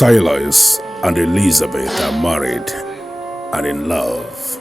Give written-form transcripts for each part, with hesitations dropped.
Silas and Elizabeth are married and in love.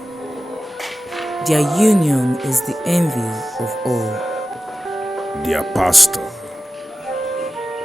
Their union is the envy of all. Their pastor,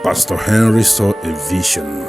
Pastor Henry, saw a vision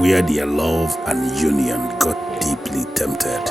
where their love and union got deeply tempted.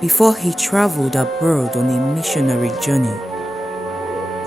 Before he traveled abroad on a missionary journey,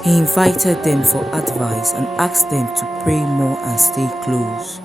he invited them for advice and asked them to pray more and stay close.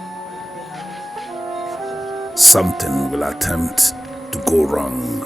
Something will attempt to go wrong,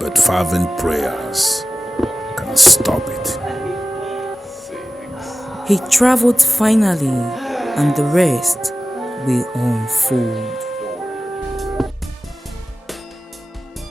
but fervent prayers can stop it. He traveled finally, and the rest will unfold.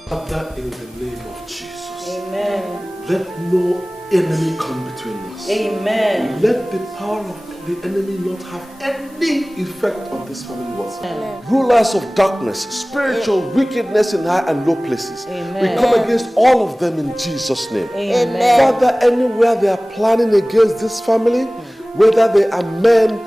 Father, in the name of Jesus. Amen. Let no enemy come between us. Amen. Let the power of the enemy not have any effect on this family whatsoever. Rulers of darkness, spiritual wickedness in high and low places. Amen. We come against all of them in Jesus' name. Amen. Father, anywhere they are planning against this family, whether they are men,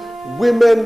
women,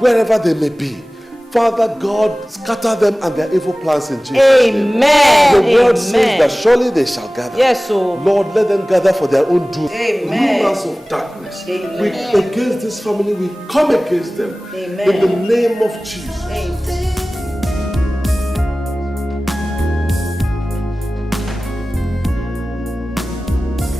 wherever they may be, Father God, scatter them and their evil plans in Jesus' name. Amen. The word says that surely they shall gather. Yes, so Lord, let them gather for their own doom. Amen. Rulers of darkness, Amen. we against this family, we come against them. Amen. In the name of Jesus. Amen.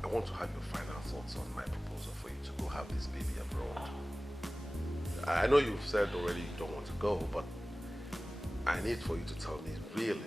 I want to have your final thoughts on my proposal for you to go have this baby abroad. I know you've said already you don't want to go, but I need for you to tell me really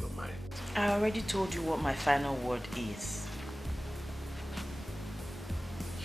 your mind. I already told you what my final word is.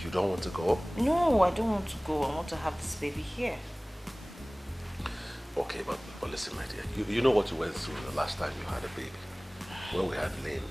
You don't want to go? No, I don't want to go. I want to have this baby here. Okay, but listen, my dear. You know what you went through the last time you had a baby, when we had Lynn.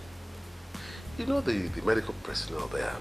You know the medical personnel there,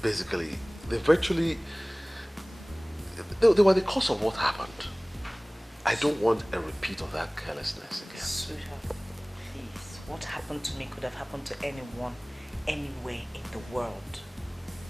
basically, they virtually, they were the cause of what happened. I don't want a repeat of that carelessness again. Sweetheart, please. What happened to me could have happened to anyone, anywhere in the world.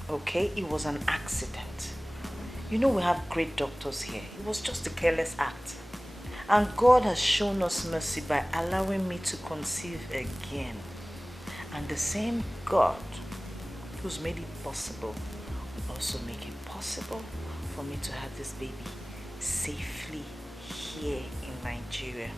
Okay? It was an accident. You know we have great doctors here. It was just a careless act. And God has shown us mercy by allowing me to conceive again. And the same God who's made it possible will also make it possible for me to have this baby safely here in Nigeria.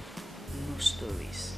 No stories.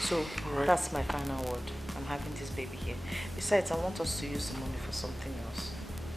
So that's my final word. I'm having this baby here. Besides, I want us to use the money for something else.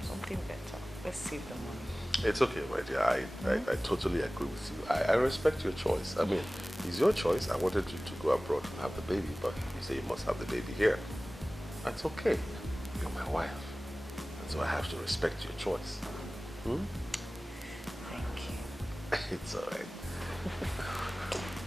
Something better. Let's save the money. It's okay, my dear. I totally agree with you. I respect your choice. I mean, it's your choice. I wanted you to go abroad and have the baby, but you say you must have the baby here. That's okay. You're my wife. And so I have to respect your choice. Thank you. It's all right.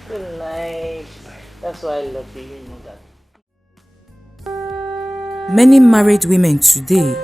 Good night. That's why I love you, you know that. Many married women today,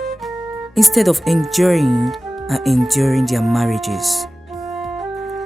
instead of enjoying, are enduring their marriages.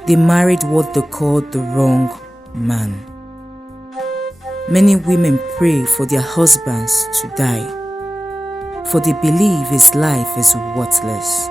They married what they called the wrong man. Many women pray for their husbands to die, for they believe his life is worthless.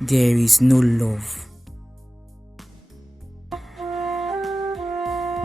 There is no love.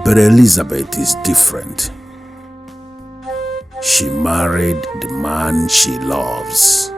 But Elizabeth is different. She married the man she loves.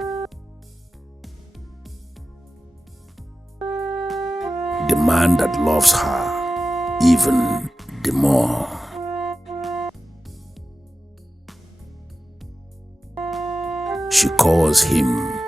The man that loves her even the more. She calls him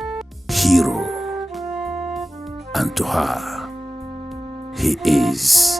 hero, and to her, he is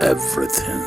everything.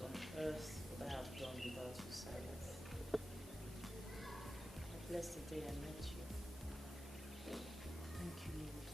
what on earth would I have done without you, Silas? I'm blessed the day I met you. Thank you, Lord.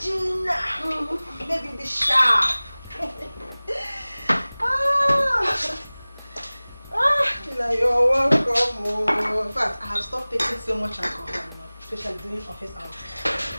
Gina, baby the sharp. Gina, you're welcome. In fact, I have stopped taking so much alcohol now, especially during office hours.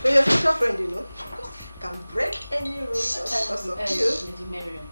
But you're such a friend, you know, can break any rule just because of you. Lady Marion.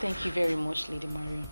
Thank you very much, Lady Marion.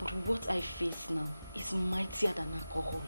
But what I face now is mightier than alcohol.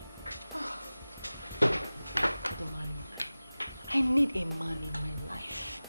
Lady Marion, I need a man in my life.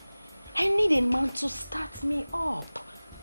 I need a man to start me up.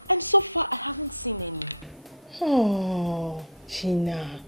And so far, I haven't seen any. Oh, Gina.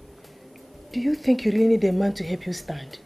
Do you think you really need a man to help you stand?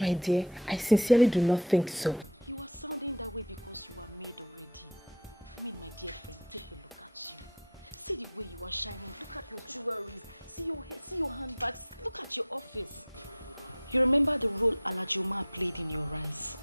My dear, I sincerely do not think so. You are sounding that way because you are made already. I mean, my dear friend, take a look at you. See the way you are shining. Look at your jewelry. See your hair, see your handbags. Look at your office. You remember the role Alajoma played in your eyes?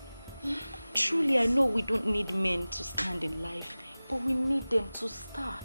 Truly, I know we don't need men to stand in life, but we need them to start.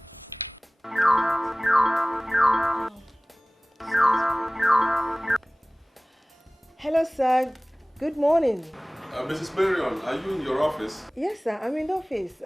Hello, sir. Good morning. Mrs. Marion, are you in your office? Yes, sir. I'm in the office.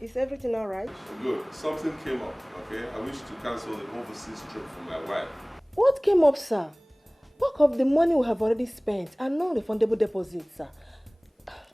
Is everything all right? Good. Something came up, okay? I wish to cancel the overseas trip for my wife. What came up, sir? Back of the money we have already spent and non-refundable deposits, sir.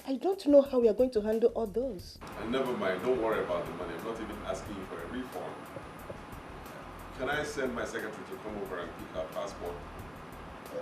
I don't know how we are going to handle all those. And never mind, don't worry about the money. I'm not even asking you for a refund. Can I send my secretary to come over and pick her passport?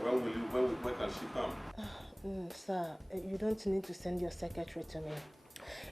When can she come? Sir, you don't need to send your secretary to me.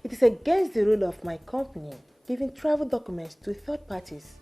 It is against the rule of my company giving travel documents to third parties.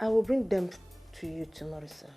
I will bring them to you tomorrow, sir.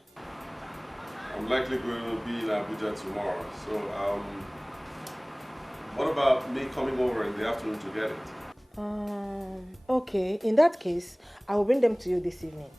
I'm likely going to be in Abuja tomorrow, so what about me coming over in the afternoon to get it? Okay, in that case, I will bring them to you this evening.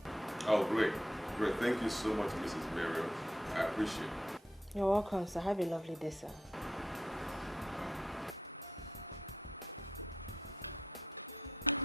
Oh, great. Great. Thank you so much, Mrs. Marion. I appreciate it. You're welcome, sir. Have a lovely day, sir.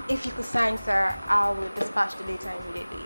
If you could sign, sir, I will dispatch the letter immediately.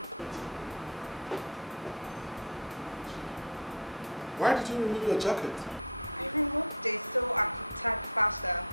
Why did you remove your jacket? I removed it so I could type faster.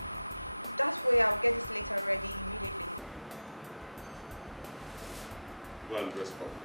That way I'll get this letter ready immediately. Go and dress properly.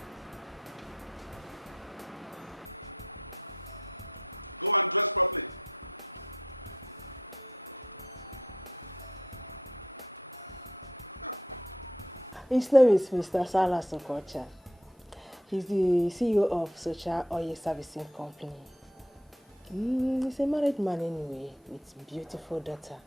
Go and dress properly. His name is Mr. Salas Okocha. He's the CEO of Social Oil Servicing Company. He's a married man anyway, with a beautiful daughter.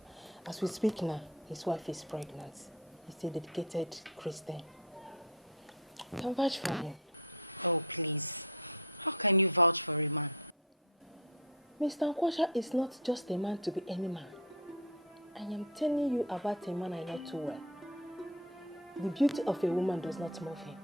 As we speak now, his wife is pregnant. He's a dedicated Christian. You can vouch for him. Oh, please. How can you vouch for a man? Mr. Okocha is not just a man to be any man. I am telling you about a man I know too well. The beauty of a woman does not move him.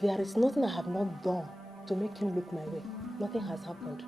There is nothing I have not done to make him look my way. Nothing has happened.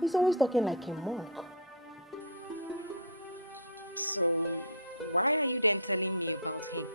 He's always talking like a monk. So, why are you then telling me about him?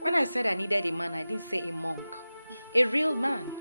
When I said I needed a man, I didn't say a monk. A real man.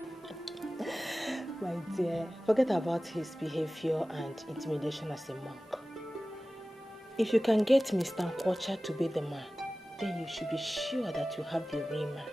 My dear, forget about his behavior and intimidation as a monk. If you can get Mr. Okocha to be the man, then you should be sure that you have the real man.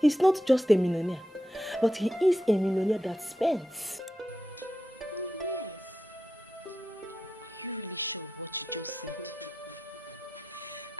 He's not just a millionaire, but he is a millionaire that spends. Oh, yes. Are you really sure of what you just said?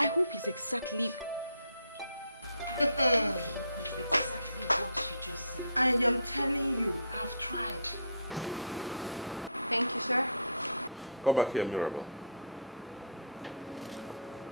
I hope it's exactly... exactly what you just said. I am telling you, I've tried. Thank you, sir. Come back here, Mirabel.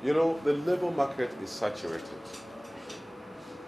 You know, the labor market is saturated.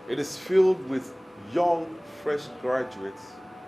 It is filled with young, fresh graduates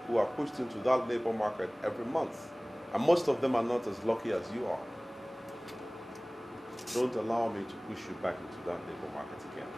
who are pushed into that labor market every month. And most of them are not as lucky as you are. Don't allow me to push you back into that labor market again.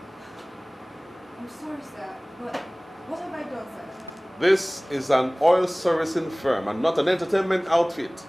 I'm sorry, sir, but what have I done, sir? This is an oil servicing firm and not an entertainment outfit.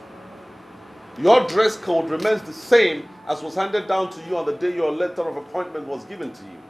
Your dress code remains the same as was handed down to you on the day your letter of appointment was given to you.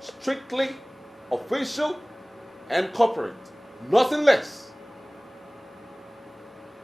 Strictly official and corporate. Nothing less.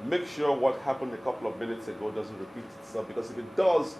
Make sure what happened a couple of minutes ago doesn't repeat itself, because if it does,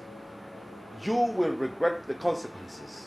you will regret the consequences.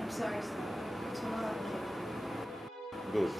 I'm sorry, sir. Tomorrow. Good.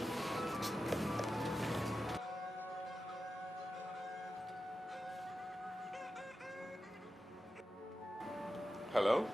Hello?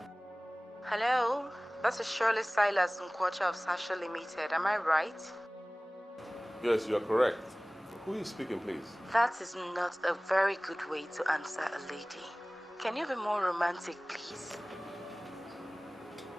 Hello, this is Shirley Silas Nkwocha of Sasha Limited. Am I right? Yes, you are correct. Who is speaking, please? That is not a very good way to answer a lady. Can you be more romantic, please?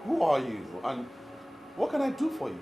Who are you? And what can I do for you?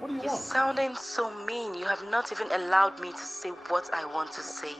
What do you You're want? sounding so mean. You have not even allowed me to say what I want to say.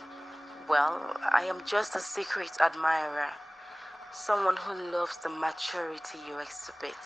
Well, I am just a secret admirer. Someone who loves the maturity you exhibit.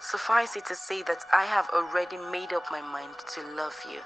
Suffice it to say that I have already made up my mind to love you.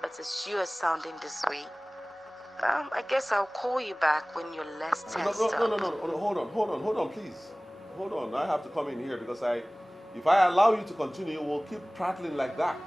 But as you are sounding this way, I guess I'll call you back when you're less tensed up. No, hold on, please. Hold on, I have to come in here because if I allow you to continue, we'll keep prattling like that.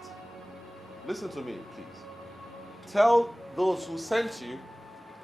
Listen to me, please. Tell those who sent you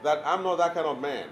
that I'm not that kind of man.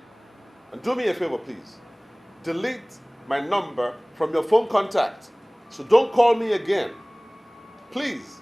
And do me a favor, please. Delete my number from your phone contact. So don't call me again. Please.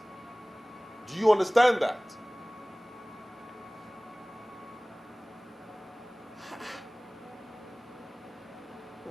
Do you understand that?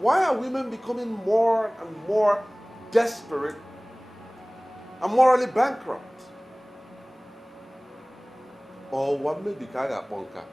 Why are women becoming more and more desperate and morally bankrupt? Or what may be kind of bunker?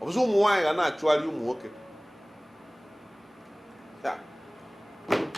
I ụmụ nwaanyị ga na-achụgharị ụmụ nwoke. Yeah.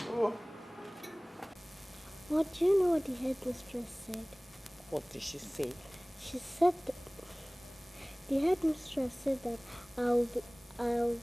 Oh. What do you know what the headmistress said? What did she say? She said the headmistress said that I'll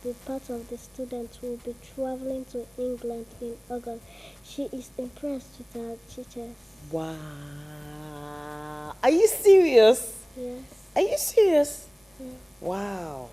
be part of the students who will be traveling to England in August. She is impressed with her teachers. Wow. Are you serious? Yes. Are you serious? Yeah. Wow.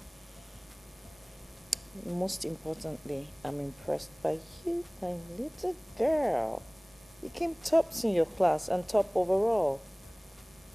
Most importantly, I'm impressed by you, my little girl. You came tops in your class and top overall.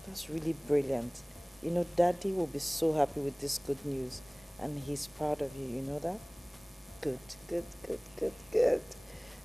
That's really brilliant. You know, Daddy will be so happy with this good news, and he's proud of you. You know that? Good, good, good, good, good.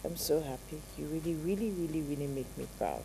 I'm so happy. You really, really, really, really make me proud.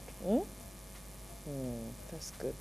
That's good.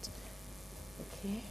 Okay.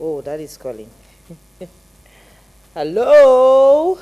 Oh, Daddy's calling. Hello?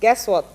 Guess what?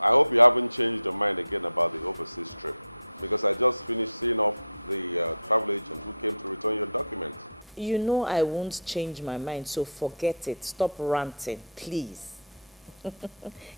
I hope you haven't changed your mind again about the overseas trip, because I just finished seeing off the travel agent who came to return your documents. You know I won't change my mind, so forget it. Stop ranting, please.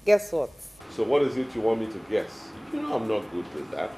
Guess what? So what is it you want me to guess? You know I'm not good with that.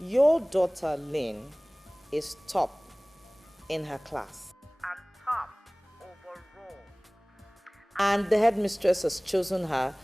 Your daughter Lynn is top in her class. And top overall. And the headmistress has chosen her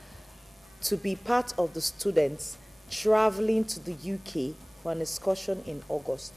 to be part of the students traveling to the UK for an excursion in August.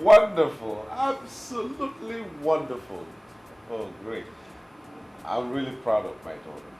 Wonderful. Absolutely wonderful. Oh, great. I'm really proud of my daughter.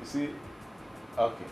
You see, okay,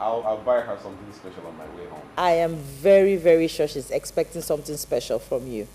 I'll buy her something special on my way home. I am very, very sure she's expecting something special from you.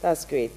That's great.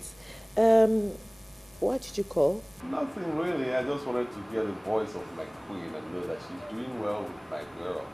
Why did you call? Nothing really. I just wanted to hear the voice of my queen and know that she's doing well with my girl.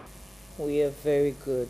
We are very good.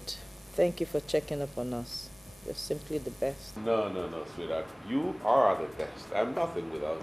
Thank you for checking up on us. You're simply the best. No, sweetheart. You are the best. I'm nothing without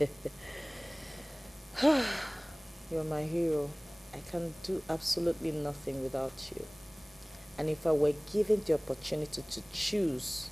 you. You're my hero. I can do absolutely nothing without you. And if I were given the opportunity to choose,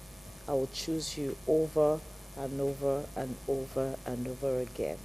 I would choose you over and over and over and over again.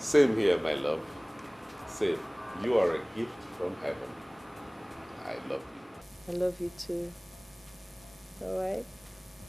Same here, my love. Same. You are a gift from heaven. I love you. I love you too. All right?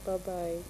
Bye-bye.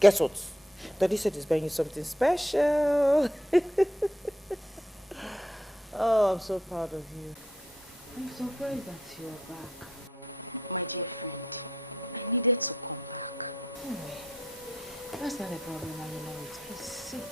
Guess what? Daddy said he's buying you something special. Oh, I'm so proud of you. I'm surprised that you're back. My dear friend, I needed to come back. Anyway, that's not a problem, I know it. Please sit.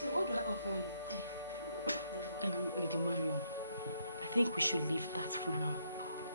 So what do I offer you? Lady Marion, I think we should leave that for now.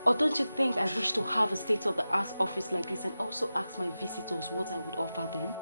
Or don't you think I wish to have a state-of-the-art office like this and also ask my visitors what I would offer them?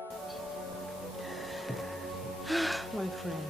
My friend,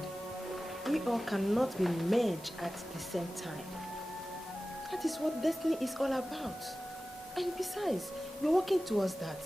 we all cannot be merged at the same time. That is what destiny is all about. And besides, you're working towards that.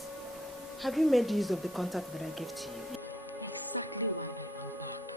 Have you made use of the contact that I gave to you? Exactly why I am back.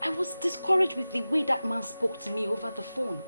I was discouraged with the way that man spoke to me over the phone.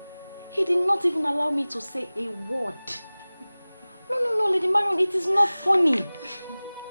He did not even allow me to say a word. No, Lady Marion, it is not funny.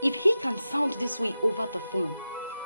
If he can sound this way over the phone,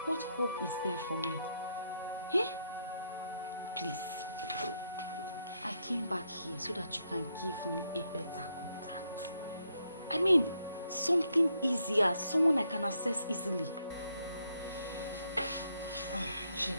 what hope is there for me? Eh? Please. I came back here so that you can give me a better contact. I mean, something easier, someone I can access easily. Sheila,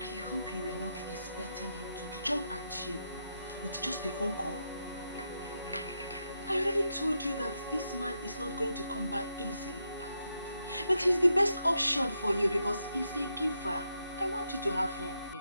I hope you were not expecting him to jump at you with just a phone call. I already told you that this man is not going to come by easily. But he's the best option for you because he's a giver. I want you to have him.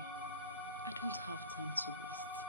I don't have time to waste.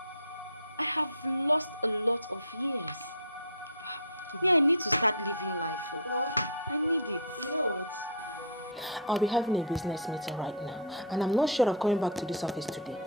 I have lost a lot of years. Me, I need to start living life. I need it. You know what? I'll be having a business meeting right now, and I'm not sure of coming back to this office today.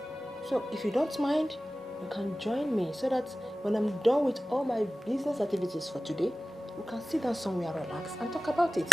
So if you don't mind, you can join me so that when I'm done with all my business activities for today, we can sit down somewhere, relax, and talk about it.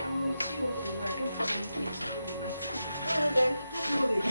I'm with you all the way. I don't have anything to do right now. Alright then, let's move it.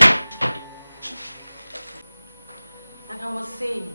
And I was saying,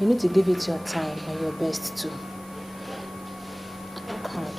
you need to give it your time and your best too. Work hard.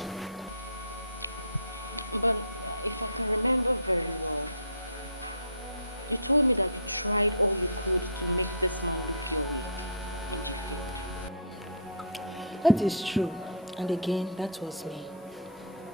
but if I can remember very well, you told me that you tried all you could to make this man look your way, and you failed. That is true. And again, that was me.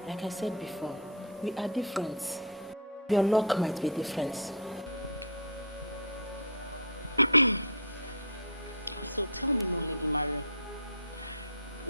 Like I said before, we are different. Your luck might be different. So tell me more, Lady Marion.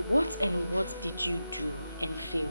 What and what did you do and fail?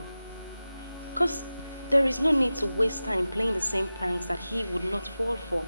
Because there is no need to waste time playing the same pranks that he would not fall for.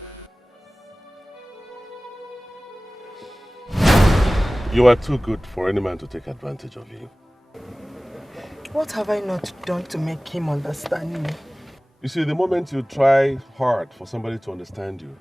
You are too good for any man to take advantage of you. What have I not done to make him understand me? You see, the moment you try hard for somebody to understand you,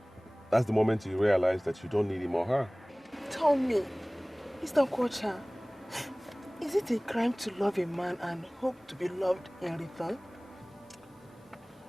that's the moment you realize that you don't need him or her. Tell me, Mr. Kocha, is it a crime to love a man and hope to be loved in return?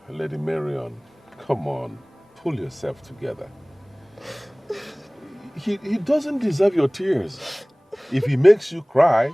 Lady Marion, come on, pull yourself together. He doesn't deserve your tears. If he makes you cry,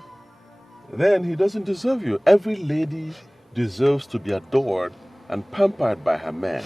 then he doesn't deserve you. Every lady deserves to be adored and pampered by her man.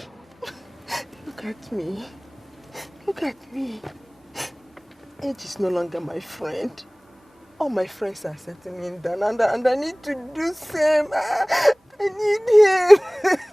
Look at me. Look at me. Age is no longer my friend. All my friends are settling down and I need to do same. I need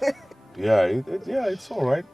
him. Yeah, it's all right.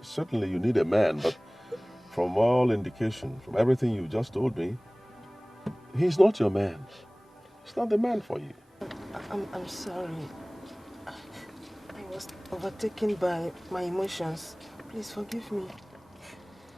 Certainly you need a man, but from all indication, from everything you just told me, he's not your man. He's not the man for you. I'm sorry. I was overtaken by my emotions. Please forgive me.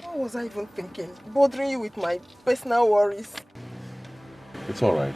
What was I even thinking? Bothering you with my personal worries. It's all right.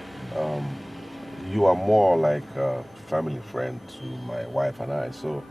You are more like a family friend to my wife and I, so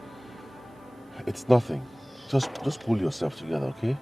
it's nothing. Just pull yourself together, okay?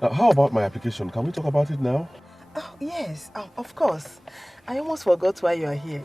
Now, how about my application? Can we talk about it now? Oh, yes, of course. I almost forgot why you are here.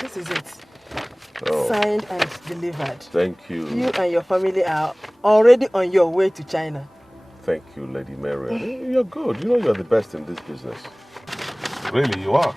This is it. Oh. Signed and delivered. Thank you. You and your family are already on your way to China. Thank you, Lady Mary. You're good. You know you're the best in this business. Really, you are.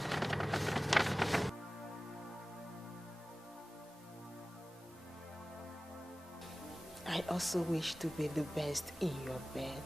I also wish to be the best in your bed.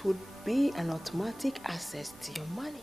that would be an automatic access to your money.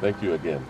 Thank you again.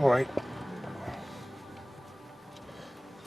All right.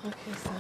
Okay, sir.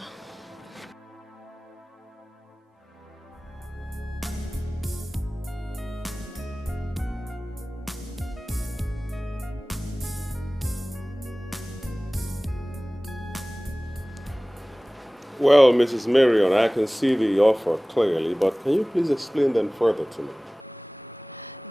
Well, Mrs. Marion, I can see the offer clearly, but can you please explain them further to me?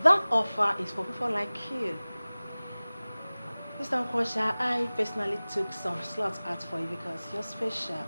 That offer is for people like you. Mr. Nkosha, I personally took some slots out for you because you're special.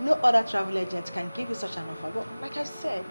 No other travel agent can give you such an offer, but like I said,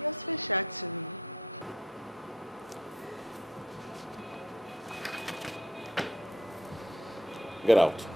you're special to me. Get out.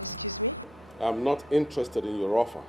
Excuse me? I'm not interested in your offer.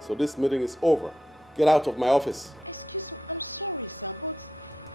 So this meeting is over. Get out of my office. Excuse me, I'm sorry, sir, but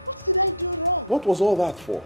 what did I do wrong? What was all that for?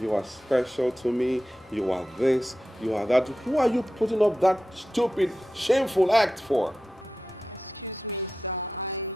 You are special to me. You are this. You are that. Who are you putting up that stupid, shameful act for? Excuse me, sir. I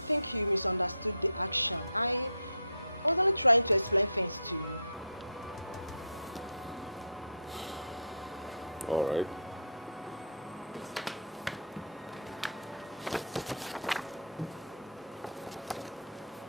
think you misunderstood the action. I was only trying to explain things to you. All right.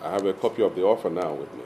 I have a copy of the offer now with me.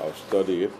I'll study it.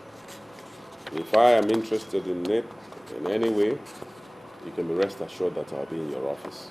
If I am interested in it in any way, you can be rest assured that I'll be in your office.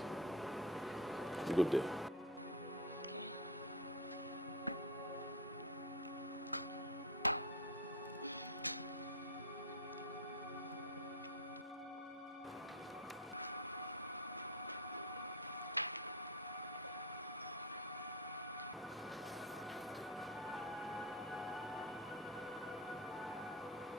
Good day.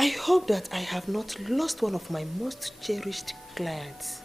I hope that I have not lost one of my most cherished clients.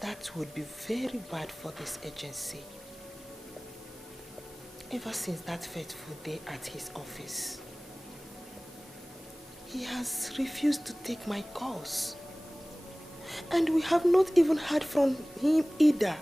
That would be very bad for this agency. Ever since that fateful day at his office, he has refused to take my calls. And we have not even heard from him either.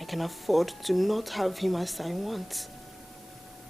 I can afford to not have him as I want,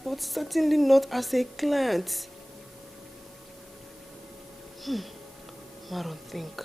but certainly not as a client. Maron, think.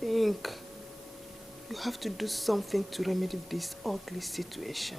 You have to do something to remedy this ugly situation.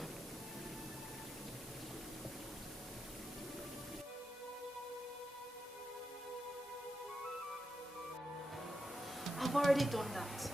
I've already done that.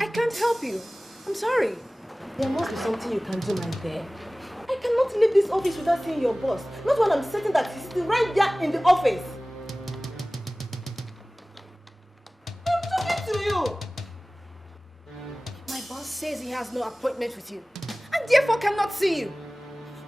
I can't help you. I'm sorry. There must be something you can do, my dear. I cannot leave this office without seeing your boss. Not when I'm certain that he's still right there in the office. I'm talking to you. My boss says he has no appointment with you and therefore cannot see you.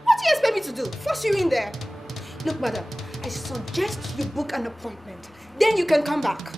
What do you expect me to do? Force you in there? Look, madam, I suggest you book an appointment. Then you can come back.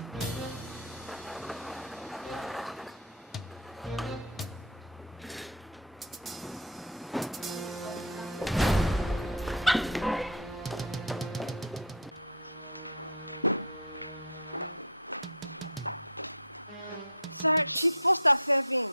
Sir, she forced herself in.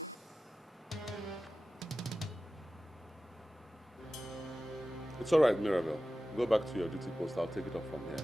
It's all right, Mirabel. Go back to your duty post. I'll take it up from here.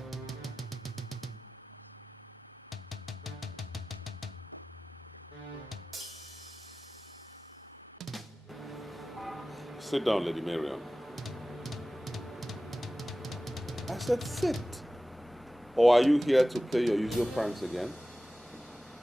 Sit down, Lady Mariam. I said sit. Or are you here to play your usual pranks again?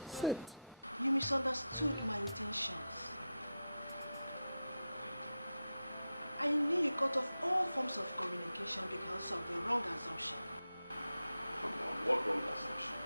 Sit. You misunderstood my intentions. I knew you cut off all forms of communication because of the wrong assumption. Come on, what wrong assumption?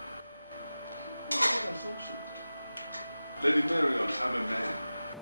What wrong assumption? Lady Marion, I'm a man.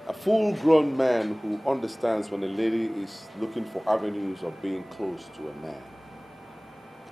A full-grown man who understands when a lady is looking for avenues of being close to a man.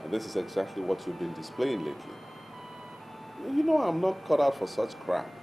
And this is exactly what you've been displaying lately. You know I'm not cut out for such crap.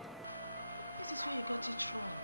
This is where you got it wrong.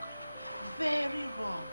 Very wrong.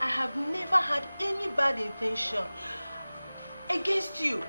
I have never had any bad intention against you.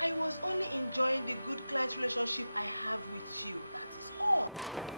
I was only enjoying the good client relationship I have with you. That is all.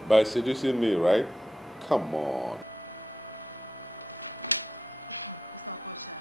By seducing me, right? Come on. Mr. Okocha,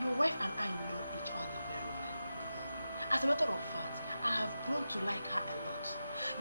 your wife and I know each other very well. As a matter of fact, I have grown to like her a lot.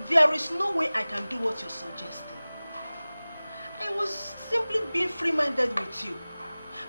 There is no way I can do what you're suggesting. I was simply being free-minded with you.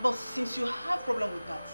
But since you have problem with that,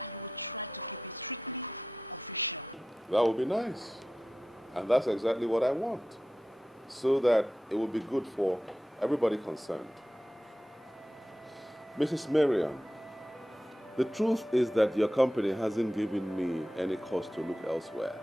I will try to keep it strictly official. That would be nice. And that's exactly what I want. So that it will be good for everybody concerned. Mrs. Mariam, the truth is that your company hasn't given me any cause to look elsewhere.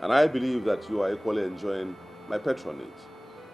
And I believe that you are equally enjoying my patronage.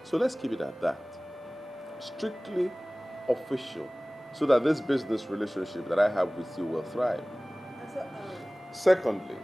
So let's keep it at that. Strictly official, so that this business relationship that I have with you will thrive. Secondly,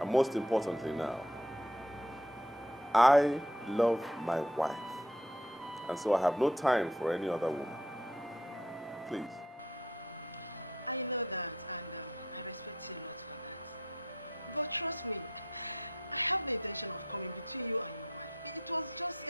and most importantly now, I love my wife. And so I have no time for any other woman. Please. I know that, and I respect you a lot for that. But trust me, I have the intention of coming between you and your wife. It was just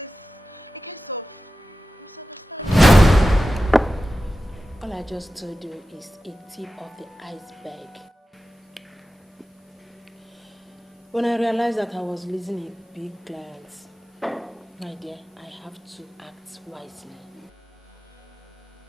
a case of misunderstanding. All I just told you is a tip of the iceberg. When I realized that I was losing a big client, my dear, I have to act wisely.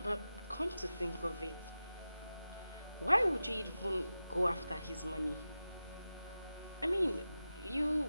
But come to think of it, why would you even go after his money? I mean, you're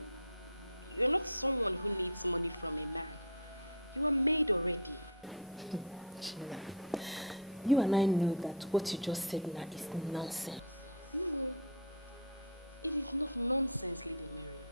not someone who needs money from a man. You are made already. Sheila, you and I know that what you just said now is nonsense. No, it is not nonsense, Lady Mary.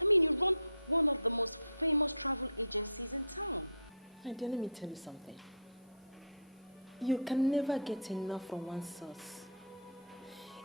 I mean, you run one of the most famous travel agencies in town. My dear, let me tell you something. You can never get enough from one source.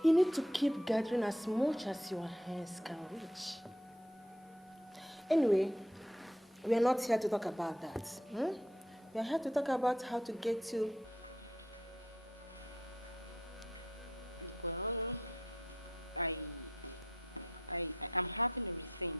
You need to keep gathering as much as your hands can reach. Anyway, we are not here to talk about that. We are here to talk about how to get you. Well, I'm having a rethink.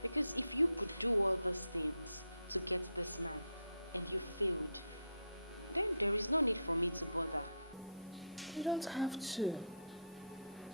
Because if you could do all those things to get this man and you failed, then there is no need for me to bother. You don't have to.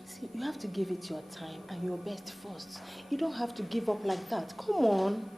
See, you have to give it your time and your best first. You don't have to give up like that. Come on.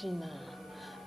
Gina,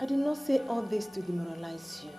I did not say all this to demoralize you.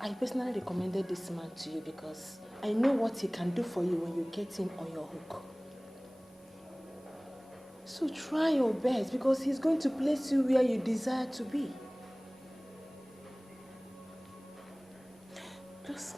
I personally recommended this man to you because I know what he can do for you when you get him on your hook. So try your best because he's going to place you where you desire to be. Just,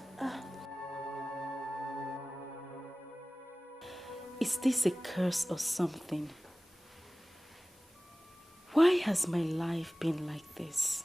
Is this a curse or something? Why has my life been like this?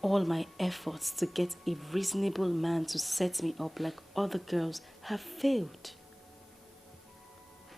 All my efforts to get a reasonable man to set me up like other girls have failed.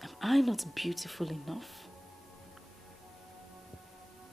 Am I not beautiful enough?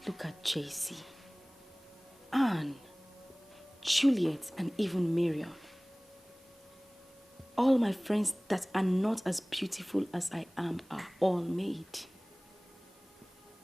Look at JC, Anne, Juliet, and even Miriam. All my friends that are not as beautiful as I am are all made.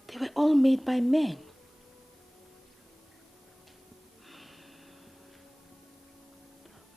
They were all made by men.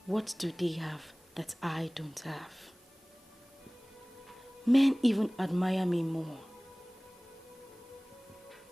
What do they have that I don't have? Men even admire me more.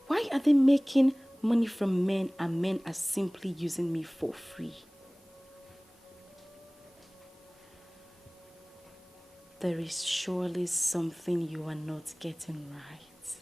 Why are they making money from men and men are simply using me for free? There is surely something you are not getting right.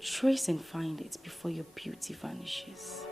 Trace and find it before your beauty vanishes.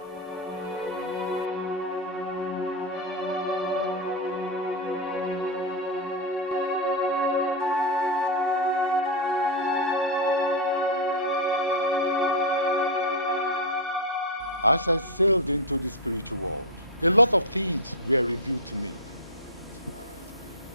As I sailed into the spiritual world, a lot of things were revealed to me.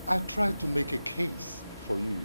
I tried to make a case for you,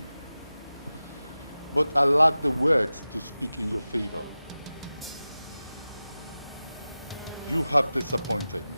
but I lack the words to speak in your favor. You have disappointed me.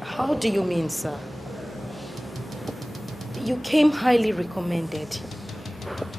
How do you mean, sir? You came highly recommended.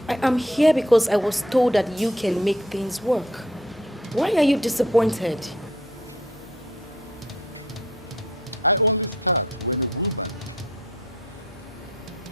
I am here because I was told that you can make things work. Why are you disappointed? I only start when a woman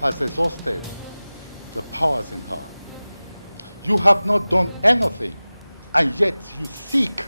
has exhausted the powers in her. You have not done anything, and yet you seek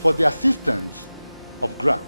for the assistance of Grant,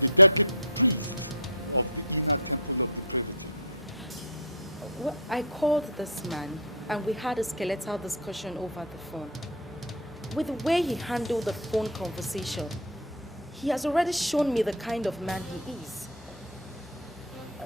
the deadly priest of the inner temple of depravity. Well, I called this man and we had a skeletal discussion over the phone. With the way he handled the phone conversation, he has already shown me the kind of man he is.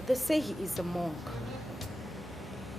They say he is a monk.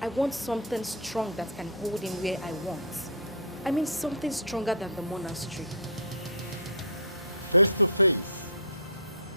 I want something strong that can hold him where I want. I mean something stronger than the monastery. Face to face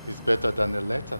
is better than a letter.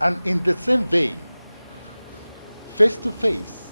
And in the same vein, face to face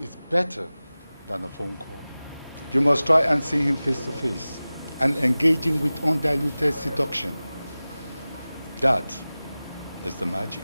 is better than a phone call. You must try and see him face to face and engage him with undiluted seduction. That is the magic.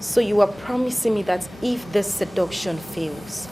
So you are promising me that if this seduction fails,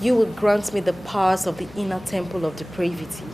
you will grant me the powers of the inner temple of depravity?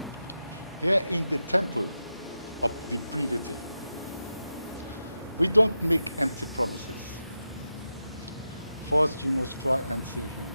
Here in the temple of depravity, we don't make empty promises. First, you must try and see him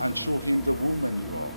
and show him the woman you are.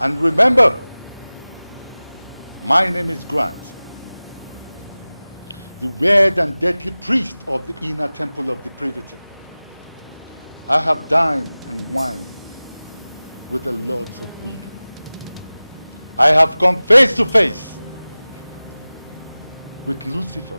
And remember, my name is Grant, the weird and deadly priest of the inner temple of depravity. I have dined and wined with the lords of women. I have come face to face with Lucifer,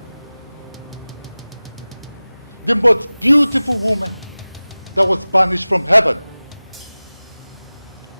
the most beautiful woman that was banished from heaven.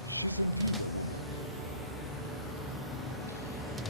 She's indeed a woman.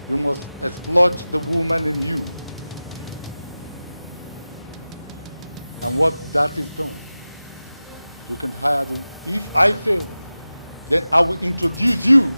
You must exploit the woman in you. And what that is done, you can hire them. If I fail, then I will introduce you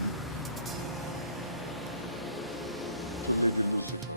to Lady Lucifer.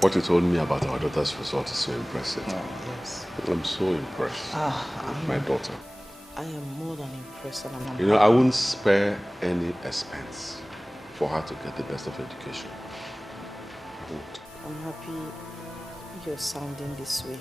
What you told me about our daughter's result is so impressive. Oh, yes. I'm so impressed with my daughter. I am more than impressed. And You know, I wouldn't spare any expense for her to get the best of education. I won't. I'm happy you're sounding this way.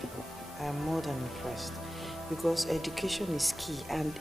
I am more than impressed because education is key, and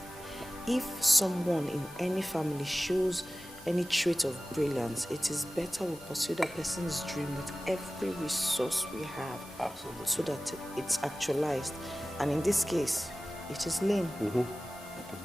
if someone in any family shows any trait of brilliance, it is better we pursue that person's dream with every resource we have. Absolutely. So that it's actualized. And in this case, it is lame.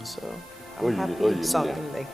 So I'm happy sounding like.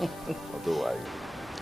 Otherwise,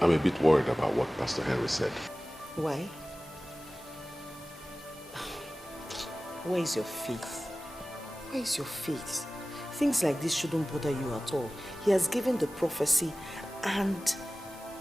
I'm a bit worried about what Pastor Henry said. Why? Where is your faith? Where is your faith? Things like this shouldn't bother you at all. He has given the prophecy and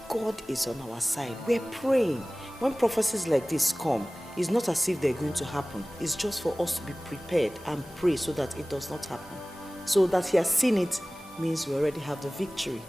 God is on our side. We're praying. When prophecies like this come, it's not as if they're going to happen. It's just for us to be prepared and pray so that it does not happen. So that he has seen it means we already have the victory.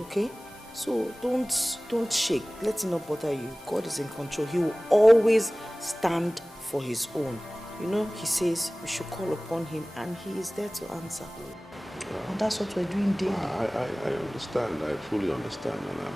Okay? So don't shake. Let it not bother you. God is in control. He will always stand for his own. You know, he says we should call upon him and he is there to answer. And that's what we're doing daily. I understand. I fully understand. And I'm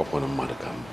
upon a modicum.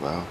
Well,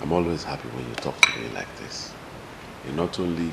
I'm always happy when you talk to me like this. It not only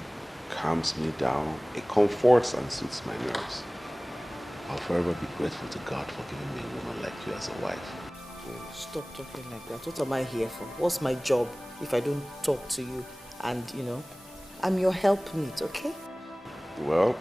calms me down, it comforts and soothes my nerves. I'll forever be grateful to God for giving me a woman like you as a wife. Stop talking like that. What am I here for? What's my job if I don't talk to you and, you know, I'm your helpmeet, okay? Well,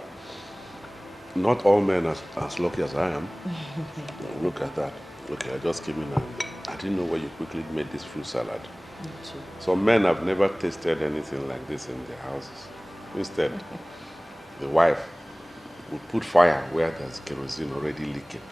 not all men are as lucky as I am. Look at that. Okay, I just came in and I didn't know where you quickly made this fruit salad. Some men have never tasted anything like this in their houses. Instead, the wife would put fire where there's kerosene already leaking.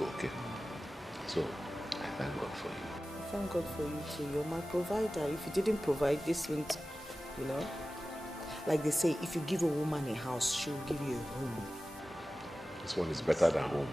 Okay. So, I thank God for you. Thank God for you too. You're my provider. If you didn't provide this wouldn't, you know, like they say, if you give a woman a house, she'll give you a home. This one is better than home.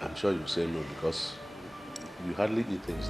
I'm sure you say no because you hardly eat things.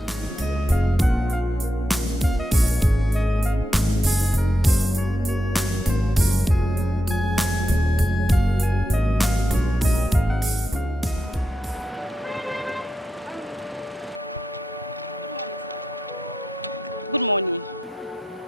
Good morning.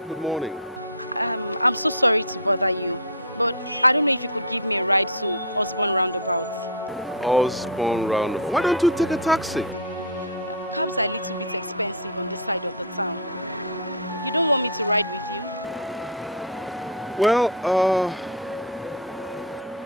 Good morning. I'm so sorry to bother you, but I don't know if you could give me a ride to Osborne Roundabout. Osborne Roundabout. Why don't you take a taxi? Cabs are a little bit expensive on this side of the town. You don't want me to ride with you? Well,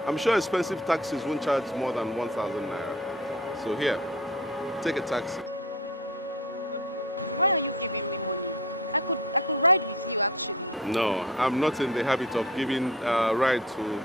I'm sure expensive taxis won't charge more than 1,000 naira. So here, take a taxi. Why are you giving me money? I could ride with you actually. No, I'm not in the habit of giving a ride to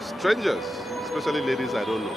strangers, especially ladies I don't know.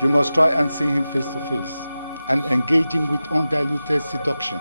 You must try and see him face to face and engage him with undiluted seduction.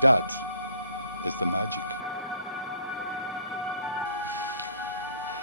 That is the magic.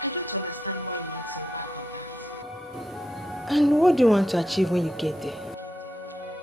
I don't understand why you want him back on that. And what do you want to achieve when you get there?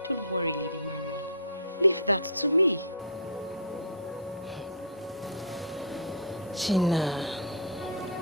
Don't worry, Lady Marion. Leave that to me. China,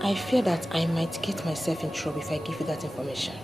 I fear that I might get myself in trouble if I give you that information.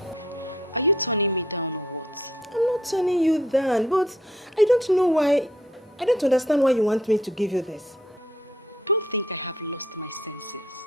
Are you turning me down or what? I'm not turning you down, but I don't understand why you want me to give you this. Don't think I have lost my senses.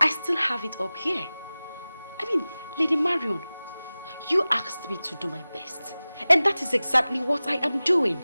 I still have it up here. I mean, Lady Marion, you asked me to do my best. And that is exactly what I am doing.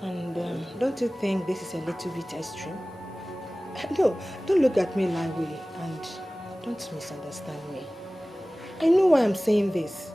And don't you think this is a little bit extreme? No, don't look at me that way and don't misunderstand me. I know why I'm saying this.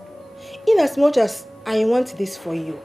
In as much as I want this for you,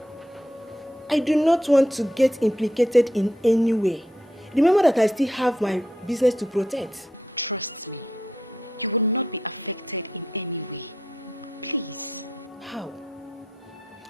I do not want to get implicated in any way. Remember that I still have my business to protect. Trust me, you will not be affected in any way. Please. How?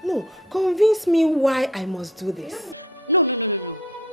No, convince me why I must do this. No.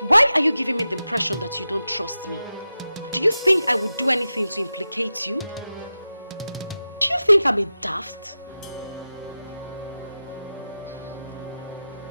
Why are you giving me the impression that you don't trust me? Do you think I would do anything to implicate you? Do you think I'm a daft?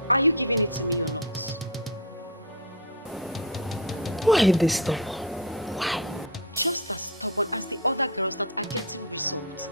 Are you giving it to me or not? Why this stubborn? Why? Just as stubborn as the other girls that are getting results.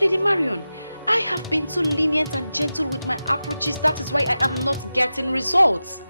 Lady Marion, I have been too lenient and gentle with my approaches. That is why I am not getting results.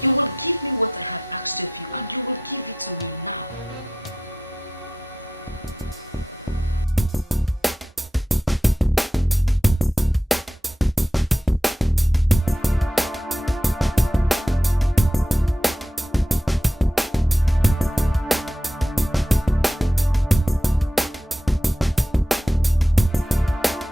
You will give me what I have asked of you, and you will give it to me now.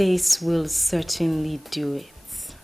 This will certainly do it.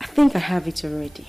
I think I have it already.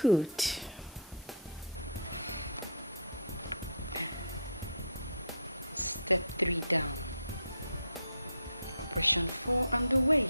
Good. Step 3 down. Operation 4 underway.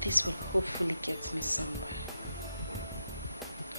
This will hopefully get me somewhere.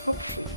Hopefully.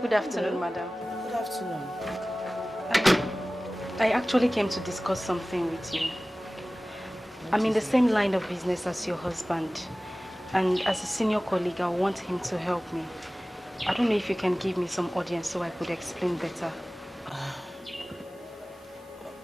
Good afternoon, madam. Good afternoon. I actually came to discuss something with you. I'm in the same line of business as your husband, and as a senior colleague, I want him to help me. I don't know if you can give me some audience so I could explain better.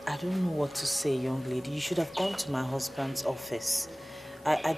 I don't know what to say, young lady. You should have gone to my husband's office. I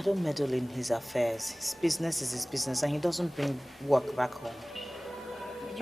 don't meddle in his affairs. His business is his business, and he doesn't bring work back home.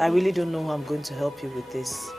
I really don't know how I'm going to help you with this.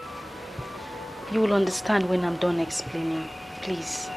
You will understand when I'm done explaining. Please.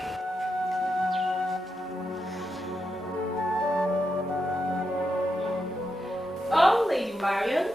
Oh, Lady Marion.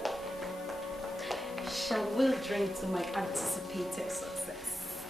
Shall we drink to my anticipated success?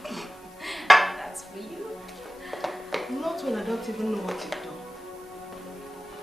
That's for you. Not when I don't even know what you've done.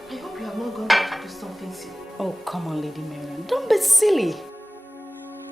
I hope you have not gone there to do something silly. Oh, come on, Lady Marion. Don't be silly.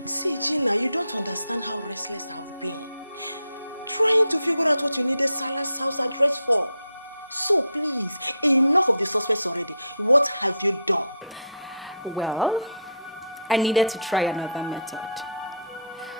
See, Gina, you don't understand how restless I've been. Trying to figure out what you needed Salah's house address for. So please, enough of the suspects already. What have you done? Well, I needed to try another method.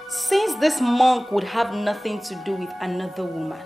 Since this monk would have nothing to do with another woman,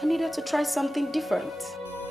I needed to try something different.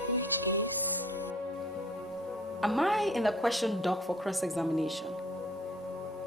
Which is? Am I in the question dock for cross-examination?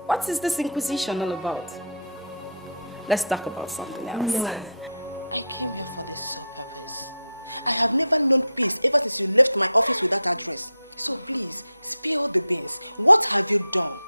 What is this inquisition all about? Let's talk about something else. No, I came here for the sole purpose. I have never known peace ever since you left my office with that address. So please, spill the beans. What have you done?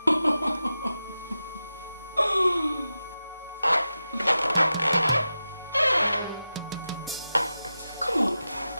Come on,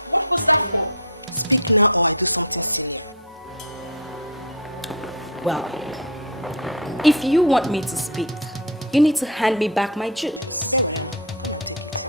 what was that for? Speak now or I do something sillier. Well, if you want me to speak, you need to hand me back my juice. Very well, come and take it.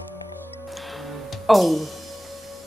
Oh,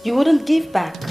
you wouldn't give back?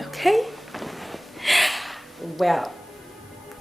Okay. Well,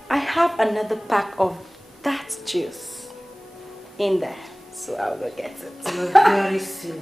I have another pack of that juice in there, so I'll go get it. You're very silly.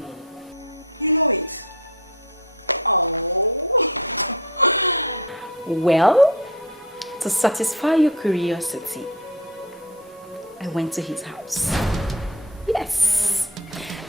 You know it. Oh. Well, to satisfy your curiosity, I went to his house. Yes.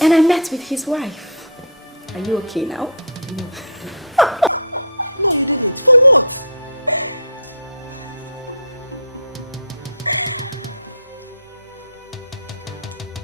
And I met with his wife. Are you okay now? No, you didn't. For what?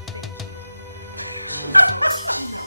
Thank you. Jesus, Gina.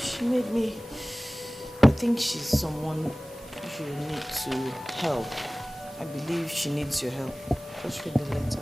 She made me... I think she's someone you need to help. I believe she needs your help. Just read the letter.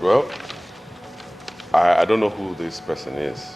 Well, I don't know who this person is.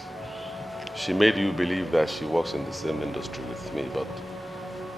She made you believe that she works in the same industry with me, but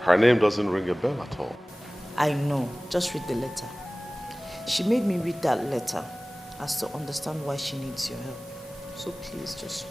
her name doesn't ring a bell at all. I know. Just read the letter. She made me read that letter as to understand why she needs your help. So please just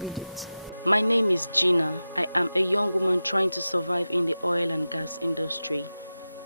read it. My name is Gina. I am a young woman trying to survive in the oil and gas industry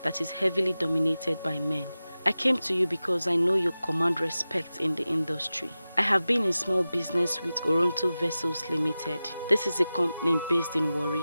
that is heavily dominated by men I came to you because I know you command respect in the industry. I have been in small business with Oronto Vessels Limited. This is a company based in Warri.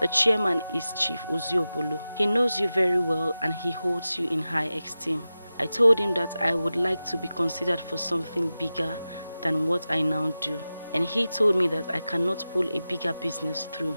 The chairman is Chief Uju Okoli. He knows you very well and he holds you in high esteem. I told him that I would like to be considered for something bigger than what I now do. And he told me that I cannot pull a bigger business through.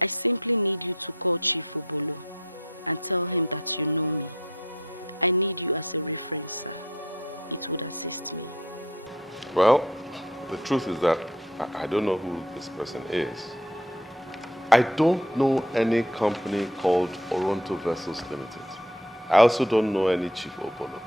I simply need you to call Chief Okoli and tell him that you know me. I need you as a reference, sir. It would assist me. Well, the truth is that I don't know who this person is. I don't know any company called Oronto Vessels Limited. I also don't know any Chief Okoli.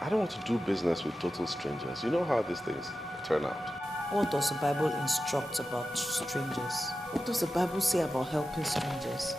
I don't want to do business with total strangers. You know how these things turn out. What does the Bible instruct about strangers? What does the Bible say about helping strangers?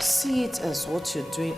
See it as what you're doing.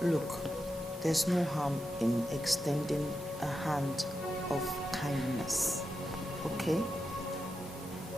Look, there's no harm in extending a hand of kindness. Okay?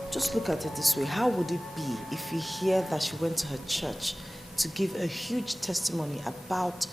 Just look at it this way. How would it be if you hear that she went to her church to give a huge testimony about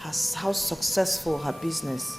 how successful her business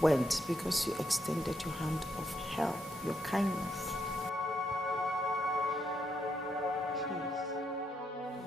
went because you extended your hand of help, your kindness? Please.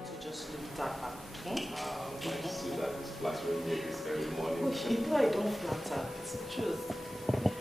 To just leave that up, okay? I see that it's flattering me this early morning. You know I don't flatter. It's the truth.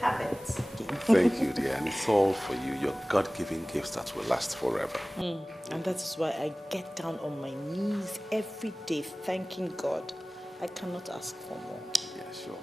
Have it. Thank you, dear. And it's all for you. Your God-given gifts that will last forever. And that is why I get down on my knees every day thanking God. I cannot ask for more. Yeah, sure.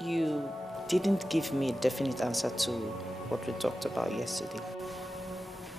You didn't give me a definite answer to what we talked about yesterday.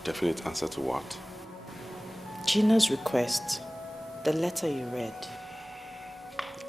Definite answer to what? Gina's request. The letter you read.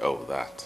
Oh, that.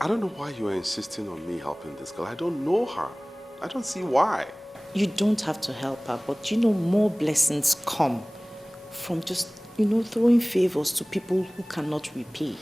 I don't know why you are insisting on me helping this girl. I don't know her. I don't see why. You don't have to help her, but more blessings come from just, throwing favors to people who cannot repay.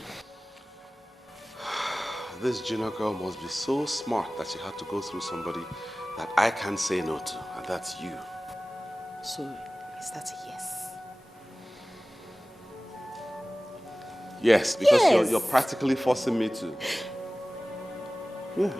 This Gina girl must be so smart that she had to go through somebody that I can't say no to, and that's you. So, is that a yes? Yes, because you're practically forcing me to. Yeah.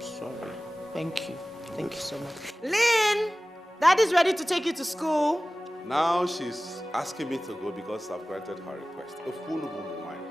Sorry. Thank you. Thank you so much. Lynn! Daddy's ready to take you to school. Now she's asking me to go because I've granted her request. Of who knows mine?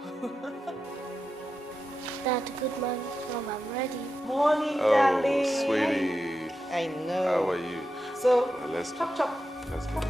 Morning, Oh, darling. sweetie. I know. How are you? So, Well, let's chop chop. Let's go.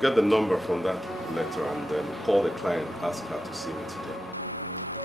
Get the number from that letter and then call the client, ask her to see me today.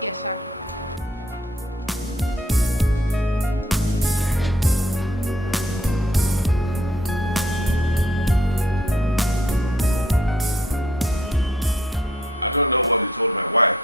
Yes, sir. I don't know what you told my wife.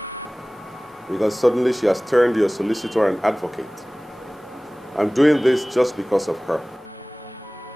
Because suddenly she has turned your solicitor and advocate. I'm doing this just because of her.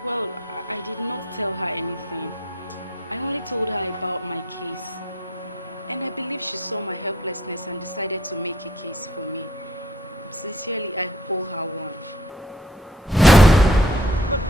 Well, I did not tell her anything. I only told her about my case. And I believe she saw my helplessness and decided to make a case for me. Sincerely, I owe her one. But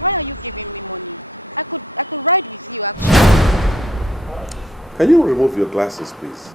why are you giving me money? I could ride with you, actually. Can you remove your glasses, please?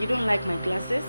You don't like my glasses?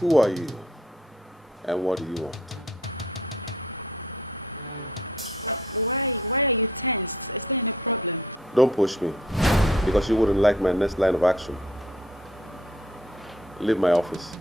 Who are you? And what do you want? Why are you tensed? Is there any problem? Don't push me, because you wouldn't like my next line of action. Leave my office.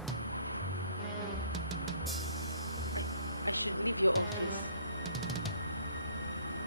I should leave your office.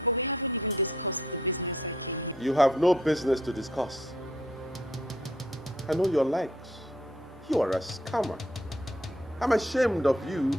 But we haven't even discussed the business I came here. You have no business to discuss. I know your likes. You are a scammer. I'm ashamed of you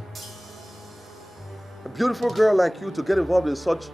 beautiful girl like you to get involved in such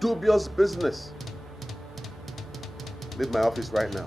dubious business. Leave my office right now.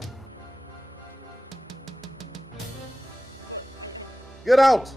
But Get out!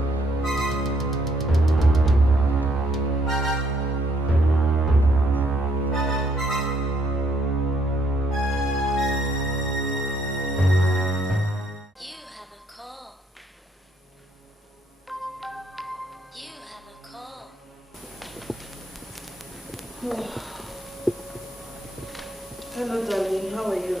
Hello, darling. How are you?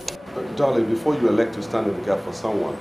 Darling, before you elect to stand in the gap for someone,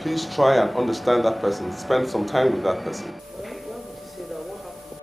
please try and understand that person. Spend some time with that person. Why would you say that? What happened?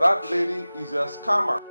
That lady is a scammer.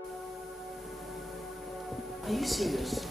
Are you serious?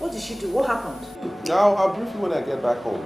What did she do? What happened? Now, I'll brief you when I get back home.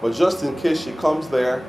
But just in case she comes there,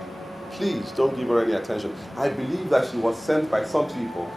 please don't give her any attention. I believe that she was sent by some people.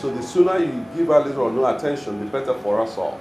So the sooner you give her little or no attention, the better for us all.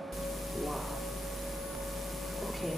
Wow. Okay.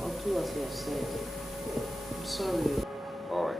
I'll do as you have said. I'm sorry. All right.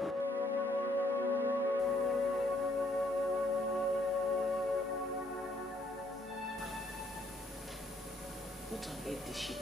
What on earth did she do?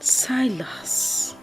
Silas.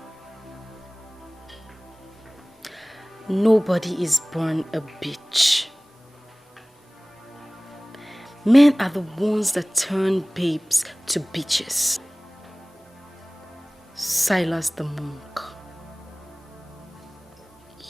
Nobody is born a bitch. Men are the ones that turn babes to bitches. Silas the monk.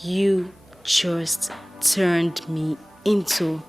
You just turned me into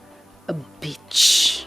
a bitch.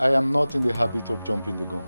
I am not in the habit of jumping the gun.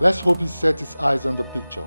Let's hope he set his eyes on the picture,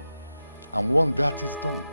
and once that is done,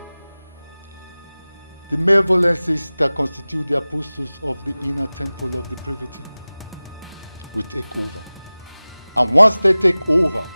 the malevolences that constitute the apostles of the inner temple of the privity will take over. And once they take over,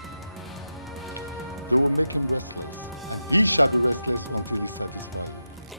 they will make him restless, and he shall be restless until he satisfies you.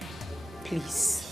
Please,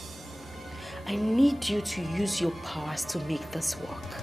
I need you to use your powers to make this work.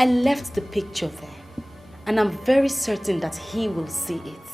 I left the picture there, and I'm very certain that he will see it.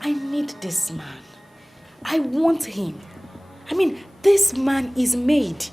I need this man. I want him. I mean, this man is made.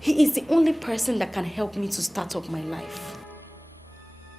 He is the only person that can help me to start up my life.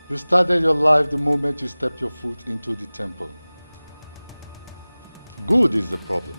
You started your life the moment you stepped your foot into the temple. Good is the problem,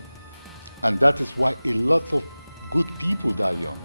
and that is why a lot of good people die young.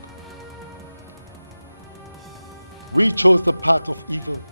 We chose the path of evil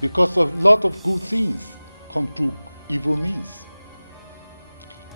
because a lot of good things come through evil means.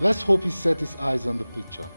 Let's hope he set his eyes on the picture.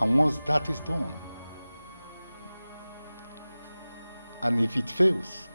And once that is done, and if it fails,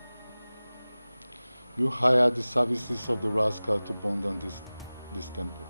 you hire the services of the rascal to burn down this temple.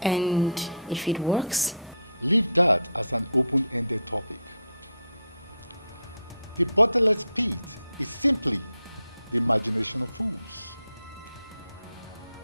And if it works? Leave that as an open-ended topic. The bottomless pit is simply the imagination of fools.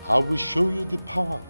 I will show you the power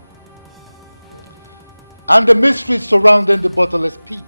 and the mysteries surrounding the bottomless pit.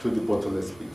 To the bottomless pit.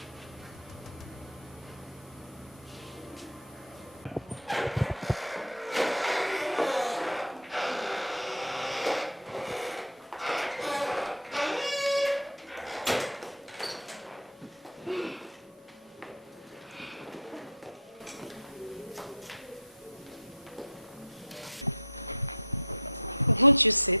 Won't you sit?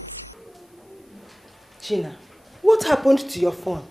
Gina, what happened to your phone?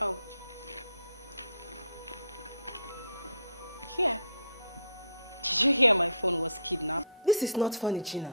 Oh. Here. Did you hear my phone was kidnapped? This is not funny, Gina.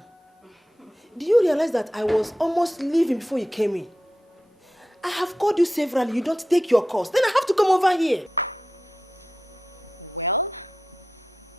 Do you realize that I was almost leaving before you came in? I have called you severally. You don't take your calls. Then I have to come over here. Well,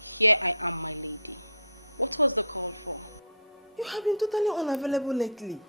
here I am, my lady. What was the call for? You have been totally unavailable lately.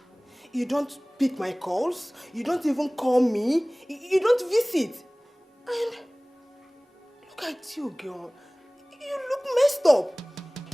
You don't pick my calls. You don't even call me. You don't visit. And look at you, girl. You look messed up.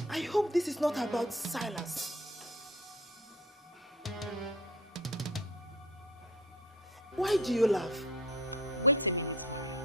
I hope this is not about Silas. Why do you laugh? Wait a minute, Marion.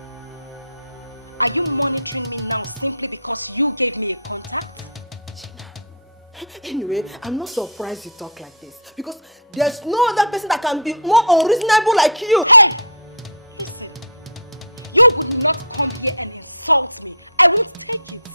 Are you monitoring me now simply because you gave me a contact? Anyway, I'm not surprised you talk like this. Because there's no other person that can be more unreasonable like you. Hey! Listen. You would not come here and insult me. I won't take it.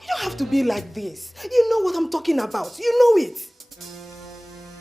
You don't have to be like this. You know what I'm talking about. You know it.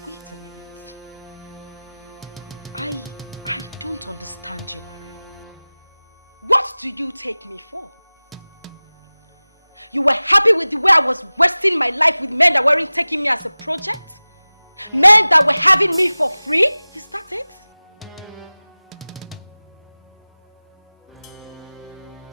Wait a minute. I don't understand you, Marion. What do you take me for? You were happy with the way I was wasting my life with men that weren't taking me as a project? Men that were having me for free? Is that it?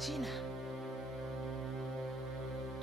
Gina,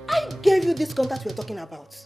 I gave you this contact we're talking about.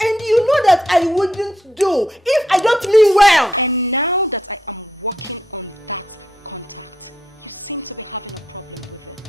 And you know that I wouldn't do if I don't mean well. And now that I am working on that contact, you seem to be having a problem with it.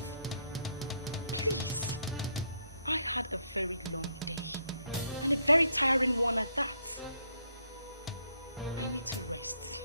Please, I had a very long day and a very tiring one at that. I need to rest.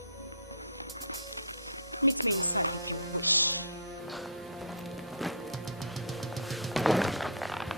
Meet me inside if you wish.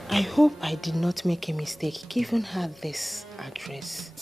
I hope I did not make a mistake giving her this address.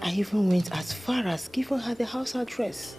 I even went as far as giving her the house address.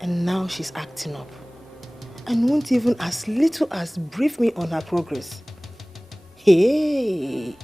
And now she's acting up and won't even as little as brief me on her progress. Hey!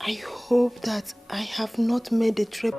I hope that I have not made a trip.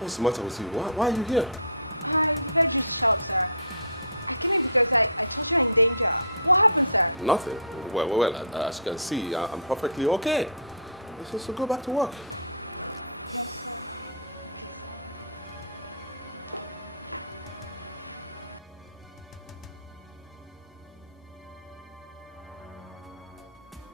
What's the matter with you? Why are you here? I heard you shout, sir. I came in because I thought you were in danger. What happened, sir? Nothing. Well, as you can see, I'm perfectly okay. So go back to work. Yes, sir. Okay, sir.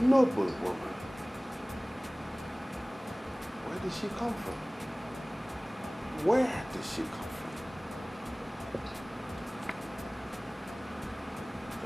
Noble woman. Where did she come from? Where did she come from?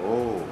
Oh.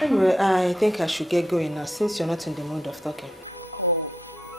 Anyway, I think I should get going now since you're not in the mood of talking. Oh,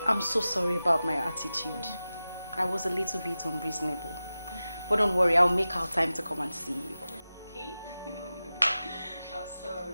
I'm so sorry about my attitude. I was a little bit unreasonable. But don't worry, I'll make our time to come and see you. Okay? I'm sorry.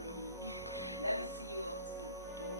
Let me see you out the door.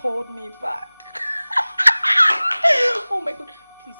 called me back. Oh my God. Please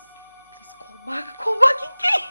call back. Call back again.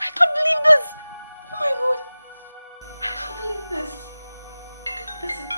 I can't believe this. Oh my God. I can't believe this. Listen.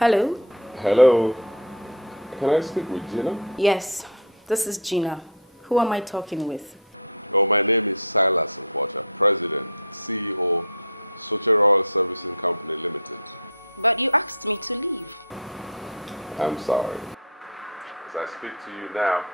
Hello? Hello. Can I speak with Gina? Yes, this is Gina. Who am I talking with? Oh, my name is Silas Nkwacha, President, CEO, Socheral Servicing Company Limited. But you asked me to leave. I'm sorry. As I speak to you now,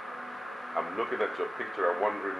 I'm looking at your picture and wondering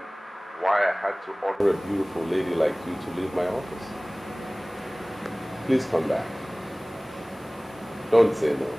why I had to order a beautiful lady like you to leave my office. Please come back. Don't say no.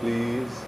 Please.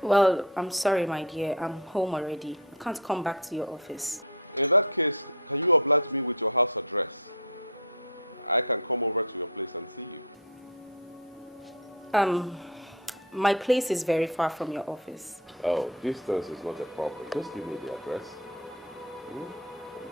Well, I'm sorry, my dear. I'm home already. I can't come back to your office. In that case, can you oblige me with your house address? I can come over to your place and see you. My place is very far from your office. Oh, distance is not a problem. Just give me the address.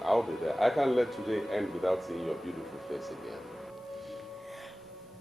I'll be there. I can't let today end without seeing your beautiful face again.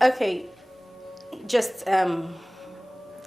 Okay, just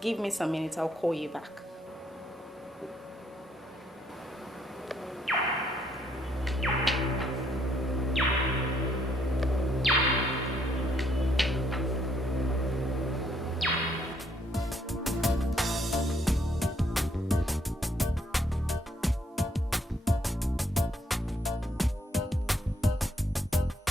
give me some minutes. I'll call you back.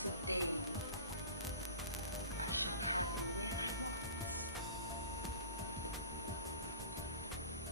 Today, I shall have him where I want.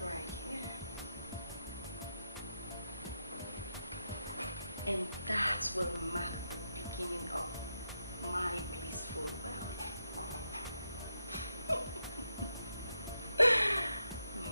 Right here. And that will mark the beginning of my blissful wealth.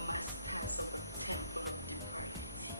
Masters of the temple of depravity.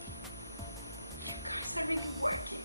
You guys are really working.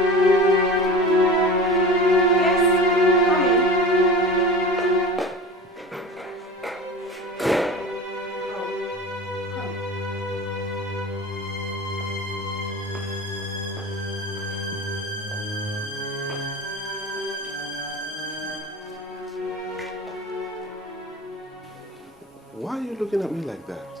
Why are you looking at me like that?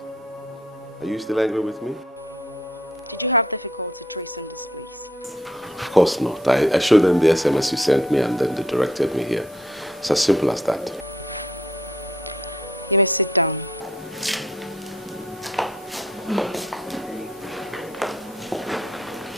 Are you still angry with me? Did you have difficulty tracing this place? Of course not. I showed them the SMS you sent me and then they directed me here. It's as simple as that. You may sit down.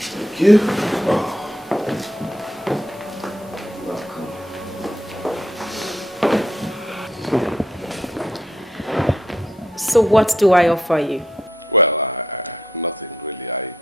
Thank you. Oh. So what do I offer you? Well, nothing really.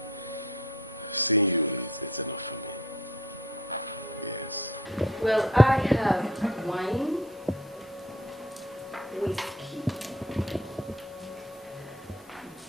Seeing you, it's enough for me. Yes. Well, I have wine, whiskey,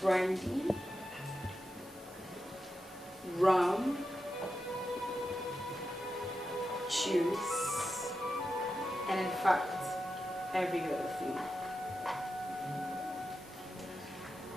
brandy, rum, juice, and in fact, every other thing.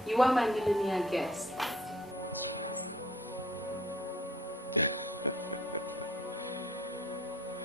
You are my millionaire guest. What's your ask?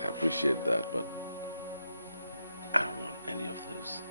I appreciate that, but I don't want any of those.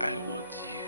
I want you.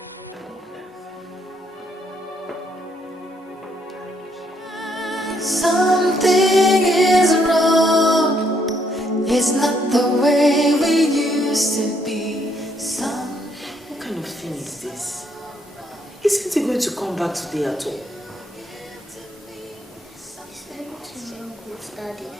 Something is wrong. It's not the way we used to be. What kind of thing is this? Isn't he going to come back today at all? Daddy,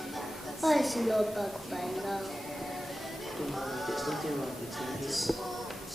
why is he not back by now? There's nothing wrong with him.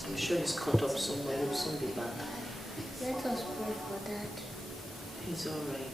I'm sure he's caught up somewhere. He'll soon be back. Let us pray for Dad. He's alright.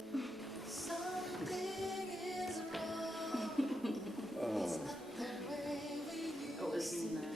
That was nice.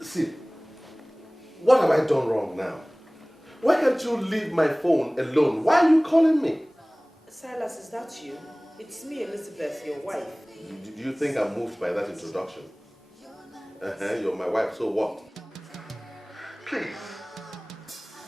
See, what have I done wrong now? Why can't you leave my phone alone? Why are you calling me? Silas, is that you? It's me, Elizabeth, your wife. Do you think I'm moved by that introduction? You're my wife, so what? Please,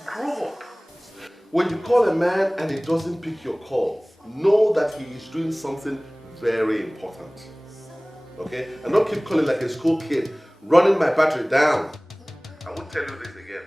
grow up. When you call a man and he doesn't pick your call, know that he is doing something very important. Okay? And don't keep calling like a school kid, running my battery down. I won't tell you this again.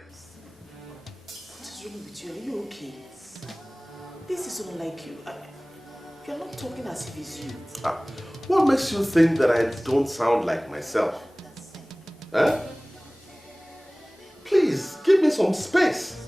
What is wrong with you? Are you okay? This is unlike you. You're not talking as if it's you. What makes you think that I don't sound like myself? Huh? Please, give me some space.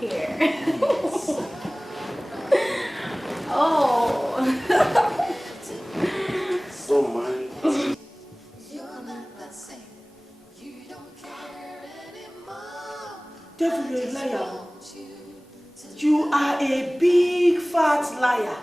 Here. Oh. Don't mind. Devil, you're a liar. You are a big fat liar.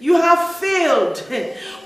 You have failed.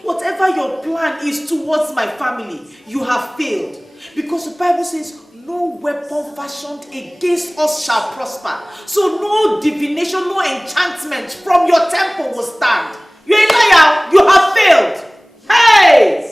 Whatever your plan is towards my family, you have failed. Because the Bible says, no weapon fashioned against us shall prosper. So no divination, no enchantment from your temple will stand. You're a liar. You have failed. Hey!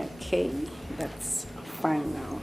Okay, that's fine now.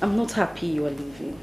I'm not happy you are leaving.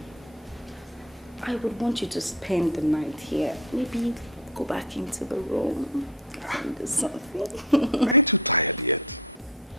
I would want you to spend the night here. Maybe go back into the room and do something. Aren't you tired yet?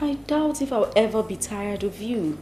I doubt if I'll ever be tired of you.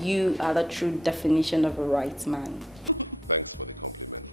You are the true definition of a right man. Thanks for the compliment.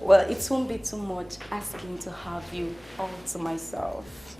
Well, it won't be too much asking to have you all to myself.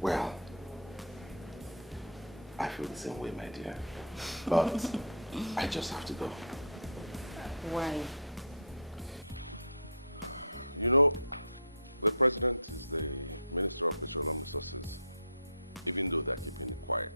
Well, I feel the same way, my dear. But I just have to go. Why? You know, the president is the Minister of Petroleum Resources. Even though they're keeping it quiet,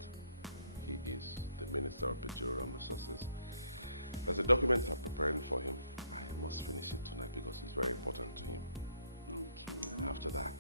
he is the Minister of Petroleum Resources. There's a document I'm preparing for him. I must finish it tonight because it's very important to him. Okay. After that,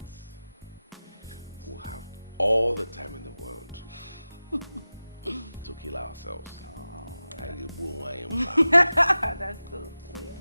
we'll have all the time in the world to kill ourselves. That's so sweet.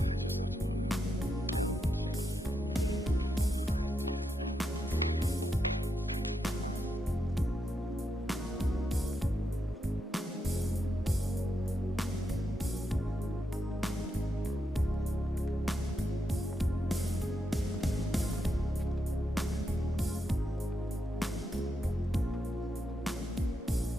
I just have to go now.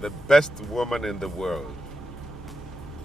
The best woman in the world.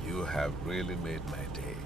You have really made my day.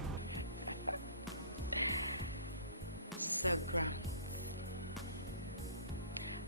Sir Grant,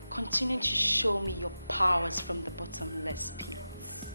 continue to show me your powers from the bottomless pits.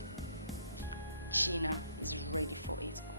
Gina is ready for it all.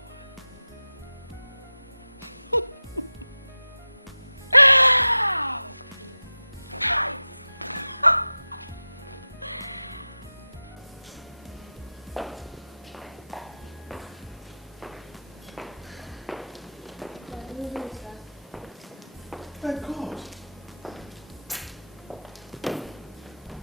My God.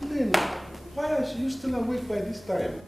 Lynn, why are you still awake by this time?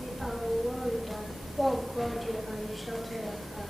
We are worried that Paul called you and you shouted at her.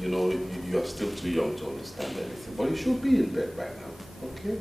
You know, you are still too young to understand anything, but you should be in bed by now, okay?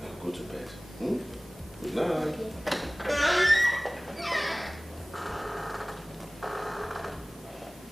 Now go to bed. Good night.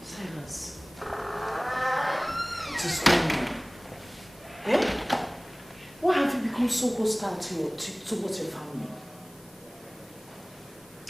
Silas, what is going on? Eh? Why have you become so hostile towards your family?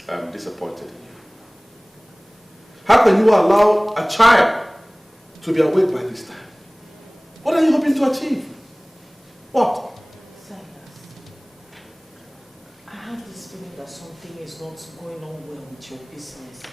I'm disappointed in you. How can you allow a child to be awake by this time? What are you hoping to achieve? What? Silas, I have this feeling that something is not going on well with your business.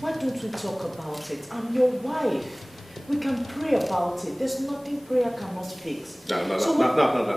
Why don't we talk about it? I'm your wife. We can pray about it. There's nothing prayer cannot fix. No,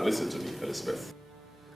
listen to me, Elizabeth.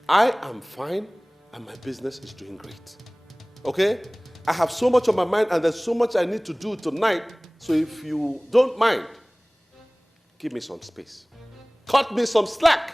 I am fine and my business is doing great. Okay? I have so much on my mind and there's so much I need to do tonight. So if you don't mind, give me some space. Cut me some slack.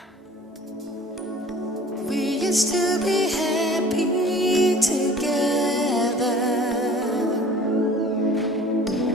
We used to be happy together.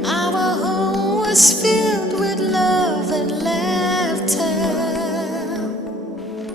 Our home was filled with love and laughter.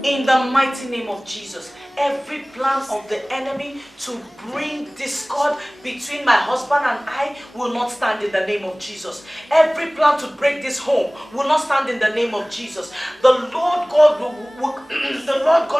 In the mighty name of Jesus, every plan of the enemy to bring discord between my husband and I will not stand in the name of Jesus. Every plan to break this home will not stand in the name of Jesus. The Lord God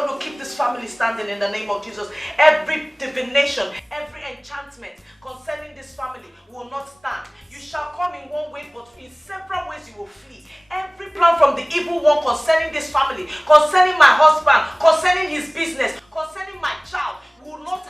will keep this family standing in the name of Jesus. Every divination, every enchantment concerning this family will not stand. You shall come in one way, but in several ways you will flee. Every plan from the evil one concerning this family, concerning my husband, concerning his business, concerning my child will not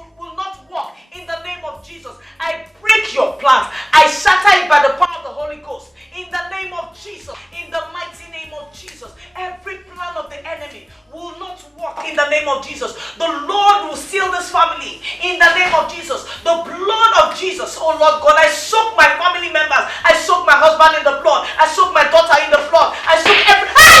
work in the name of Jesus. I break your plans. I shatter it by the power of the Holy Ghost. In the name of Jesus. In the mighty name of Jesus. Every plan of the enemy will not work in the name of Jesus. The Lord will seal this family in the name of Jesus. The blood of Jesus. Oh Lord God, I soak my family members. I soak my husband in the blood. I soak my daughter in the blood. I soak every... Hey!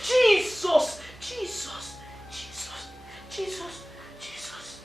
Jesus! Jesus! Jesus! Jesus! Jesus!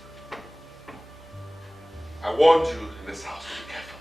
I warned you in this house to be careful.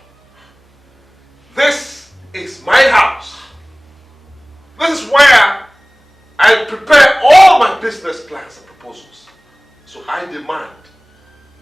This is my house. This is where I prepare all my business plans and proposals. So I demand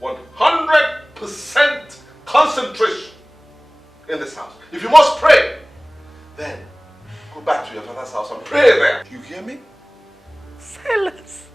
100% concentration in this house. If you must pray, then go back to your father's house and pray there. You hear me? Silas,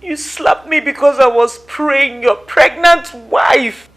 you slapped me because I was praying, your pregnant wife.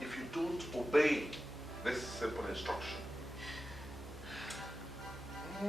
If you don't obey this simple instruction,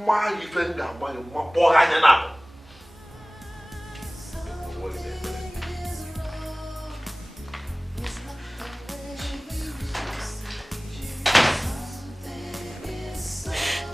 why you think that why you want boy hanging up?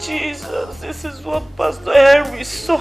Jesus, this is what Pastor Henry saw.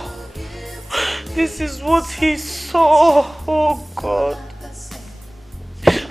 This is what he saw. Oh God.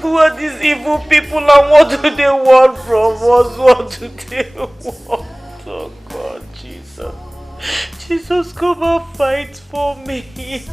Who are these evil people and what do they want from us? What do they want? Oh God, Jesus. Jesus, come and fight for me.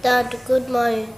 Dad, good morning.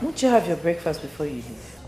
Won't you have your breakfast before you leave?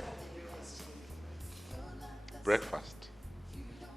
Breakfast?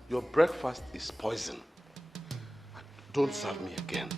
Your breakfast is poison. Don't serve me again.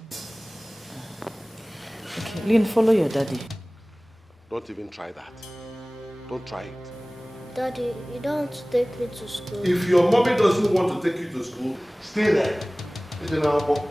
Okay, Lynn, follow your daddy. Don't even try that. Don't try it. Daddy, you don't want to take me to school. If your mommy doesn't want to take you to school, stay there. It's in our book.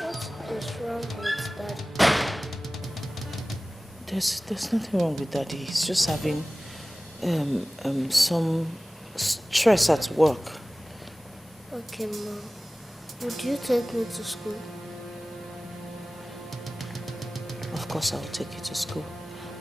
What is wrong with Daddy? There's nothing wrong with Daddy. He's just having some stress at work. Okay, Mom. Would you take me to school? Of course I will take you to school.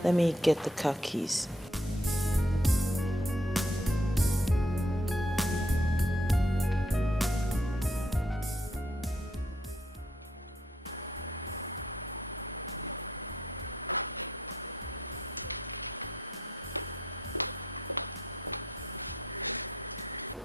Let me get the car keys.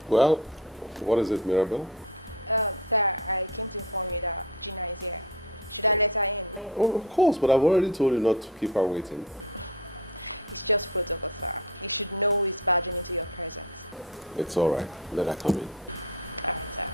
Well, what is it, Mirabelle? Sir, I came to inform you that Gina is here. Should I let her in? Oh, of course, but I've already told you not to keep her waiting. It's just protocol, sir. You should know he's barging into your presence. It's all right. Let her come in. All right, sir.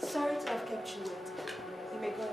Sorry to have kept you waiting. You may go now.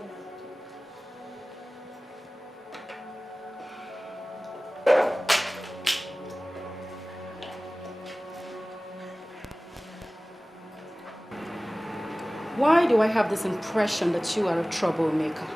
Why do I have this impression that you are a troublemaker?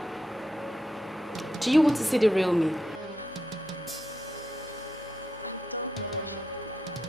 Do you want to see the real me? I don't know what you mean by that.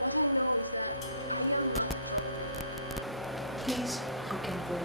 What I know is that I am not a troublemaker. Please, you can go now.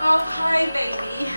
Oh, hi, baby.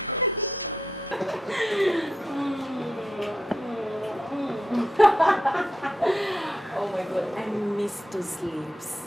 Oh my God, I miss those lips.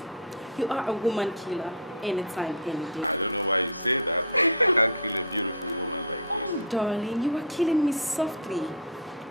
You are a woman killer, anytime, any day. I don't know why you say that, but I can't kill a beautiful woman like you. Oh, darling, you are killing me softly.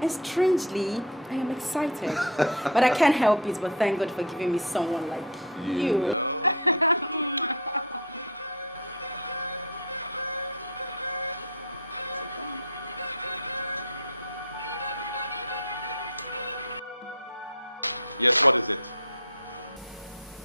And strangely, I am excited. But I can't help it, but thank God for giving me someone like you. know? Yes, what is it?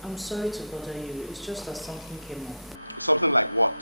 I'm sorry to bother you. It's just that something came up. Something like what?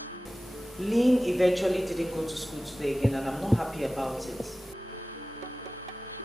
Lynn eventually didn't go to school today again and I'm not happy about it.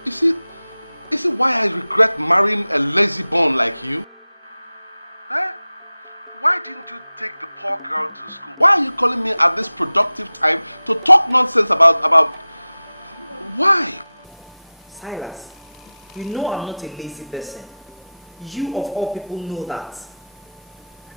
Is it why I regret marrying a lazy bone like you? Huh? Why didn't you take the poor girl to school? Why are you calling me at this productive time to talk nonsense about... Why? Silas, you know I'm not a lazy person. You of all people know that.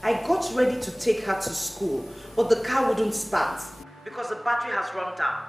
I got ready to take her to school, but the car wouldn't start because the battery has run down.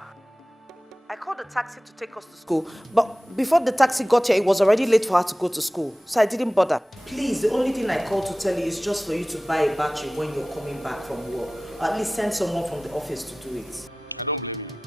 I called a taxi to take us to school, but before the taxi got here, it was already late for her to go to school, so I didn't bother. Please, the only thing I called to tell you is just for you to buy a battery when you're coming back from work. Or at least send someone from the office to do it. I don't blame you.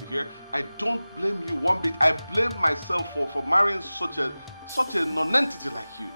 You hear? I don't blame you one bit. I blame myself for marrying such a non-entity like you.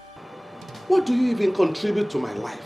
What do you even contribute to my life?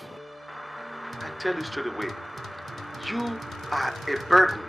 I tell you straight away, you are a burden,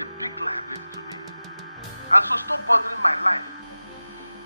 a big liability to me. And so stop bothering my life.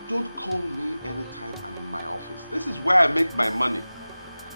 Don't call me anytime I'm in my office. This is where I make my money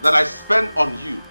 that I spend on you.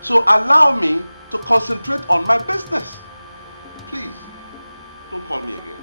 So allow me to concentrate on my business. Please. Don't call me again.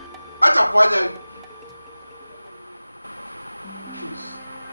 Please,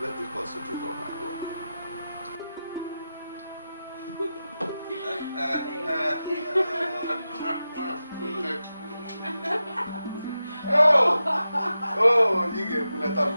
let me concentrate on my work. Oh, you get bulletin.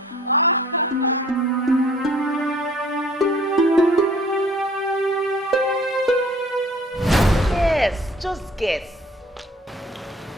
Yes, just guess.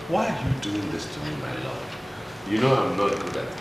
Why are you doing this to me, my love? You know I'm not good at it.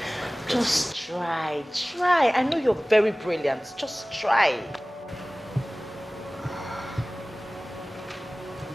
Just try. I know you're very brilliant. Just try.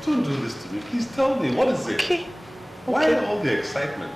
Don't do this to me. Please tell me, what is it? Okay. Why all the excitement?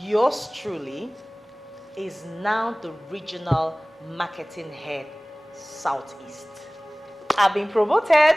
Yours truly is now the regional marketing head, Southeast. I've been promoted.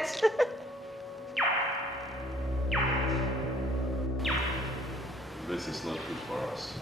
This is not good for us.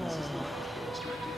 This is not good for us, my dear.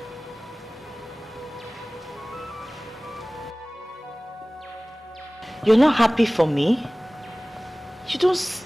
You're not happy for me? You don't...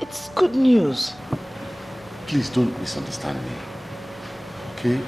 It's good news. Please don't misunderstand me. Okay?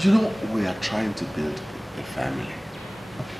You know, we are trying to build a family.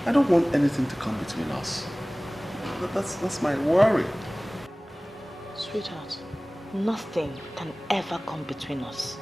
I don't want anything to come between us. That's my worry. Sweetheart, nothing can ever come between us.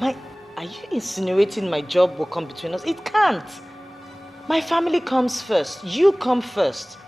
Are you insinuating my job will come between us? It can't. My family comes first. You come first.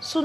So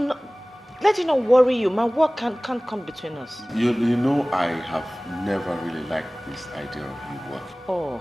let it not worry you. My work can't come between us. You know, I have never really liked this idea of you working. Oh.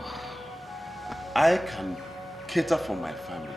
I can cater for my family.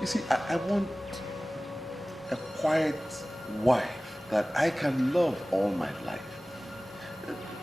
You see, I want a quiet wife that I can love all my life.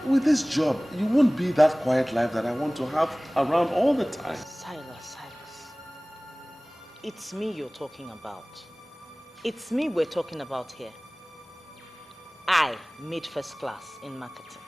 With this job, you won't be that quiet life that I want to have around all the time. Silas. It's me you're talking about. It's me we're talking about here. I made first class in marketing.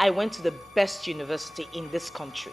I went to the best university in this country.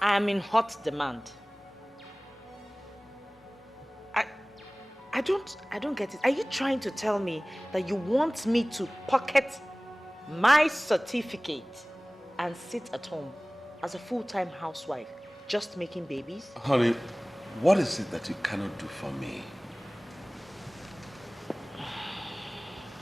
I am in hot demand. I don't get it. Are you trying to tell me that you want me to pocket my certificate and sit at home as a full-time housewife just making babies? Honey, what is it that you cannot do for me?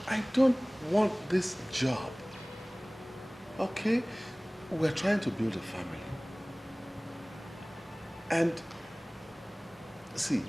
I don't want this job. Okay? We're trying to build a family. And see,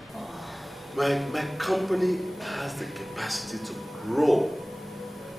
my company has the capacity to grow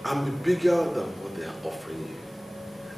and be bigger than what they are offering you.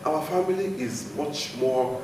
Our family is much more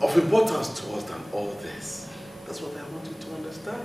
of importance to us than all this. That's what I want you to understand.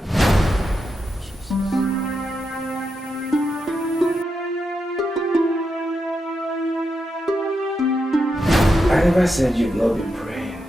I never said you've not been praying,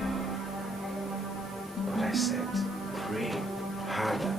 but I said pray harder.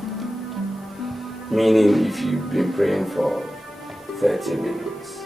Meaning if you've been praying for 30 minutes,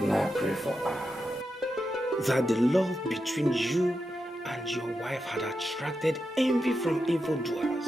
now pray for hours. That the love between you and your wife had attracted envy from evildoers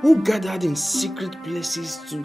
who gathered in secret places to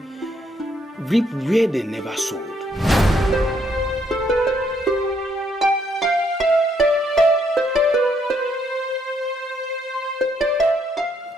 reap where they never sowed.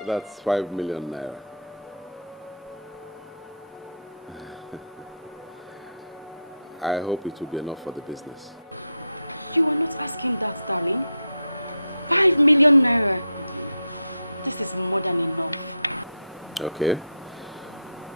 That's 5 million naira. I hope it will be enough for the business. You are not asking that, darling. 5 million naira. This is more than enough. Okay.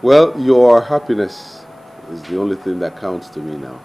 Well, your happiness is the only thing that counts to me now.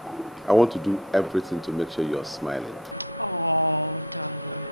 I want to do everything to make sure you're smiling. Oh, darling.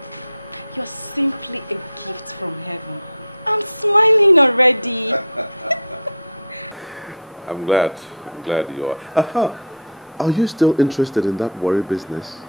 You're simply a gift from heaven. I'm smiling already. I'm glad you are. Are you still interested in that worry business?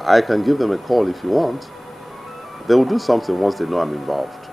I can give them a call if you want. They will do something once they know I'm involved.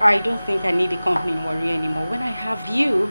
I don't think I need a company in worry anymore. When I have you,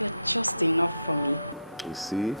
you're just enough for me. You see?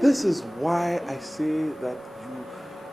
This is why I say that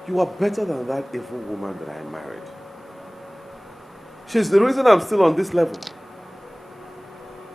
you are better than that evil woman that I married. She's the reason I'm still on this level.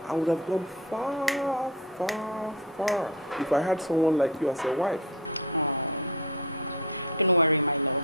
I would have gone far, far, far if I had someone like you as a wife. Oh, don't worry, my love.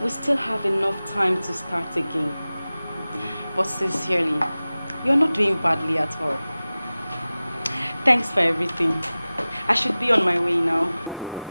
We still have enough time to start again. But sincerely, you're not doing badly at all. Thanks for everything. I should be on my way now.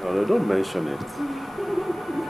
No, don't mention it.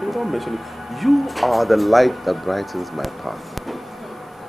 You don't mention it. You are the light that brightens my path.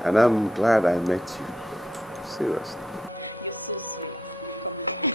And I'm glad I met you. Seriously. You're so sweet. Come here.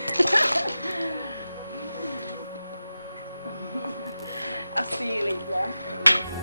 I'll see you later.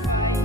Bye.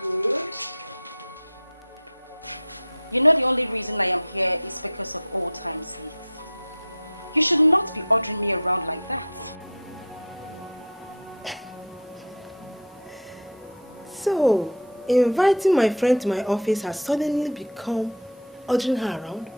Good. You know the only reason I am here is because of old time's sake. You should not be ordering me around like that. So, inviting my friend to my office has suddenly become ordering her around?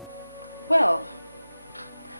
Well,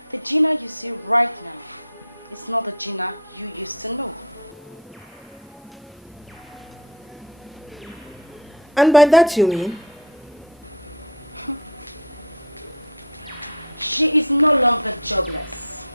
the Gina you see right now is not the Gina you used to know. And by that you mean? She is no longer jobless.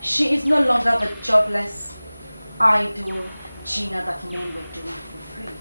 She is no longer the jobless, idle Gina that men were doing for free.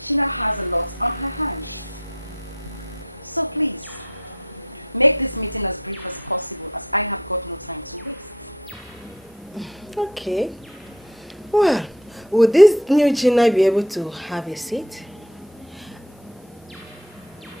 She now has a lot on her hands. So please, make this meeting as brief as possible, as I have got no time to waste. Okay. Well, would this new Gina be able to have a seat?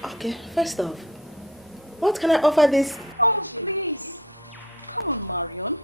Okay, first off, what can I offer this? Oh, please. Come on, Marion.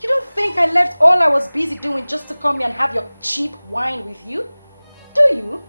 You don't think I left all I was busy doing just to come here and have your cheap wine with you? Do you?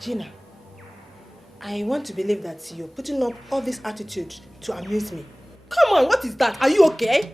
Gina, I want to believe that you're putting up all this attitude to amuse me. Come on, what is that? Are you okay?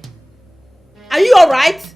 Are you alright?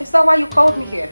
Is that why you called me here?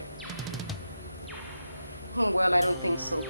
Well, I don't think so.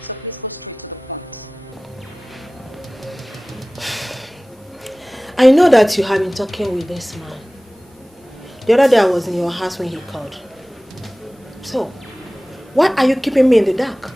So please go straight to the point. I know that you have been talking with this man. The other day I was in your house when he called. So, why are you keeping me in the dark?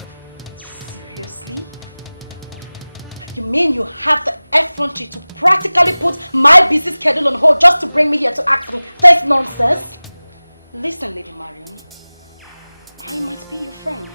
Seriously? You mean you have the effrontery to practically put my busy schedule on hold just to bring me here to ask me this nonsense? Listen, Lady Marion. I might be your friend,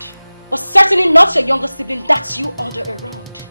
but certainly not your younger sibling that you order around.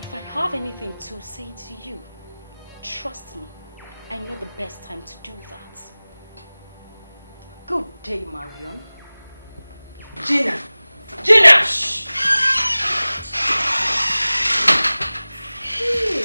If I have anything to say to you, trust me, I know the best time to do that. Good day, Marion. Gina! Gina! Shh! Hey!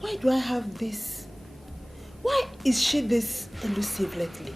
Why do I have this? Why is she this elusive lately?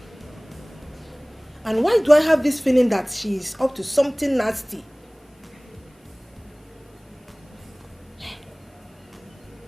And why do I have this feeling that she is up to something nasty?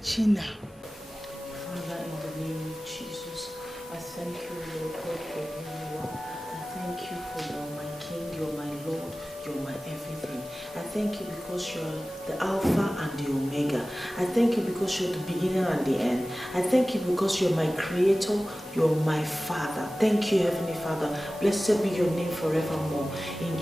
Gina. Father, in the name of Jesus, I thank you, Lord God, for who you are. I thank you for you're my King, you're my Lord, you're my everything. I thank you because you're the Alpha and the Omega. I thank you because you're the beginning and the end. I thank you because you're my Creator, you're my Father. Thank you, Heavenly Father. Blessed be your name forevermore. In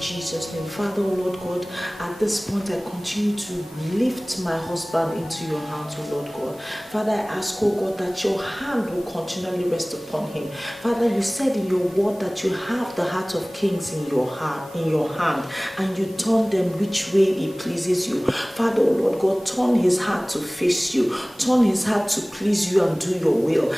Jesus' name. Father, oh Lord God, at this point I continue to lift my husband into your hands, oh Lord God. Father, I ask, oh God, that your hand will continually rest upon him. Father, you said in your word that you have the heart of kings in your heart, in your hand, and you turn them which way it pleases you. Father, oh Lord God, turn his heart to face you. Turn his heart to please you and do your will.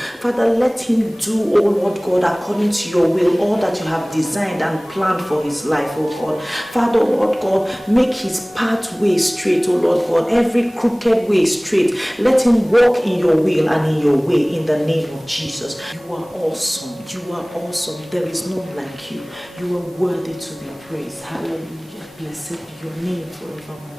Father, let him do, oh Lord God, according to your will, all that you have designed and planned for his life, oh God. Father, oh Lord God, make his pathway straight, oh Lord God, every crooked way straight. Let him walk in your will and in your way, in the name of Jesus. You are awesome. You are awesome. There is none like you. You are worthy to be praised. Hallelujah. Blessed be your name forevermore.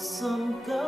awesome God,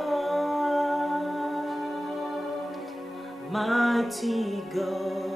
mighty God,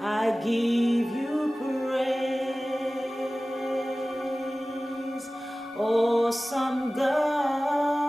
I give you praise. Awesome God,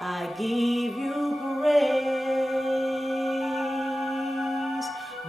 I give you praise.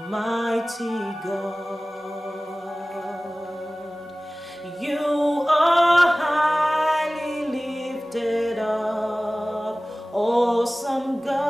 Mighty God, you are highly lifted up. Awesome God,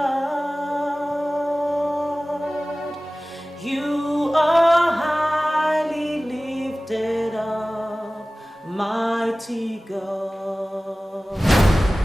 you are highly lifted up. Mighty God.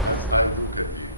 As I look at you,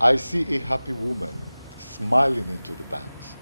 I see a happy woman smiling into the banks.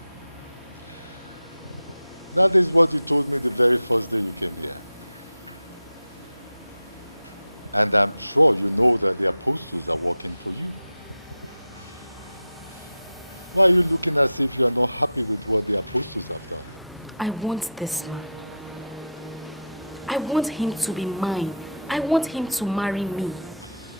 That is what you told me the very first day you came here. And I'm sure you know that the apostles are working for you. Why are you looking as if you are not happy with what the apostles have done? I want this man. I want him to be mine. I want him to marry me.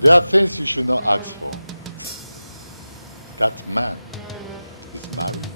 There are things you should not ask for. That man is married.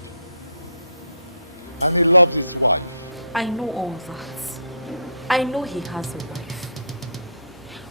And he loves his wife. I know all that. I know he has a wife.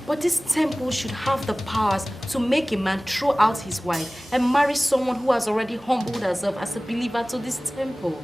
But this temple should have the powers to make a man throw out his wife and marry someone who has already humbled herself as a believer to this temple.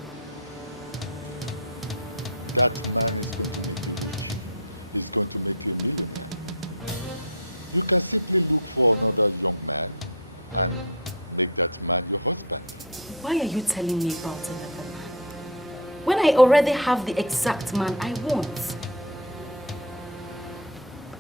That man is going to make you rich. He's going to make you a millionaire. You can simply look for another young man and make that man your husband. Why are you telling me about another man? When I already have the exact man I want.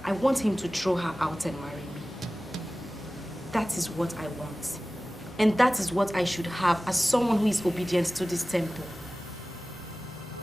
I want him to throw her out and marry me. That is what I want. And that is what I should have as someone who is obedient to this temple.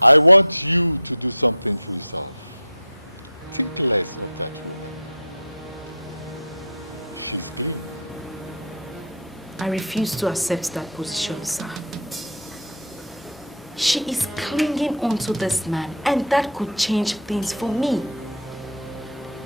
I want you to do something for yourself. Think less of that woman. She's clean. I refuse to accept that position, sir. She is clinging onto this man, and that could change things for me.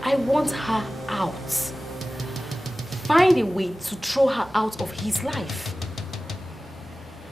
I want her out. Find a way to throw her out of his life.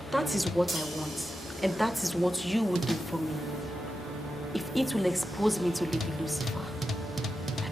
That is what I want, and that is what you will do for me. If it will expose me to Lady Lucifer,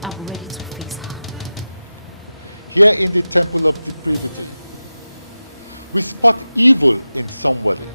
I'm ready to face her. Here in the temple of depravity, we spot evil in somebody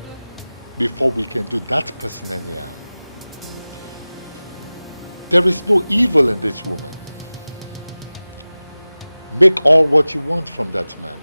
before we can do that person any harm. There is no evil in this woman. Make all what you want from that man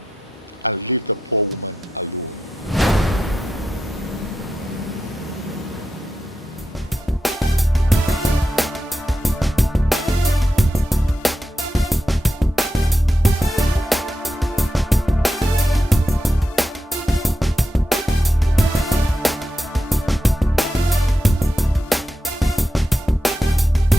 and leave the poor woman alone.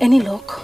Any luck?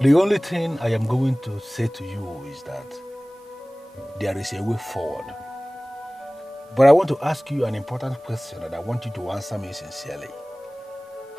The only thing I am going to say to you is that there is a way forward. But I want to ask you an important question and I want you to answer me sincerely.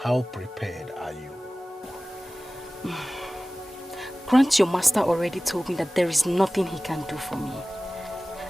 How prepared are you? Grant, your master already told me that there is nothing he can do for me.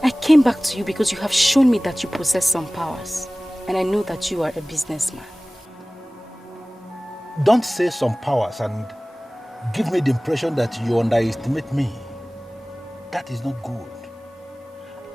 I came back to you because you have shown me that you possess some powers. And I know that you are a businessman. Don't say some powers and give me the impression that you underestimate me. That is not good.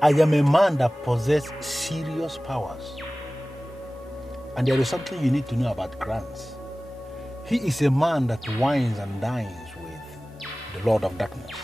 I am a man that possesses serious powers. And there is something you need to know about Grants. He is a man that wines and dines with the Lord of Darkness.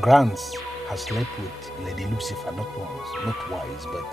Grants has slept with Lady Lucifer not once, not twice, but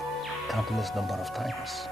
countless number of times.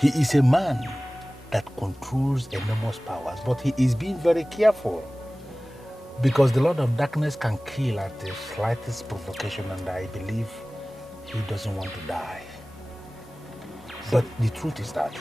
He is a man that controls enormous powers, but he is being very careful Because the Lord of Darkness can kill at the slightest provocation, and I believe he doesn't want to die. But the truth is that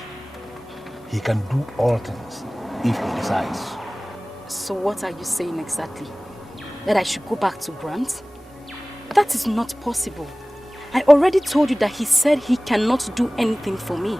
he can do all things if he decides. So what are you saying exactly? That I should go back to Grant? That is not possible. I already told you that he said he cannot do anything for me.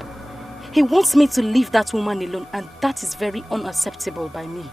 He wants me to leave that woman alone, and that is very unacceptable by me.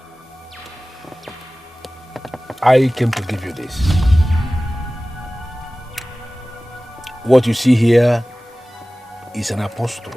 I came to give you this. What you see here is an apostle.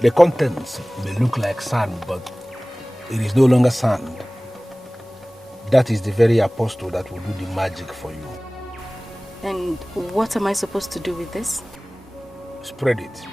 The contents may look like sand, but it is no longer sand. That is the very apostle that will do the magic for you. And what am I supposed to do with this? Spread it.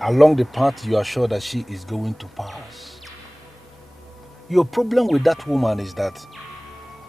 Along the path you are sure that she is going to pass. Your problem with that woman is that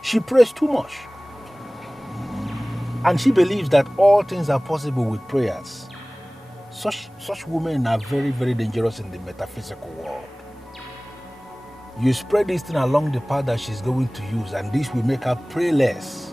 she prays too much. And she believes that all things are possible with prayers. Such women are very, very dangerous in the metaphysical world. You spread this thing along the path that she's going to use, and this will make her pray less.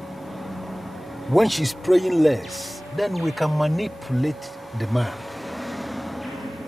When she's praying less, then we can manipulate the man.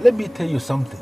Let me tell you something.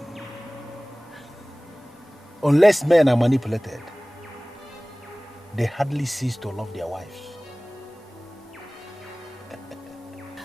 Unless men are manipulated, they hardly cease to love their wives.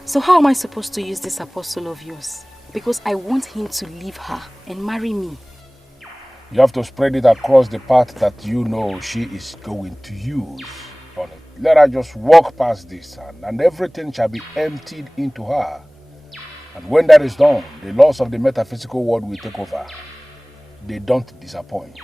So how am I supposed to use this apostle of yours? Because I want him to leave her and marry me. You have to spread it across the path that you know she is going to use. Onny. Let her just walk past this, and everything shall be emptied into her. And when that is done, the laws of the metaphysical world will take over. They don't disappoint.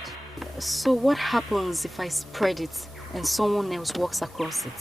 So what happens if I spread it and someone else walks across it?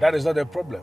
That is not a problem.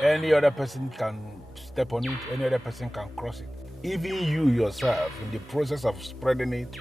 Any other person can step on it, any other person can cross it. Even you yourself, in the process of spreading it,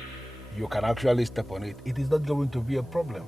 you can actually step on it. It is not going to be a problem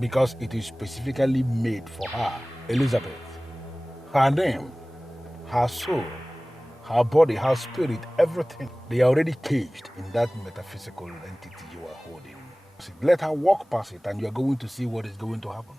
because it is specifically made for her, Elizabeth. Her name, her soul, her body, her spirit, everything. They are already caged in that metaphysical entity you are holding. So let her walk past it and you are going to see what is going to happen.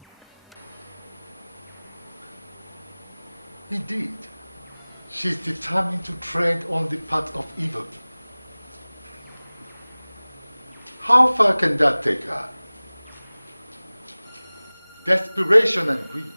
Indeed, she's determined to tread on the path of evil. How far can that take her? Desperation and greed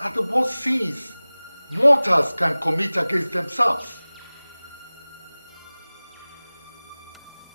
are the worst sins mortals can commit against themselves.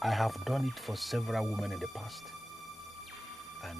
I have done it for several women in the past, and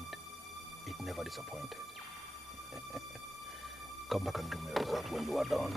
it never disappointed. Come back and give me a result when you are done.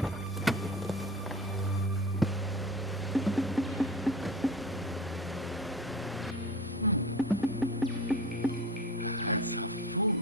Her hands are full,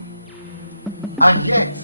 and yet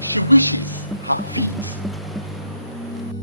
she wishes her feet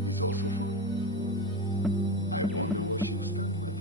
is also full. I wonder what she'll stand with.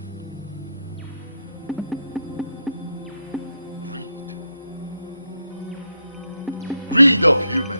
Greed of human.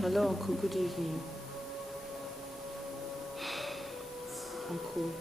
Hello, Uncle. Good evening. Uncle,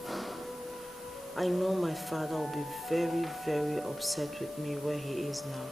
I know my father will be very, very upset with me where he is now.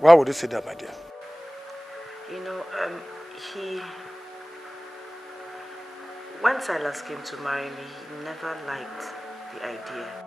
Why would you say that, my dear? You know, when Silas came to marry me, he never liked the idea.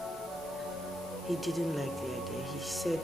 He didn't like the idea. He said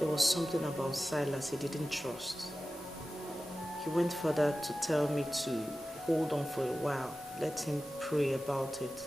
there was something about Silas he didn't trust. He went further to tell me to hold on for a while, let him pray about it.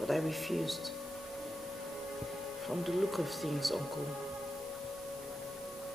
But I refused. From the look of things, Uncle,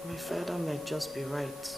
my father might just be right,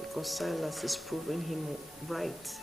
because Silas is proving him right.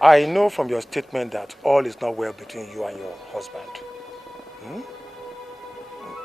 I know from your statement that all is not well between you and your husband.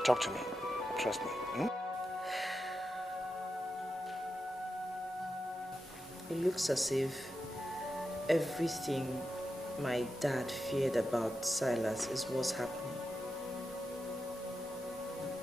Talk to me. Trust me. It looks as if everything my dad feared about Silas is what's happening.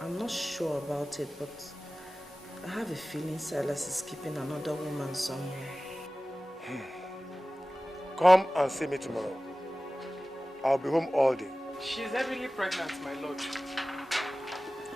I'm not sure about it, but I have a feeling Silas is keeping another woman somewhere. Come and see me tomorrow. I'll be home all day. She's heavily pregnant, my lord.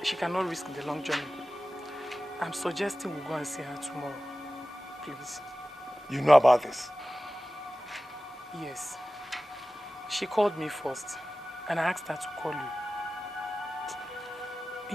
She cannot risk the long journey. I'm suggesting we go and see her tomorrow. Please. You know about this? Yes. She called me first, and I asked her to call you.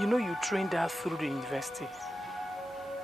You know you trained her through the university.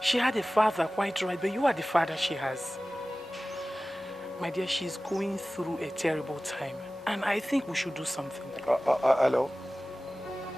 She had a father, quite right, but you are the father she has. My dear, she's going through a terrible time, and I think we should do something. Hello?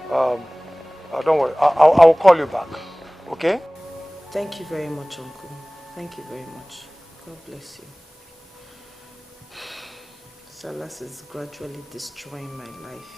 Don't worry, I'll call you back, okay? Thank you very much, Uncle. Thank you very much. God bless you. Silas is gradually destroying my life.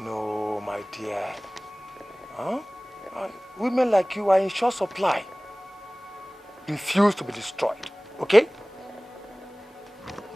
No, my dear. Huh? Women like you are in short supply. Refuse to be destroyed, okay?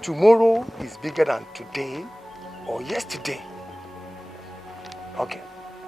Tomorrow is bigger than today or yesterday. Okay.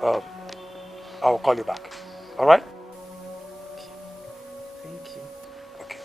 I will call you back. All right? Thank you. Okay.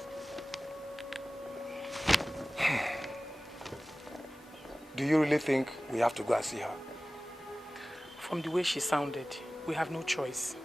Do you really think we have to go and see her? From the way she sounded, we have no choice.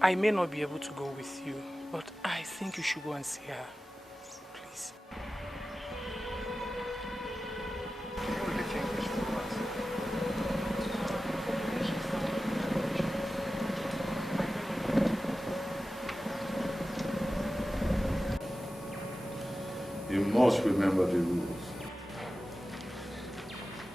I may not be able to go with you, but I think you should go and see her. Please. You must remember the rules.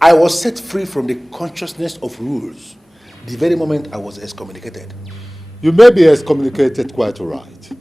I was set free from the consciousness of rules the very moment I was excommunicated. You may be excommunicated quite all right,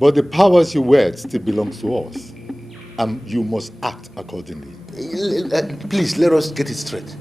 but the powers you wield still belongs to us, and you must act accordingly. Please, let us get it straight.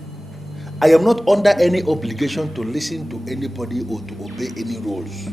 I am not under any obligation to listen to anybody or to obey any rules.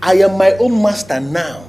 I am my own master now.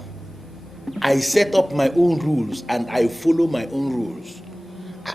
I set up my own rules and I follow my own rules.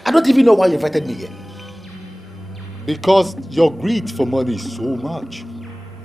I don't even know why you invited me here. Because your greed for money is so much.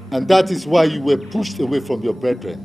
And that is why you were pushed away from your brethren.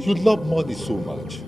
You love money so much.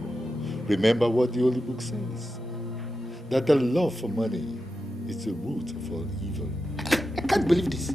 Remember what the Holy Book says. That the love for money is the root of all evil. I can't believe this.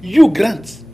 You, Grant.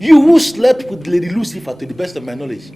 You who slept with Lady Lucifer to the best of my knowledge.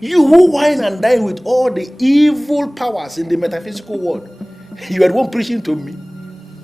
You who wine and dine with all the evil powers in the metaphysical world. You are the one preaching to me,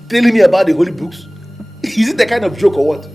telling me about the holy books. Is it the kind of joke or what?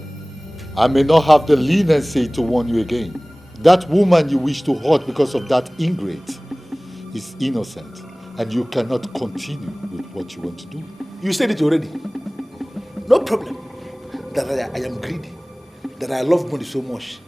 I may not have the leniency to warn you again. That woman you wish to hurt because of that ingrate is innocent, and you cannot continue with what you want to do. You said it already. No problem. That I am greedy. That I love money so much.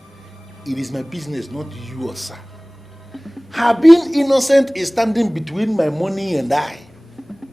It is my business, not yours, sir. Her being innocent is standing between my money and I.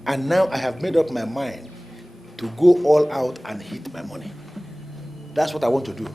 And now I have made up my mind to go all out and hit my money. That's what I want to do.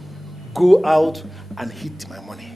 Go out and hit my money.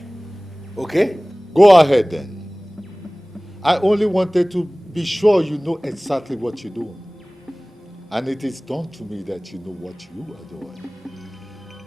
Okay? Go ahead then. I only wanted to be sure you know exactly what you're doing. And it is done to me that you know what you are doing.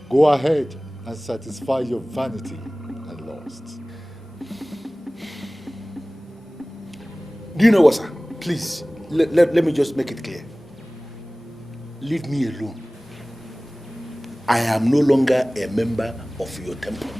Go ahead and satisfy your vanity and lust. Do you know what, sir? Please, let me just make it clear. Leave me alone. I am no longer a member of your temple.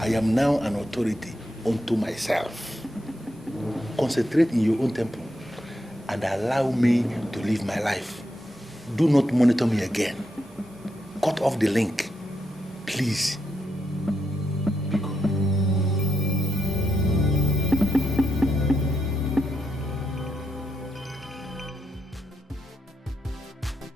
I am now an authority unto myself. Concentrate in your own temple and allow me to live my life. Do not monitor me again. Cut off the link, please.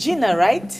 Gina, right?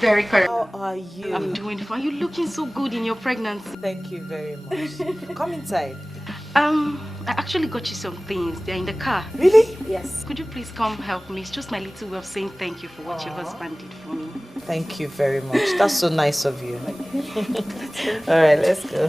Very correct. How are you? I'm doing fine. You're looking so good in your pregnancy. Thank you very much. Come inside. I actually got you some things. They're in the car. Really? Yes. Could you please come help me? It's just my little way of saying thank you for what your husband did for me. Thank you very much. That's so nice of you. All right, let's go.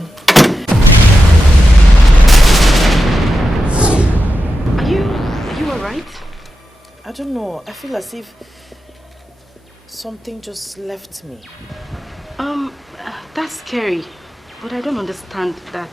Are you alright? I don't know. I feel as if something just left me. That's scary. But I don't understand that.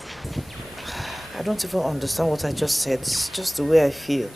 I don't even understand what I just said. It's just the way I feel.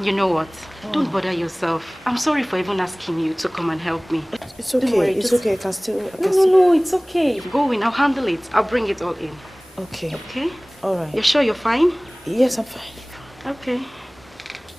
You know what? Don't bother yourself. I'm sorry for even asking you to come and help me. It's okay. Worry, it's okay. I can still... No, it's okay. Go in. I'll handle it. I'll bring it all in. Okay. Okay? All right. You're sure you're fine? Yes, I'm fine. Okay.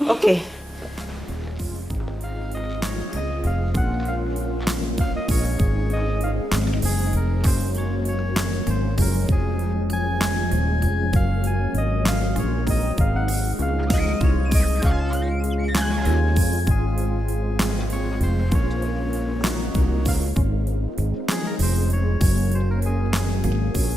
Okay.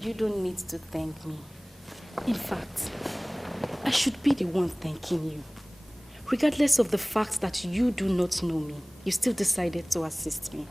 You don't need to thank me. In fact, I should be the one thanking you. Regardless of the fact that you do not know me, you still decided to assist me.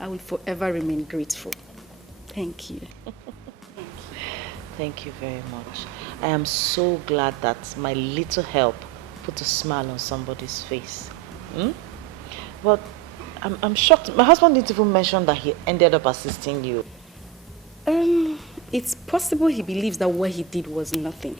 I will forever remain grateful. Thank you. It's possible he believes that what he did was nothing.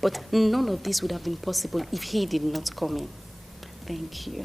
But none of this would have been possible if he did not come in. Thank you.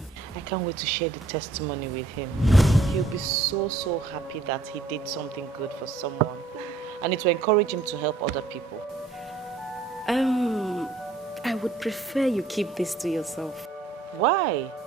I would prefer you keep this to yourself.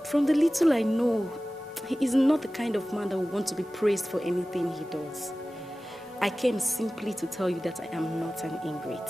From the little I know, he is not the kind of man that would want to be praised for anything he does. I came simply to tell you that I am not an ingrate.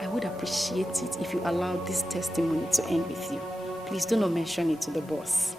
I would appreciate it if you allowed this testimony to end with you. Please do not mention it to the boss.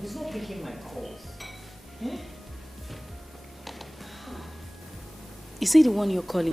He's not picking my calls. Eh? Is he the one you're calling?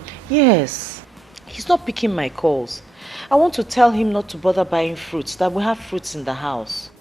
He's not picking my calls. I want to tell him not to bother buying fruits, that we have fruits in the house.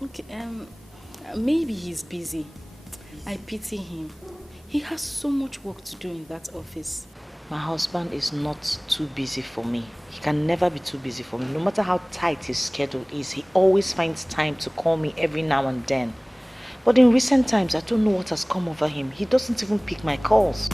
Okay, maybe he's busy. I pity him. He has so much work to do in that office. My husband is not too busy for me. He can never be too busy for me. No matter how tight his schedule is, he always finds time to call me every now and then. But in recent times, I don't know what has come over him. He doesn't even pick my calls.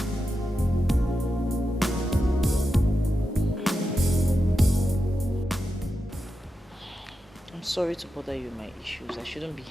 I'm sorry to bother you with my issues. I shouldn't be...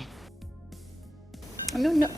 No. I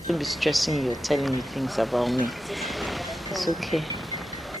shouldn't be stressing you or telling you things about me. It's okay.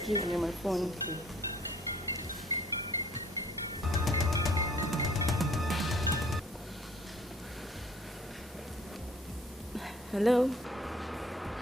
Give me my phone. Hello?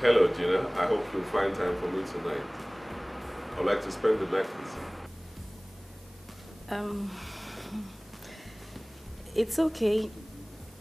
Hello, Gina. I hope you'll find time for me tonight. I'd like to spend the night with you. It's okay.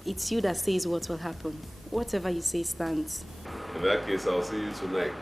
It's you that says what will happen. Whatever you say stands. In that case, I'll see you tonight.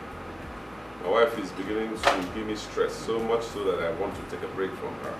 My wife is beginning to give me stress, so much so that I want to take a break from her.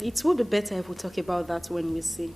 It would be better if we talk about that when we see.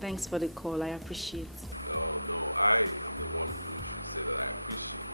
Thanks for the call. I appreciate. No, I am the one who should say that I appreciate.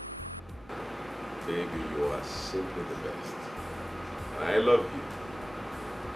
Baby, you are simply the best. I love you.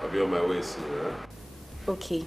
I'll be on my way soon, huh? Okay.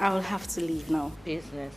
I will have to leave now. Business.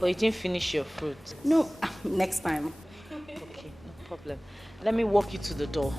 But you didn't finish your fruit. No, next time. Okay, no problem. Let me walk you to the door.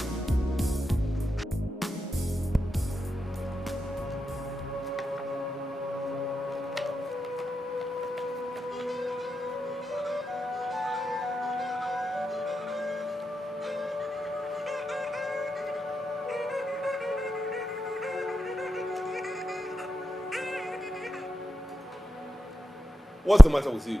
What's the matter with you?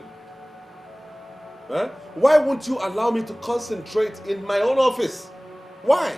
Huh? Why won't you allow me to concentrate in my own office? Why?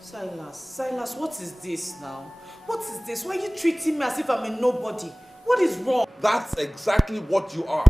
Silas, what is this now? What is this? Why are you treating me as if I'm a nobody? What is wrong? That's exactly what you are.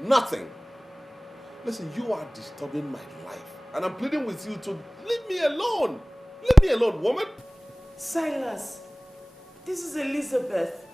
Nothing. Listen, you are disturbing my life. And I'm pleading with you to leave me alone. Leave me alone, woman. Silas, this is Elizabeth.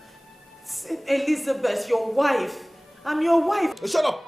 Elizabeth, your wife. I'm your wife. Shut up.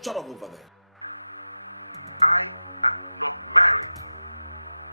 Shut up over there. I am not married.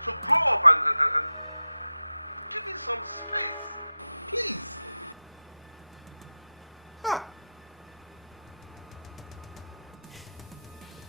So grow up and give me some space. Please.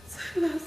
Silas.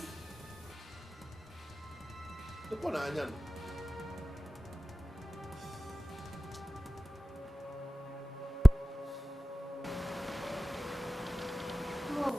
Mom,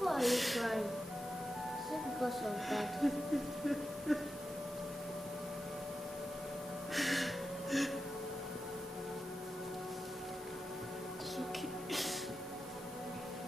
why are you crying? Is it because of that? It's okay.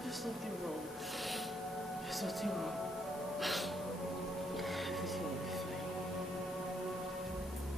There's nothing wrong. There's nothing wrong. Everything will be fine.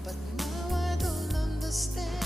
But now I don't understand.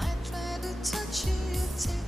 I try to touch you, you take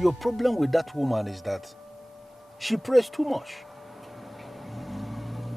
Your problem with that woman is that she prays too much.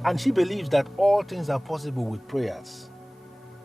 And she believes that all things are possible with prayers.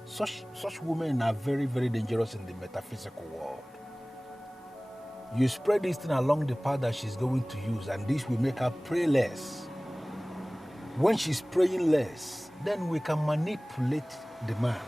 Such women are very, very dangerous in the metaphysical world. You spread this thing along the path that she's going to use, and this will make her pray less. When she's praying less, then we can manipulate the man.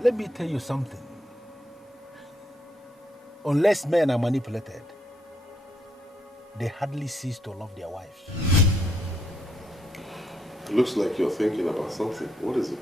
Let me tell you something. Unless men are manipulated, they hardly cease to love their wives. It looks like you're thinking about something. What is it?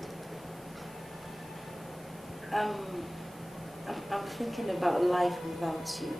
I'm thinking about life without you.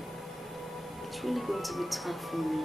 It's really going to be tough for me.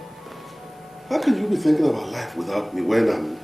How can you be thinking about life without me when I'm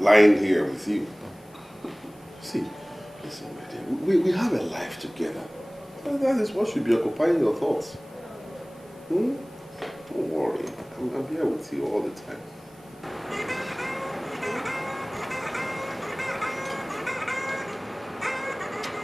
lying here with you? See, listen, my dear, we have a life together. That is what should be occupying your thoughts. Don't worry. I'm here with you all the time.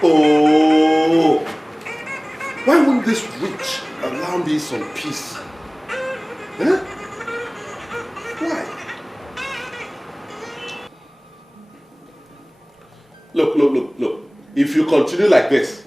Oh! Why wouldn't this witch allow me some peace? Huh? Why? Look. If you continue like this,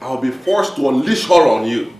I'll be forced to unleash her on you.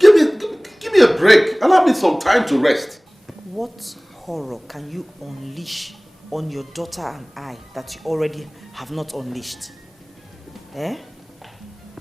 Give me a break. Allow me some time to rest. What horror can you unleash on your daughter and I that you already have not unleashed? Eh?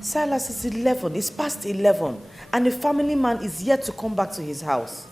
Silas is 11. It's past 11. And the family man is yet to come back to his house.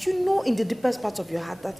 You know in the deepest part of your heart that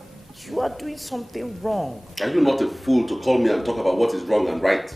you are doing something wrong. Are you not a fool to call me and talk about what is wrong and right?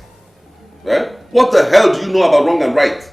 Eh? What the hell do you know about wrong and right?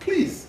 Please,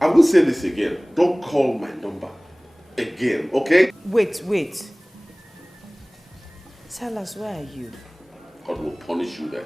I will say this again. Don't call my number again, okay? Wait. Silas, where are you? God will punish you then.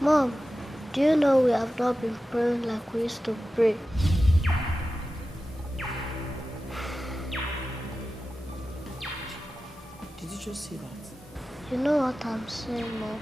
Mom, do you know we have not been praying like we used to pray? Did you just see that? You know what I'm saying, Mom?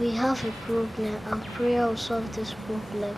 We have a problem and prayer will solve this problem.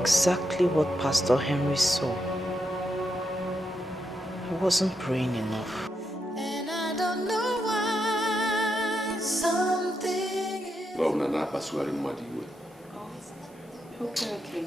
Exactly what Pastor Henry saw. He wasn't praying enough. And I don't know why something. Love Nana Pasuari Madiwe. Okay.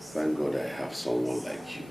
Thank God I have someone like you.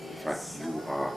In fact, you are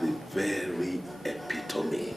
the very epitome,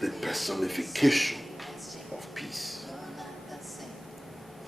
the personification of peace.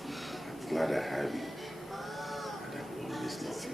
I'm glad I have you, and I will always love you.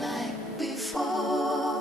Like before,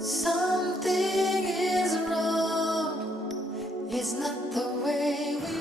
something is wrong. It's not the way we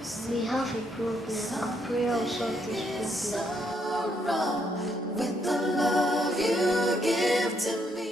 used to. We have a problem and prayer will solve this problem. Wrong with the love you give to me.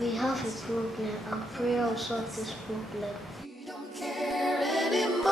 We have a problem and prayer will solve this problem. You don't care anymore.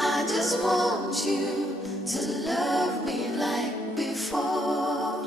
I just want you to love me like before.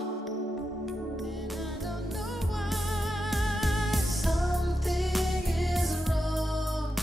And I don't know why something is wrong.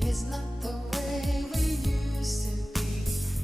It's not the way we used to be.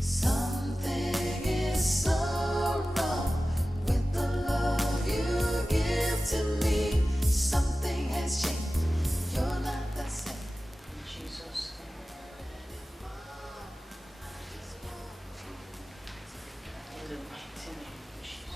Something is so wrong with the love you give to me. Something has changed. You're not the same. Jesus. In the mighty name of Jesus.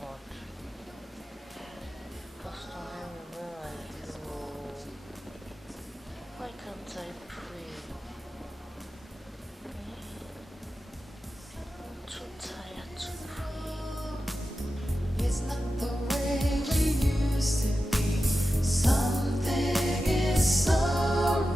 Lord, Pastor Henry, where are you? Why can't I pray? I'm too tired to pray. It's not the way we used to be. Something is so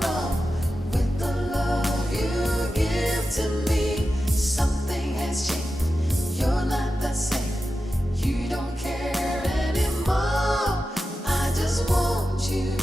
wrong with the love you give to me. Something has changed. You're not the same. You don't care anymore. I just want you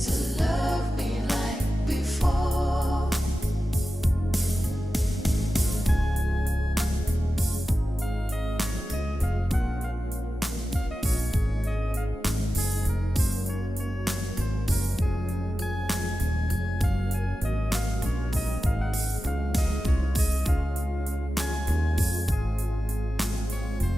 to love me like before.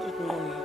Good morning.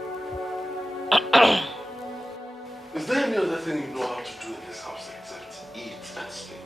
Is there any other thing you know how to do in this house except eat and sleep?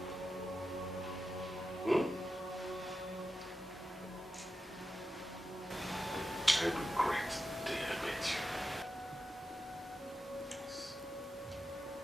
I regret the day I met you.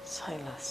Silas,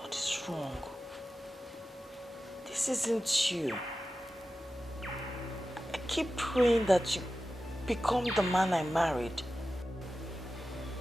what is wrong? This isn't you. I keep praying that you become the man I married.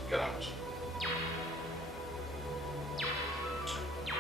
Get out.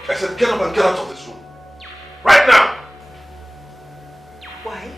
I said get up and get out of this room. Right now! Why?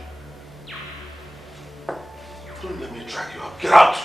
Don't let me drag you out. Get out!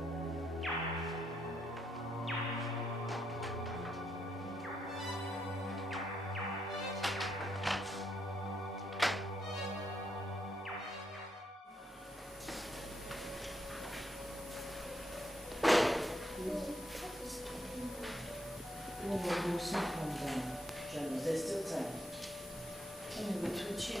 Aren't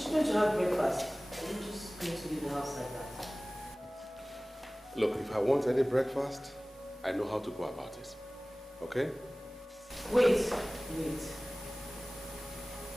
you going to have breakfast? Are you just going to leave the house like that? Look, if I want any breakfast, I know how to go about it. Okay? Wait.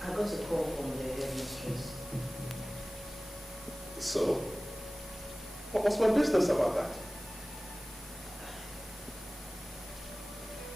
I got a call from the headmistress. So? What's my business about that?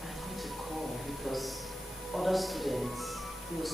I need to call because other students who are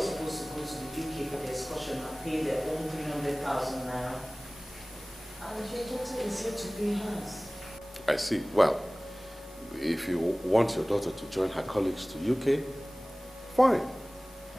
supposed to go to the UK for the excursion and pay their own 300,000 naira. And your daughter is here to pay hers. I see. Well, if you want your daughter to join her colleagues to UK, fine.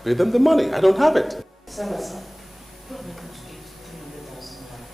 Pay them the money. I don't have it. Sarah, what am I going to pay 300,000 naira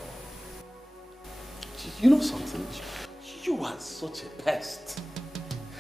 for? You know something? You are such a pest.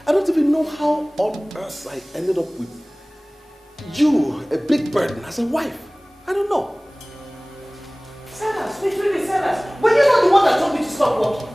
I don't even know how on earth I ended up with you, a big burden, as a wife. I don't know. Silas, wait, Silas. Were you not the one that told me to stop working?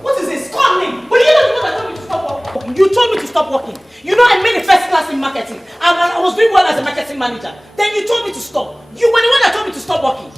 What is this? Call me! Were you not the one that told me to stop working? You told me to stop working. You know I made a first class in marketing. I was doing well as a marketing manager. Then you told me to stop. You were the one that told me to stop working.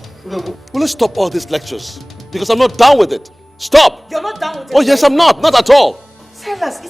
Will you stop all these lectures? Because I'm not down with it. Stop! You're not down with it? Oh yes, I'm not. Not at all. Silas,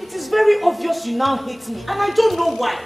it is very obvious you now hate me. And I don't know why.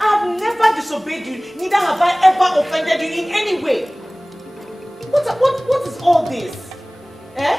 I have never disobeyed you. Neither have I ever offended you in any way. What is all this? Eh?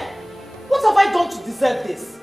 What have I done to deserve this?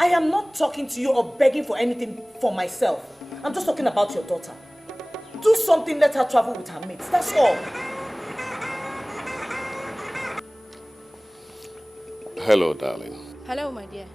I am not talking to you or begging for anything for myself. I'm just talking about your daughter. Do something, let her travel with her mates. That's all. Hello, darling. Hello, my dear.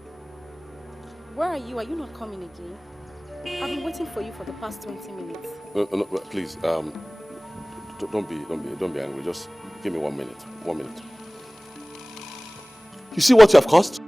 Where are you? Are you not coming again? I've been waiting for you for the past 20 minutes. No, please, don't be angry. Just give me 1 minute. 1 minute. You see what you have caused?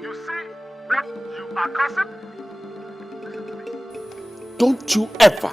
You see what you are causing? Don't you ever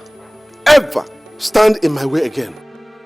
stand in my way again.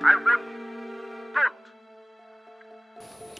I will.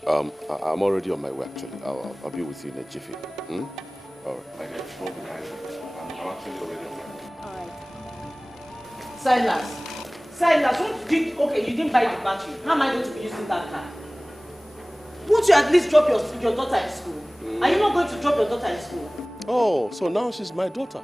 Don't. I'm already on my way, actually. I'll be with you in a jiffy. All right. My dear, don't be angry. I'm actually already on my way. Silas, okay, you didn't buy the battery. How am I going to be using that car? Won't you at least drop your daughter in school? Are you not going to drop your daughter in school? Oh, so now she's my daughter.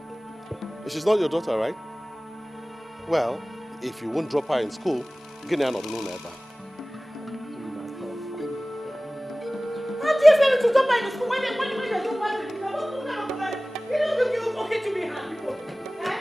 She's not your daughter, right? Well, if you won't drop her in school, get her not known ever. How do you expect me to drop her in school when you're doing battery? You don't think you're okay to be hand before? Eh?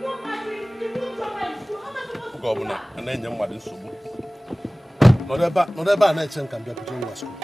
No battery, you won't drop her in school. How am I supposed to do that? And then you're mad in school. Not ever, I can be a putting in school.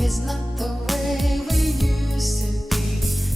It's not the way we used to be.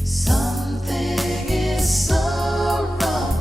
Something is so wrong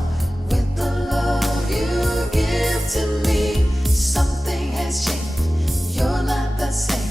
with the love you give to me. Something has changed. You're not the same.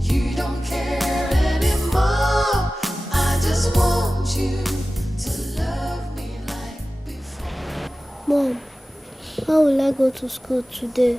You don't care anymore. I just want you to love me like before. Mom, how will I go to school today?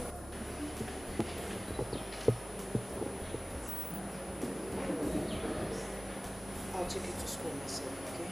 I'll take you to school myself, okay?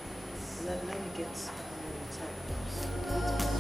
Let me get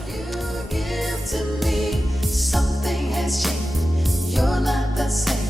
You give to me. Something has changed. You're not the same.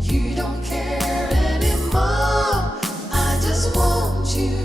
You don't care anymore. I just want you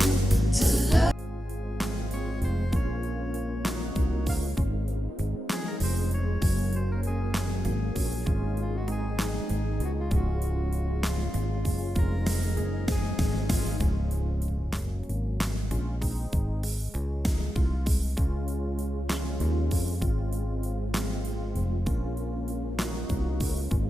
to love.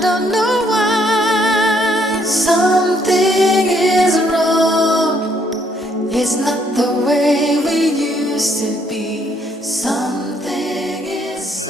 don't know why. Something is wrong. It's not the way we used to be. Something is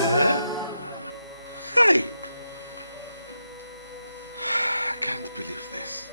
Hey! I can't believe this.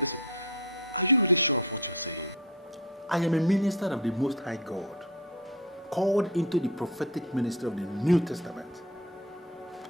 Listen, are you really sure of what you're saying? I am a minister of the Most High God, called into the prophetic ministry of the New Testament.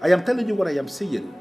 I am telling you what I am saying.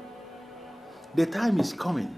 The time is coming,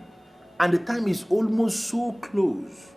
and the time is almost so close,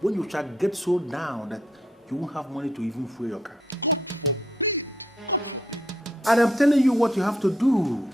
when you shall get so down that you won't have money to even fuel your car. God forbid! God forbid! And I'm telling you what you have to do.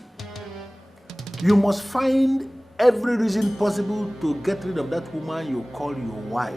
You must find every reason possible to get rid of that woman you call your wife.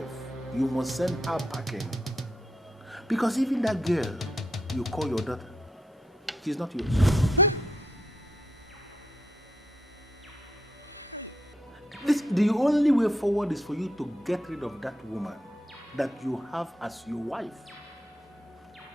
You must send her packing. Because even that girl you call your daughter, she's not yours. The only way forward is for you to get rid of that woman that you have as your wife.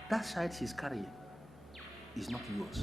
That child she's carrying is not yours.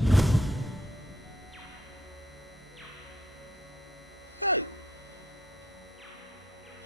Hey!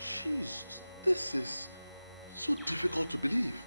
Jesus, this is so difficult to believe.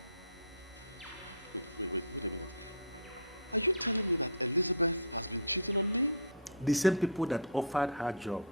Wait a minute. Are you telling me that Elizabeth has been cheating on me? The same people that offered her job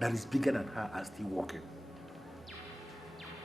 that is bigger than her are still working.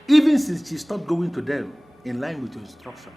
Even since she stopped going to them in line with your instruction,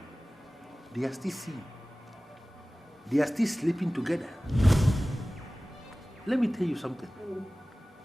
they are still seeing. They are still sleeping together. Let me tell you something.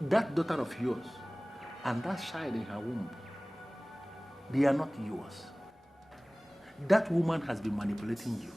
That daughter of yours and that child in her womb, they are not yours. That woman has been manipulating you.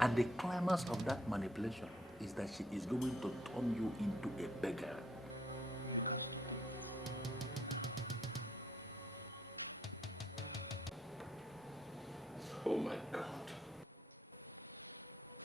And the climax of that manipulation is that she is going to turn you into a beggar. You can stop it now. Oh my God.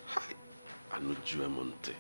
Hi, Uju Okoli.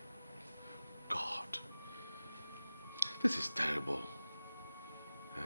God. This is terrible. Huh?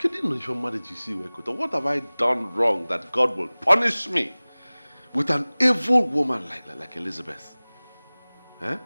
Can you know if your marriage is working? What have I done wrong that God will punish me with an evil woman like Elizabeth? Huh?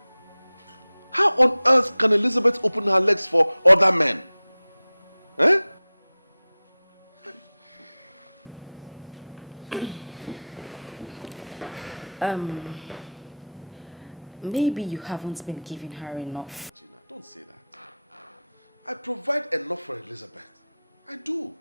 How on earth can Elizabeth open her legs for other men? Huh? Maybe you haven't been giving her enough. Gina, don't say that. I provide enough for Elizabeth. I do.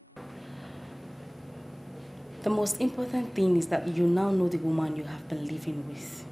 The most important thing is that you now know the woman you have been living with.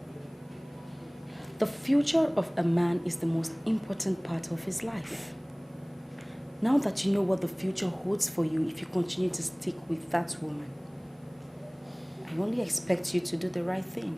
The future of a man is the most important part of his life. Now that you know what the future holds for you if you continue to stick with that woman, I only expect you to do the right thing.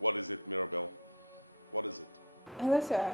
What is it, Mirabelle? What is it? Hello, sir.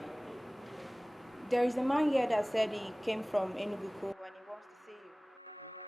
There is a man here that said he came from Enugu and he wants to see you.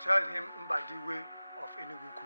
Tell him Mbadiwe of Enugu.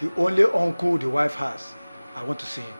The only uncle the wife has. I want to see him.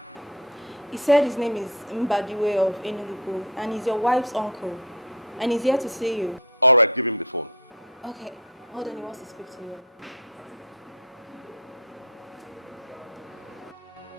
He said his name is Mbadiwe of Enugu and he's your wife's uncle. And he's here to see you. All right, give him the phone. Okay, hold on, he wants to speak to you.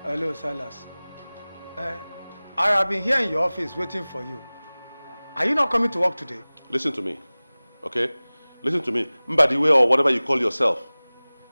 Hello, Silas. I have been here in your office waiting for you. Are you not coming to work today? Listen to me, okay? Listen to me. Mbadiwe or whatever you call yourself.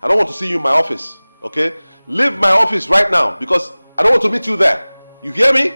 I don't want to see you in my office, okay? Leave my office right now because I don't want to meet you there. You hear me?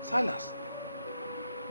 Silas,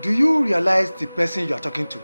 do you realize the person you are talking to?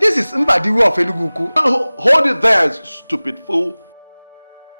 This is Mbadiwe of Enugu. Hold it there, stupid fool.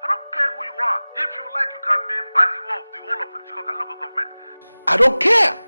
I don't care who you are. If you like, you can be Mbadiwe of the whole of Njikok local government. I don't care.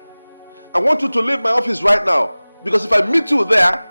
I want you to leave my office right now. Because if I meet you there,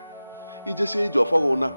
you just say your owner.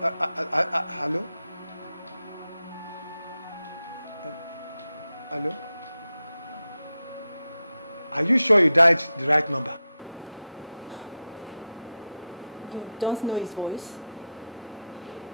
Hello? Hello? Are you sure you dialed the right number? You don't know his voice?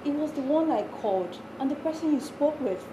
It was the one I called and the person you spoke with.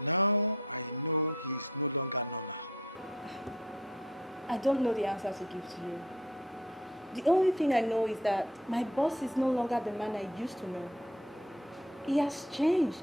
Now I know he is no longer normal. I don't know the answer to give to you. The only thing I know is that my boss is no longer the man I used to know. He has changed.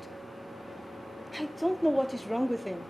I don't know what is wrong with him.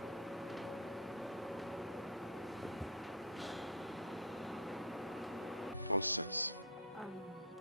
Nonsense.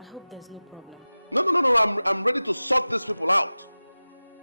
I hope there's no problem. No. I'm ready to sort these people out.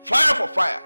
Fire for fire.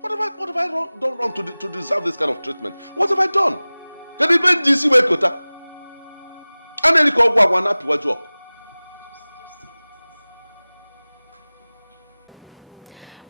What have I done wrong to deserve this kind of treatment? What have I done? Can even GC Wekota? And then call Gwana Piwajo.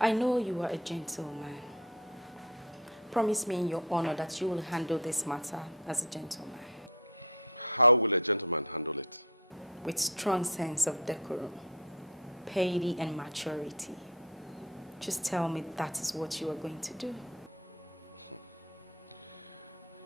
I know you are a gentleman. Promise me in your honor that you will handle this matter as a gentleman. How will a gentleman handle it? With strong sense of decorum, piety and maturity. Just tell me that is what you are going to do.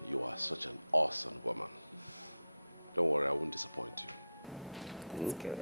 You are such an awesome woman. Don't worry, I won't disappoint you. That's good.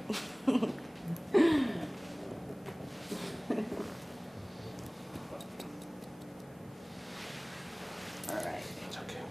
All right. It's okay.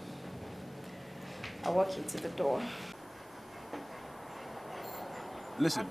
I'll walk you to the door. Listen.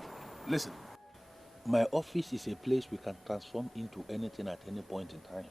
My office is a place we can transform into anything at any point in time.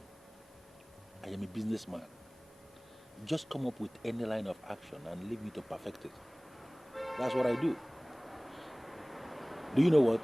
I am a businessman. Just come up with any line of action and leave me to perfect it. That's what I do. Do you know what?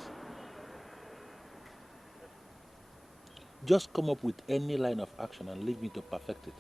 Just come up with any line of action and leave me to perfect it.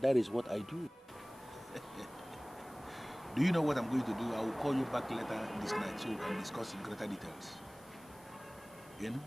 That is what I do. Do you know what I'm going to do? I will call you back later this night so we can discuss in greater details. You know?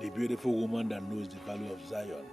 The beautiful woman that knows the value of Zion.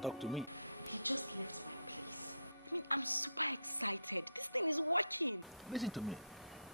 Talk to me. He just left my place. I mean, I'm super excited. This thing is working. Listen to me.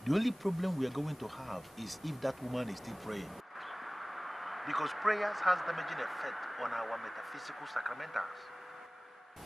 The only problem we are going to have is if that woman is still praying. Because prayers has damaging effect on our metaphysical sacramentals.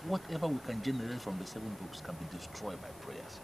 Whatever we can generate from the 7 books can be destroyed by prayers.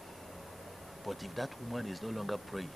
But if that woman is no longer praying,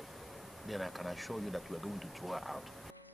then I can assure you that we are going to throw her out.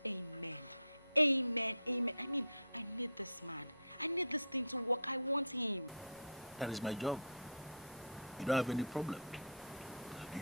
Amen. Amen. Amen. I mean, I need this man. I need this thing to work. I want him. That is my job. You don't have any problem.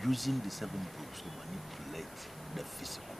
Using the 7 books to manipulate the physical.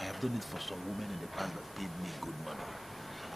I have done it for some women in the past that paid me good money.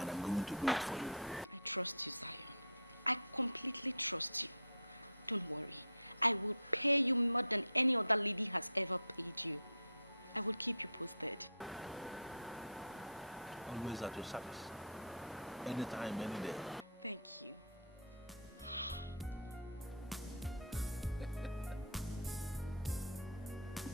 And I'm going to do it for you. I trust you, Zion. I completely trust you. Don't worry. I will pay you more than any other lady has ever paid you. I will keep you posted. Always at your service. Anytime, any day. Thank you.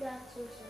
That's also.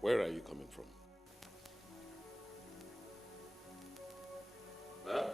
Where are you coming from? Huh?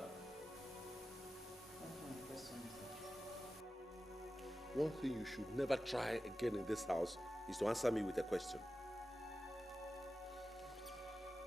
One thing you should never try again in this house is to answer me with a question.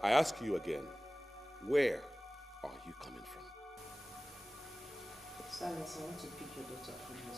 I ask you again, where are you coming from? Silas, I want to pick your daughter from your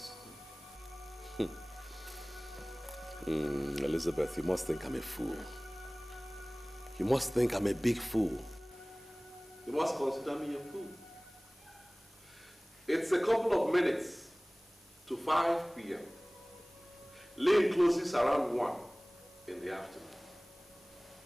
school. Elizabeth, you must think I'm a fool. You must think I'm a big fool. You must consider me a fool. It's a couple of minutes to 5 p.m. Lane closes around 1 in the afternoon.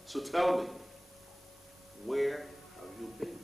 So tell me, where have you been?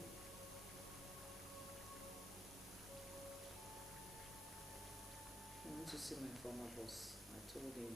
I want to see my former boss. I told him,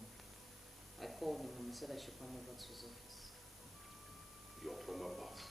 I called him and he said I should come over to his office. Your former boss?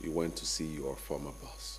You you went to see your former boss.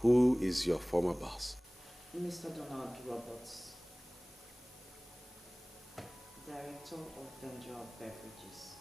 Who is your former boss? Mr. Donald Roberts, Director of Vendor of Beverages.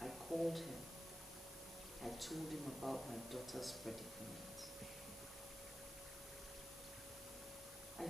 I called him. I told him about my daughter's predicament. I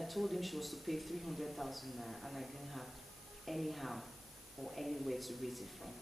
told him she was to pay 300,000 naira and I didn't have anyhow or anywhere to raise it from.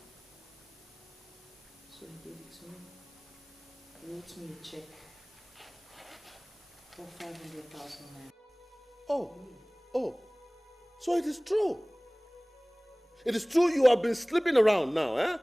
So he gave it to me. He wrote me a check for 500,000 naira. Oh, so it is true. It is true you have been sleeping around now, eh?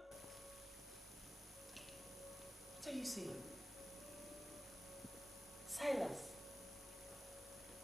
What are you saying? Silas,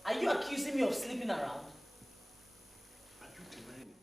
are you accusing me of sleeping around? Are you denying it?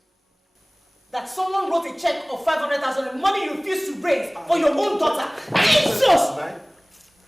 That someone wrote a check of 500,000 money you refused to raise for your own daughter? Jesus!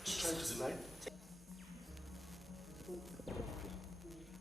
Trying to deny?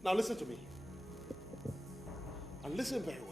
Now listen to me. And listen very well.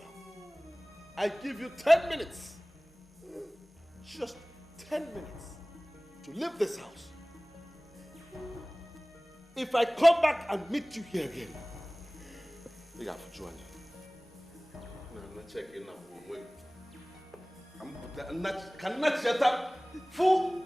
I give you 10 minutes. Just 10 minutes to leave this house. If I come back and meet you here again, you got to join me. I'm not checking up. I'm not shut up. Fool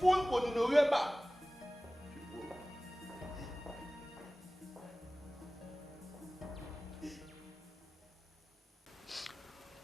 on the way back.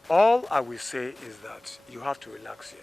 All I will say is that you have to relax here.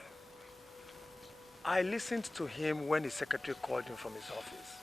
I listened to him when his secretary called him from his office,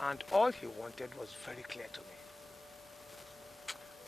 and all he wanted was very clear to me.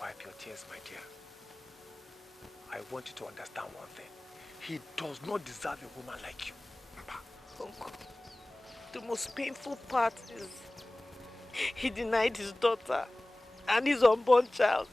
Wipe your tears, my dear. I want you to understand one thing. He does not deserve a woman like you. Uncle, the most painful part is he denied his daughter and his unborn child.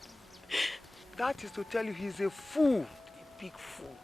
That is to tell you he's a fool, a big fool.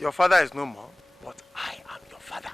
Your father is no more, but I am your father.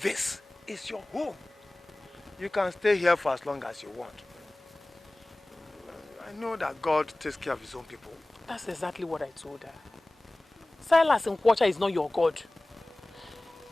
This is your home. You can stay here for as long as you want. I know that God takes care of his own people. That's exactly what I told her. Silas Nkwocha is not your God.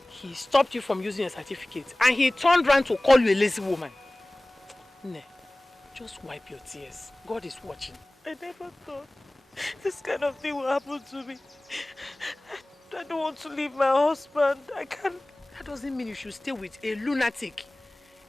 He stopped you from using a certificate and he turned around to call you a lazy woman. Ne, just wipe your tears. God is watching. I never thought this kind of thing will happen to me. I don't want to leave my husband. I can't. That doesn't mean you should stay with a lunatic.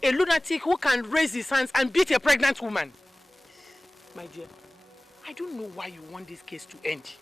A lunatic who can raise his hands and beat a pregnant woman. My dear, I don't know why you want this case to end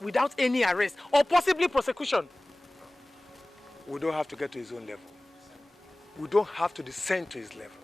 without any arrest or possibly prosecution. We don't have to get to his own level. We don't have to descend to his level.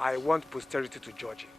I want posterity to judge him.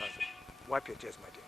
That's it. Wipe your tears, my dear.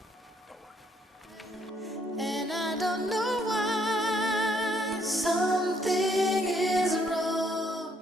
And I don't know why something is wrong.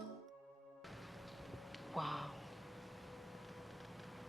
Wow.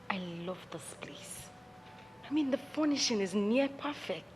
I love this place. I mean, the furnishing is near perfect.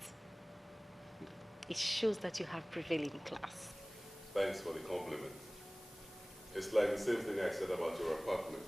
It shows that you have prevailing class. Thanks for the compliment. It's like the same thing I said about your apartment.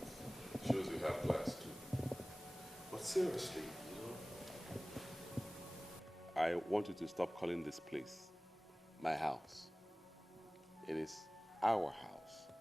It shows you have class too. But seriously, I want you to stop calling this place my house. It is our house.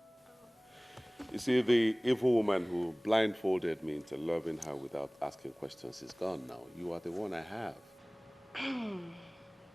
You see, the evil woman who blindfolded me into loving her without asking questions is gone now. You are the one I have.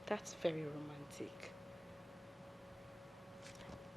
That's very romantic.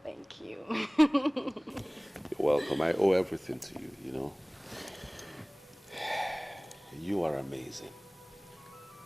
Thank you. You're welcome. I owe everything to you, you know. You are amazing.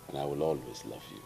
And I will always love you.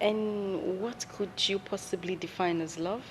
And what could you possibly define as love?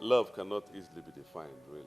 Love cannot easily be defined, really.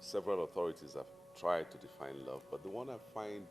Several authorities have tried to define love, but the one I find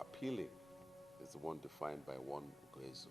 appealing is the one defined by one Ugoezu.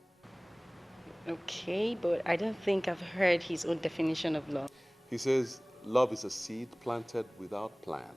Okay, but I don't think I've heard his own definition of love. He says, love is a seed planted without plan.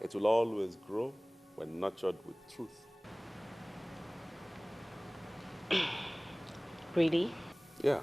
It will always grow when nurtured with truth. Really? Yeah.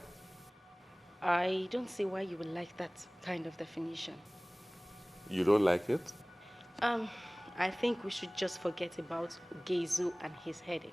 I don't see why you would like that kind of definition. You don't like it? I I think we should just forget about Gezu and his headache.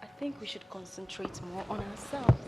I think we should concentrate more on ourselves.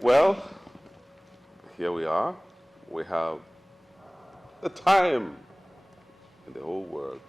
Well, here we are. We have the time in the whole world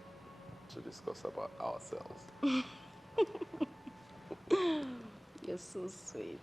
to discuss about ourselves. You're so sweet.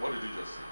What did you just say?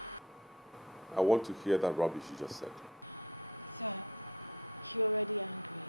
I want to hear that rubbish you just said. Sir, you're already angry.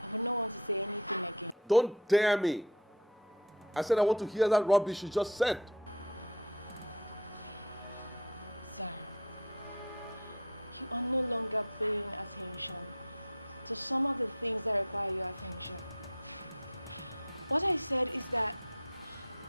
I would not want to say anything again. Don't dare me. I said I want to hear that rubbish you just said. Sir, you are no longer paying attention to some of the things that require your attention. What I said is that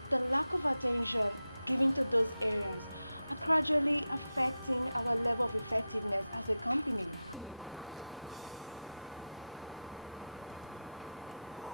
the lack of attention given to those areas are gradually affecting our level of effectiveness as a company.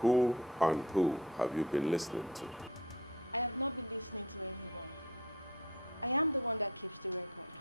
Who and who have you been listening to? I have not been listening to anyone. I am the one that keeps the record.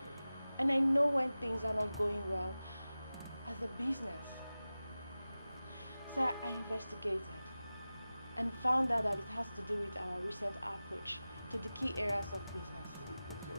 And I know when things are not going well as a business. Sir, I investigated and found out that it has to do with our recent approach to the key areas of business.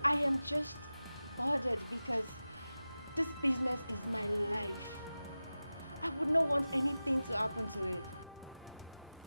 I am just bothered because this business is my life. I would not want anything to happen to it.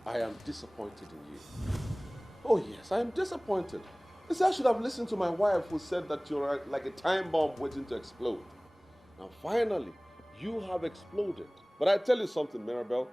I am disappointed in you. Oh yes, I am disappointed. I should have listened to my wife who said that you're like a time bomb waiting to explode. Now finally, you have exploded. But I tell you something, Mirabelle.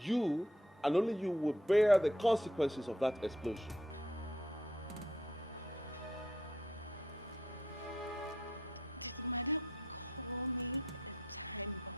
You and only you will bear the consequences of that explosion. Did Madam call me a time bomb?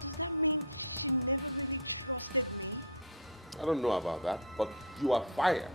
Does that mean she never really trusted me? I don't know about that, but you are fired.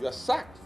You are sacked.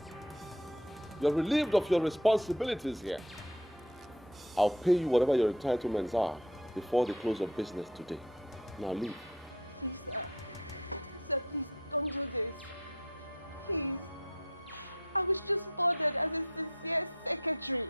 You are relieved of your responsibilities here. I'll pay you whatever your entitlements are before the close of business today. Now leave. Please, sir. Sir, please don't do this. Please. I was just bothered as a sincere secretary.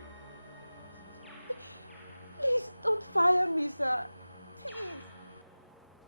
Please don't fire me, sir. Please.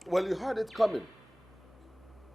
Well, you heard it coming.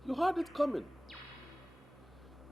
You heard it coming.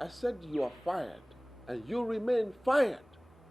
I said you are fired, and you remain fired.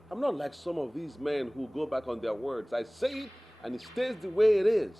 I'm not like some of these men who go back on their words. I say it, and it stays the way it is.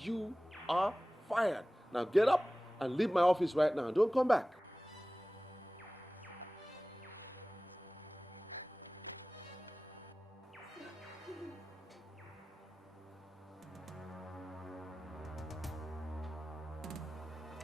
You are fired. Now get up and leave my office right now. Don't come back.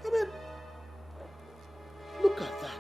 I mean, look at that.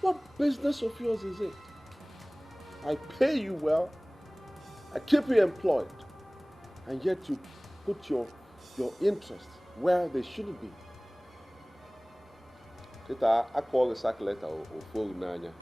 What business of yours is it? I pay you well, I keep you employed, and yet you put your interests where they shouldn't be. I call the sack letter or Nanya.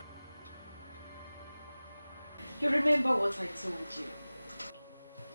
You remember what I told you.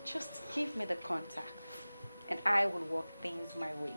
Just give me the contact and I will work things my way.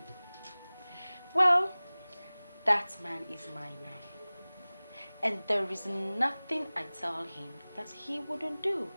Well, that man is my man. And there is nothing I tell him that he wouldn't do.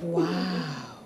Wow.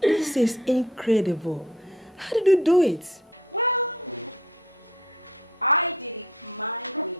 This is incredible. How did you do it? Well, I did it my way.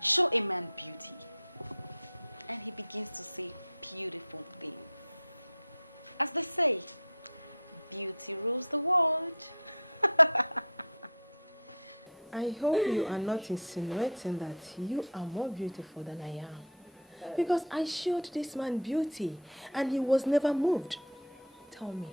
Show a man beauty, and he begins to say beautiful things. As they say, beauty rules the world. I hope you are not insinuating that you are more beautiful than I am. Because I showed this man beauty and he was never moved. Tell me,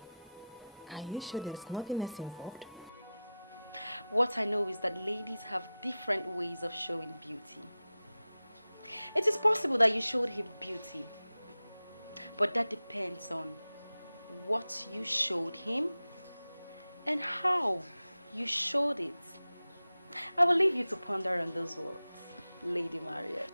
are you sure there's nothing else involved? What I know is that ladies have different ways of showing beauty. It is possible that you showed him beauty, but that depends on what you showed him and how you showed it. I will leave you to ponder on those words, Lady Marriott.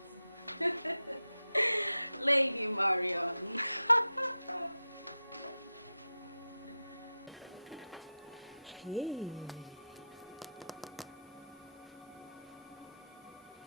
Lady Marion. Hey.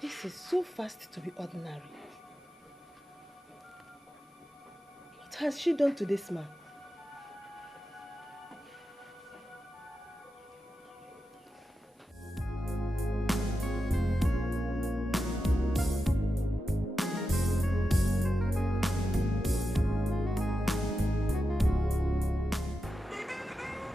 This is so fast to be ordinary. What has she done to this man?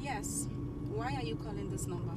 Yes. Why are you calling this number?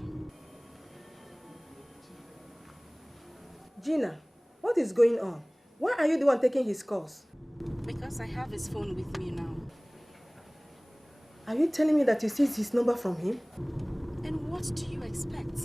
Gina, what is going on? Why are you the one taking his calls? Because I have his phone with me now. Are you telling me that you seized his number from him? And what do you expect?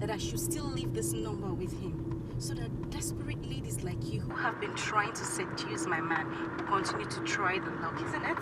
That I should still leave this number with him? So that desperate ladies like you who have been trying to seduce my man will continue to try the luck, isn't it?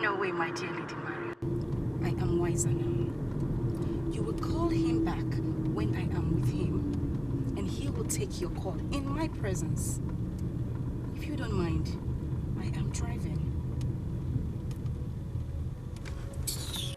No way, my dear Lady Marion. I am wiser now. You will call him back when I am with him, and he will take your call in my presence. If you don't mind, I am driving.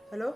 Hello?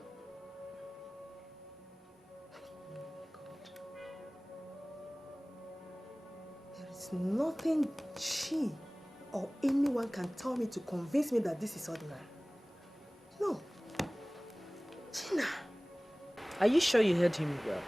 There is nothing she or anyone can tell me to convince me that this is ordinary. No. Gina. Are you sure you heard him well?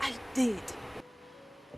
I did.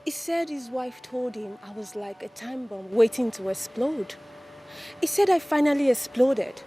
He said his wife told him I was like a time bomb waiting to explode. He said I finally exploded.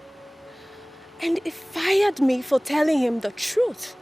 And he fired me for telling him the truth.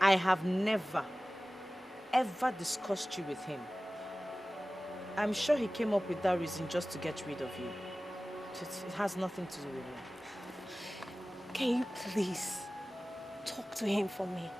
I have never, ever discussed you with him. I'm sure he came up with that reason just to get rid of you. It has nothing to do with you. Can you please talk to him for me?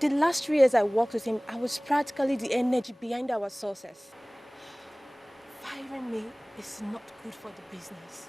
The last 3 years I worked with him, I was practically the energy behind our success. Firing me is not good for the business.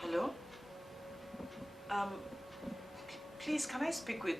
Hello? Please, can I speak with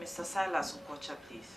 Mr. Silas Ukocha, please?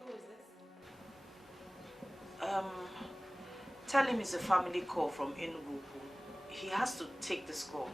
Who is this? Tell him it's a family call from Enugu. He has to take this call.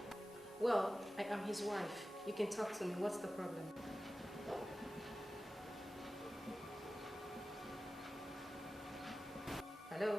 Well, I am his wife. You can talk to me. What's the problem? Hello?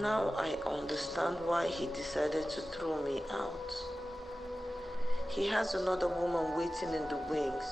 Now I understand why he decided to throw me out. He has another woman waiting in the wings.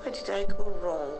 Where did I go wrong?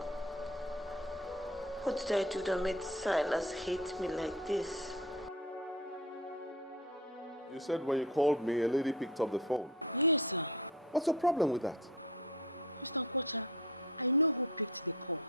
What did I do that made Silas hate me like this? You said when you called me, a lady picked up the phone. Yes, sir. What's the problem with that? Mr. Okwocha, I know who picked the call.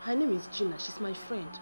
Her name is Gina. She's my friend.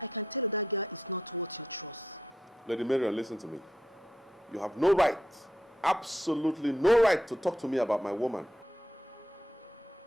I can tell you that girl is not worth your trust. Lady Marion, listen to me. You have no right, absolutely no right to talk to me about my woman.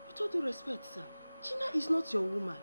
With all due respect, sir, Gina is not your woman.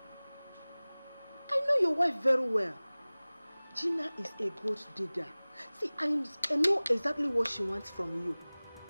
I know your wife very well. Gina is a gold digger. See, I know exactly what she wants from you.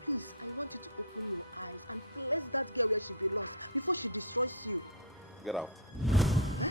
Please, I want you to open your eyes and place that girl where she belongs before she destroys you. Get out. Huh?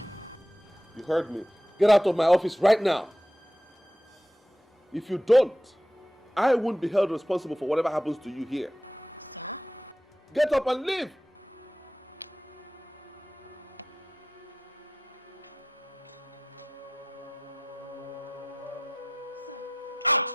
You heard me. Get out of my office right now. If you don't, I won't be held responsible for whatever happens to you here. Sir? Get up and leave. Out!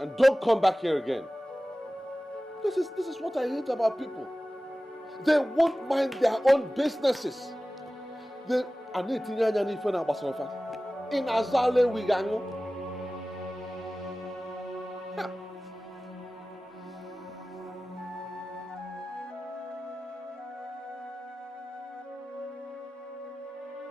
And don't come back here again. This is what I hate about people. They won't mind their own businesses. They are not in Azale Wigango.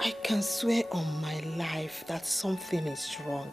I can swear on my life that something is wrong.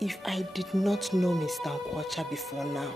If I did not know Mr. Nkwocha before now,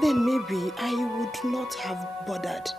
then maybe I would not have bothered.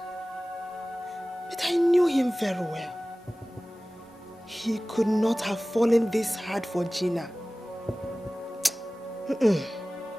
But I knew him very well. He could not have fallen this hard for Gina.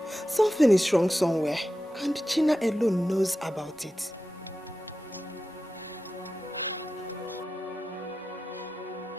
Something is wrong somewhere, and Gina alone knows about it.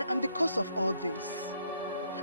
And because of all this,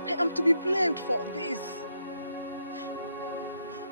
I am to be blamed for this.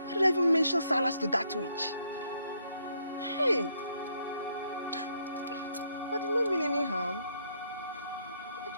Why did I even mention Silas to that witch? Hey! I did not mean any harm.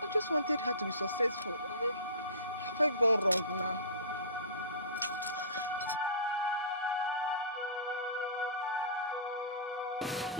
I just wanted her to be successful. Have I gone wrong now?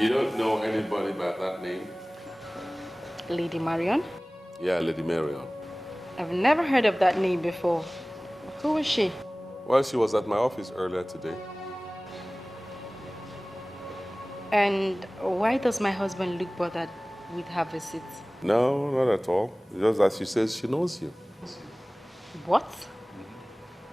You don't know anybody by that name? Lady Marion? Yeah, Lady Marion. I've never heard of that name before. Who is she? Well, she was at my office earlier today. And why does my husband look bothered with her visit? No, not at all. Just that she says she knows you. What?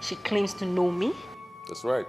She claims to know me? That's right.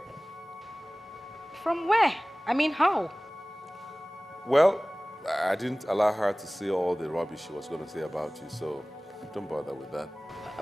From where? I mean, how? Well, I didn't allow her to say all the rubbish she was going to say about you, so don't bother with that.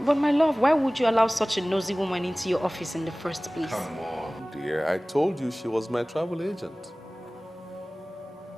But my love, why would you allow such a nosy woman into your office in the first place? Come on, dear. I told you she was my travel agent.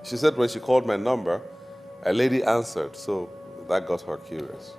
She said when she called my number, a lady answered, so that got her curious.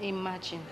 Imagine.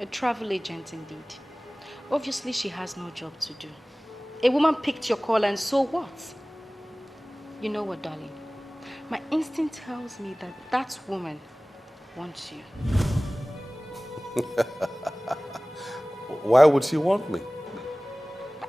A travel agent indeed. Obviously, she has no job to do. A woman picked your call, and so what? You know what, darling? My instinct tells me that that woman wants you. Why would she want me?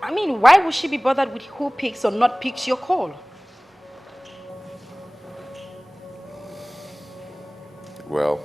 I mean, why would she be bothered with who picks or not picks your call? Well,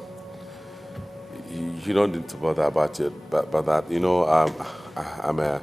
you don't need to bother about it, but that. You know, I'm a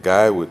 guy with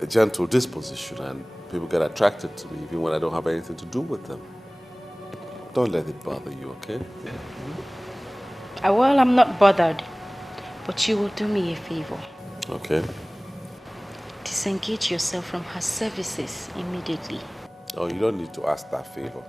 a gentle disposition, and people get attracted to me even when I don't have anything to do with them. Don't let it bother you, okay? Well, I'm not bothered, but you will do me a favor. Okay. Disengage yourself from her services immediately. Oh, you don't need to ask that favor.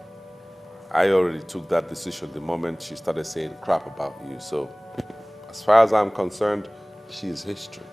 I already took that decision the moment she started saying crap about you, so as far as I'm concerned, she is history.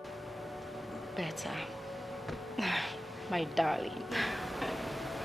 Better. My darling.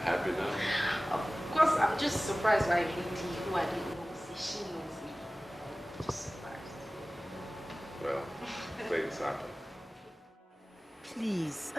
Happy now? Of course, I'm just surprised by a lady who I didn't know she knows me. Just surprised. Well, things happen. Please.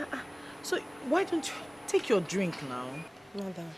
So why don't you take your drink now? Madam,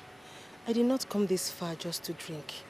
I did not come this far just to drink.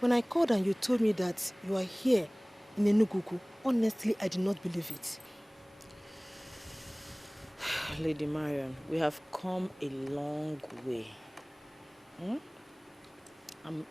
When I called and you told me that you are here in Enugu, honestly, I did not believe it. Lady Marion, we have come a long way. I'm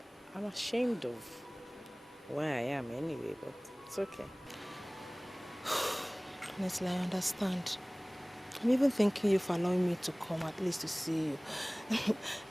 ashamed of where I am anyway, but it's okay. Honestly, I understand. I'm even thanking you for allowing me to come at least to see you.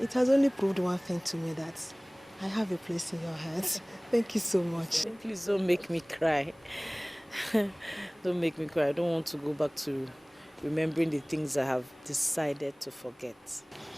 It has only proved one thing to me, that I have a place in your heart. Thank you so much. Please don't make me cry. Don't make me cry. I don't want to go back to remembering the things I have decided to forget.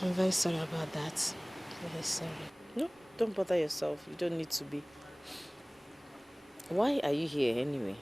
I'm very sorry about that. I'm very sorry. No, don't bother yourself. You don't need to be. Why are you here anyway?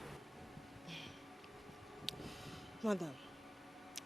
Madam,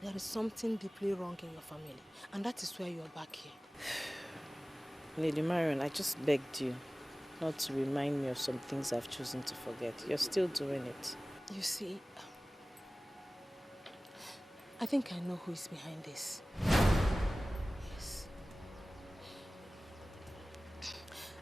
there is something deeply wrong in your family, and that is why you are back here. Lady Marion, I just begged you not to remind me of some things I've chosen to forget. You're still doing it. You see, I think I know who is behind this. Yes.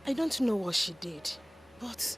I don't know what she did, but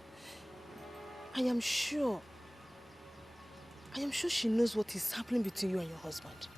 I am sure she knows what is happening between you and your husband.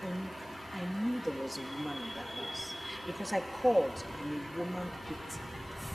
I knew there was a woman in the house because I called and a woman picked the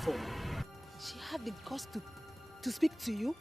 phone. She had the guts to speak to you?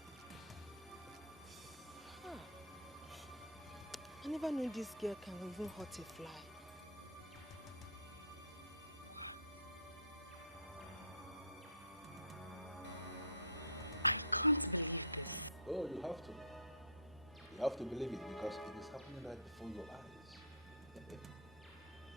Huh. I never knew this girl can even hurt a fly. I can't believe this. Oh, you have to. You have to believe it because it is happening right before your eyes.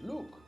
Look.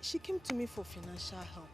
She came to me for financial help.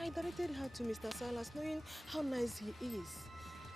I directed her to Mr. Silas, knowing how nice he is.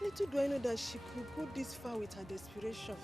Little do I know that she could go this far with her desperation.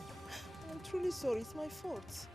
I'm truly sorry, it's my fault.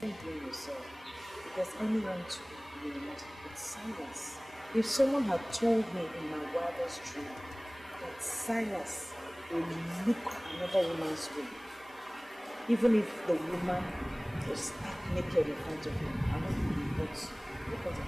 Don't blame yourself, because anyone to be blamed but Silas. If someone had told me in my wildest dream that Silas will look another woman's way, even if the woman was stark naked in front of him, I wouldn't believe it. Look at it.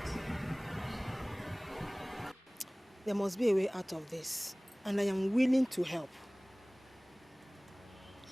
There must be a way out of this, and I am willing to help.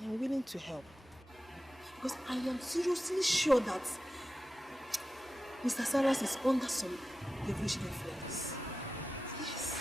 I am willing to help. Because I am seriously sure that Mr. Silas is under some devilish influence. Yes.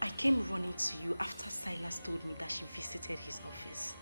I came running to you after Silas told me that she visited his office.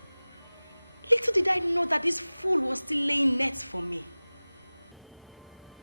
Little did I know that this fool was still laying nets for me.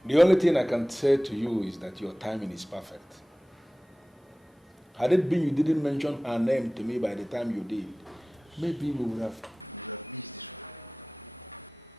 The only thing I can say to you is that your timing is perfect. Had it been you didn't mention her name to me by the time you did, maybe we would have missed this one.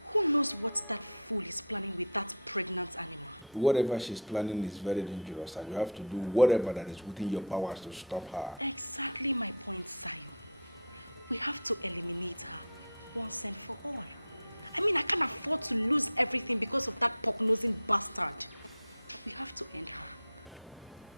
Who knows what that fool is planning with that pregnant animal? Whatever she's planning is very dangerous and you have to do whatever that is within your powers to stop her. Exactly my point, Zion. We have to eliminate her once and for all. I mean, I can't afford to lose everything because of that pork-nosing bastard. We have to end her.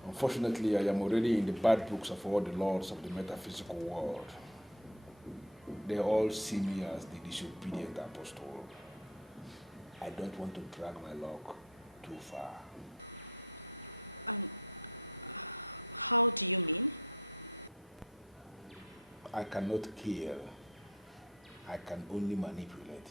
Unfortunately, I am already in the bad books of all the lords of the metaphysical world. They all see me as the disobedient apostle. I don't want to drag my luck too far. And how do you mean? I cannot kill. I can only manipulate.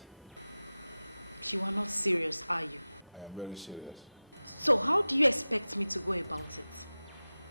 You are not serious, are you? I am very serious. So how do you expect me to go about it?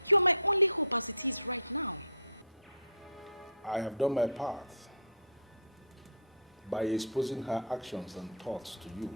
You are my only hope as it is right now. I have done my part by exposing her actions and thoughts to you.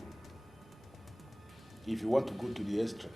If you want to go to the extreme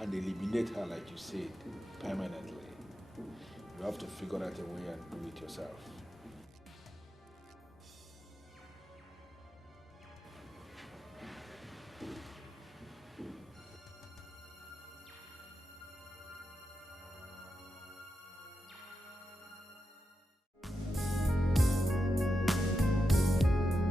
and eliminate her, like you said, permanently, you have to figure out a way and do it yourself.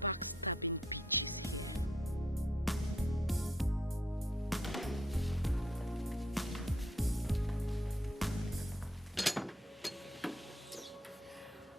Backstabbing bitch is here.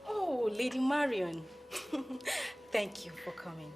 Oh, Lady Marion. Thank you for coming.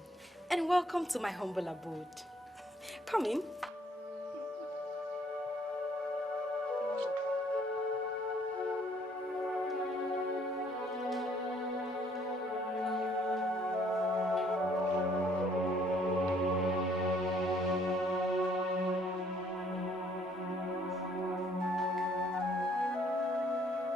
And welcome to my humble abode. Come in.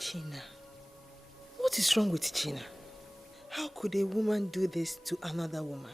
China. What is wrong with China? How could a woman do this to another woman?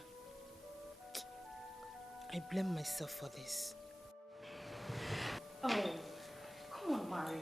I blame myself for this. Oh, come on, Mario.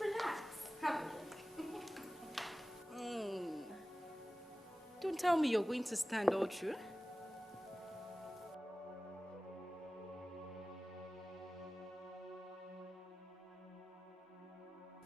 Relax. Have a drink. Don't tell me you're going to stand all through.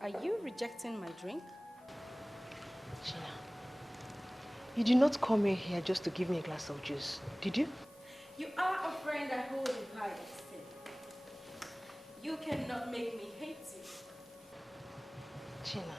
Are you rejecting my drink? China, you did not come in here just to give me a glass of juice, did you? You are a friend I hold in high esteem. You cannot make me hate you. China,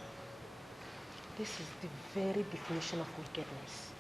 this is the very definition of wickedness.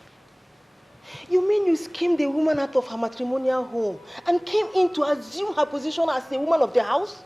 You mean you schemed a woman out of her matrimonial home and came in to assume her position as a woman of the house?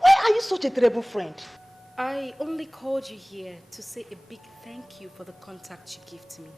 Why are you such a terrible friend? I only called you here to say a big thank you for the contact you gave to me.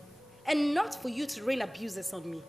And not for you to rain abuses on me.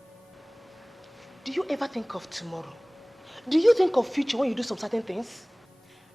Do you ever think of tomorrow? Do you think of future when you do some certain things?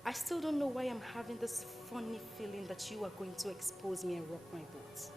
I still don't know why I'm having this funny feeling that you are going to expose me and rock my boat.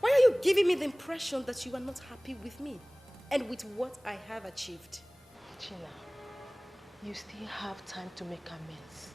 Why are you giving me the impression that you are not happy with me and with what I have achieved? China, you still have time to make amends.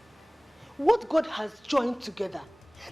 What God has joined together,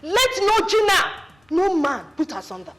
let no China, no man put us under.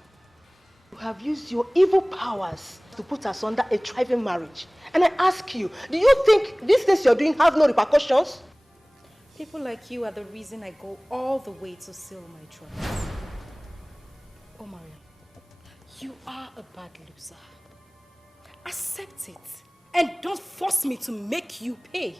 You have used your evil powers to put us under a thriving marriage. And I ask you, do you think these things you're doing have no repercussions? People like you are the reason I go all the way to seal my trust. Oh, Maria, you are a bad loser. Accept it. And don't force me to make you pay.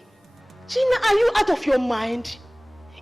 Gina, are you out of your mind?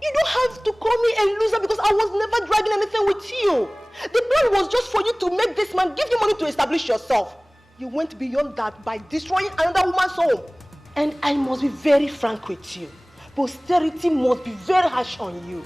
You don't have to call me a loser because I was never dragging anything with you. The plan was just for you to make this man give you money to establish yourself. You went beyond that by destroying another woman's home. And I must be very frank with you. Posterity must be very harsh on you.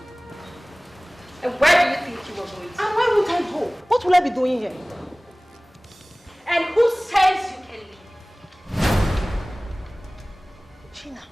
And where do you think you are going to? And where would I go? What will I be doing here? And who says you can leave? Gina.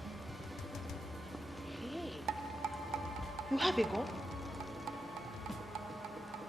You have a gun?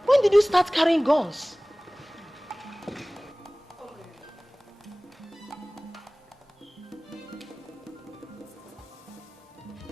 When did you start carrying guns?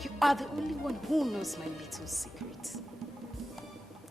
You are the only one who knows my little secret.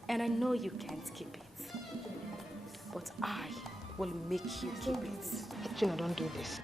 And I know you can't keep it. But I will make you keep it. Gina, don't do this.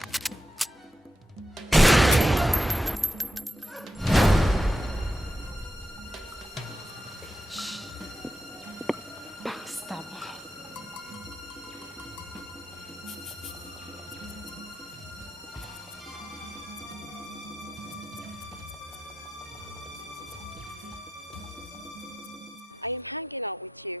I am hanging out with you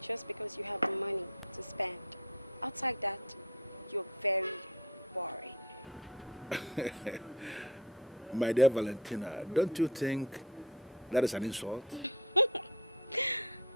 just because you have the money to spend. Outside that, you're very boring. My dear Valentina, don't you think that is an insult?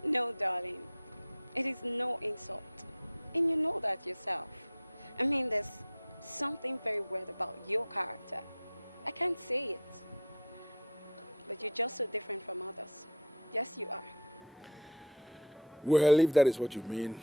No, darling. It is no insult. And you know that yourself. I mean, there's something very weird about your character. I can't say it. But you're just so different from others. Yes, you are. Well, if that is what you mean,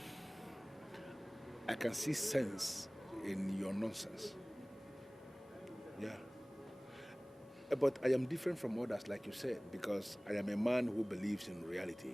I can see sense in your nonsense. Yeah. But I am different from others, like you said, because I am a man who believes in reality.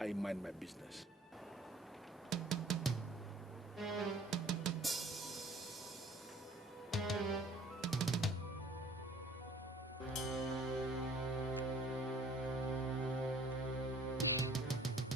I mind my business.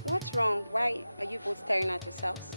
What's wrong? Why are you both staring at yourselves?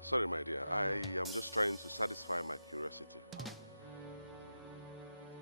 Sorry, my dear. I am just trying to satisfy my curiosity.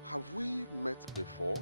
Have we met before?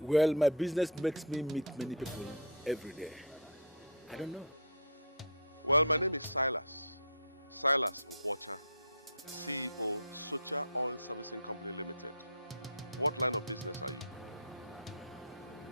Well, my business makes me meet many people every day. I don't know. Well, my name is Silas. Silas Nkwocha, CEO, Socha Oil Servicing Company Limited. What line of business are you?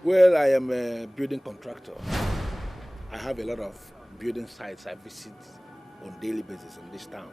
Well, I am a building contractor. I have a lot of building sites I visit on a daily basis in this town.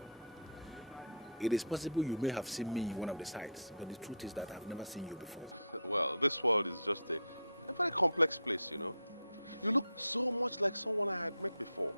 It is possible you may have seen me in one of the sites, but the truth is that I've never seen you before. Well, this world is just a very complex place, you know. You look so much like someone I had met before.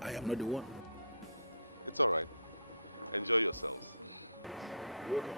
I am not the one. It's all right. Enjoy yourselves. You're welcome.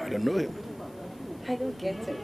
I don't know him. I don't get it.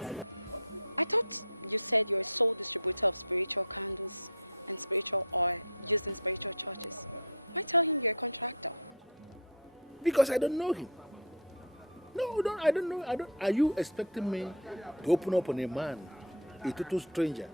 I thought you said you're a sole distributor of spiritual candles and spiritual oil used in spiritual churches. Why tell him you're a contractor? Because I don't know him. No, I don't know. Are you expecting me to open up on a man, a total stranger,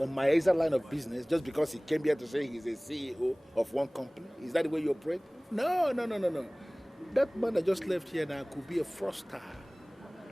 on my exact line of business just because he came here to say he's a CEO of one company? Is that the way you operate? No. That man that just left here now could be a fraudster.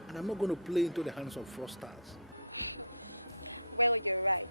And I'm not going to play into the hands of fraudsters. Well, you're right.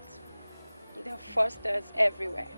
There are fraudsters everywhere.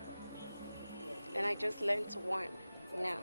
And I just learned one now.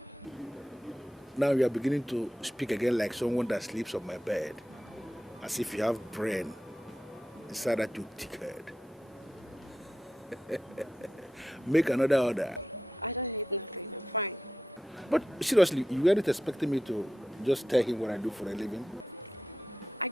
Now you are beginning to speak again like someone that sleeps on my bed, as if you have brain inside that your thick head. Make another order. I don't need nothing. I'm fine. But seriously, you weren't expecting me to just tell him what I do for a living? I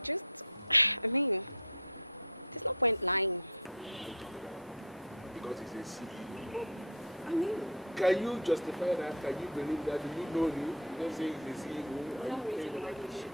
mean, there's no point lying. Because he's a CEO. I mean, can you justify that? Can you believe that? Do you know you? You don't say he's a CEO. No reason why you should.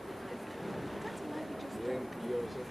That's why you just yourself.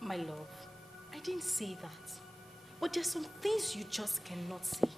My love, I didn't say that. But there's some things you just cannot see.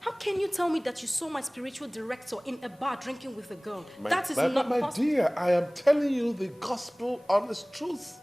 How can you tell me that you saw my spiritual director in a bar drinking with a girl? That is not my possible. dear, I am telling you the gospel honest truth.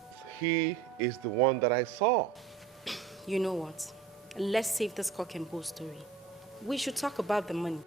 You know what? Let's save this cock and bull story. We should talk about the money.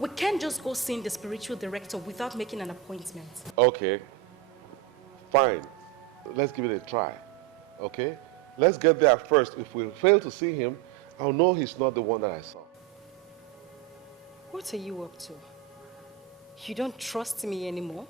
We can't just go seeing the spiritual director without making an appointment. What are you up to? You don't trust me anymore?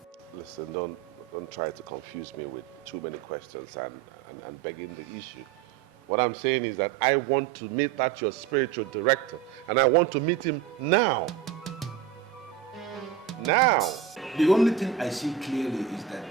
The only thing I see clearly is that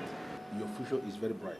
your future is very bright.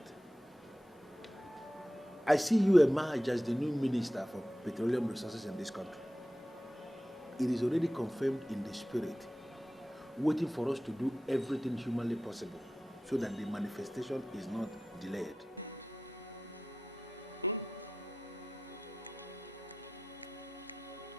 I see you emerge as the new minister for petroleum resources in this country. It is already confirmed in the spirit, waiting for us to do everything humanly possible so that the manifestation is not delayed.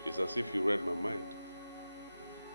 It's as if you read my mind.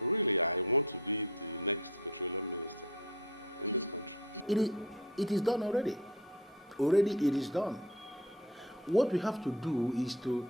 Really, I want to be the next petroleum minister in this country. It is done already. Already it is done. What we have to do is to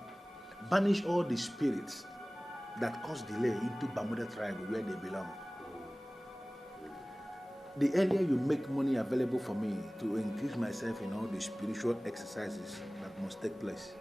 banish all the spirits that cause delay into Bermuda tribe where they belong. The earlier you make money available for me to increase myself in all the spiritual exercises that must take place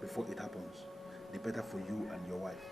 before it happens, the better for you and your wife.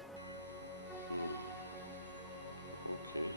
Okay.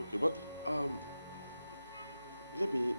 Okay, but let me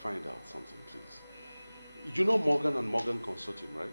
find out something, please. You know Morgan and Morgan Consulting, right?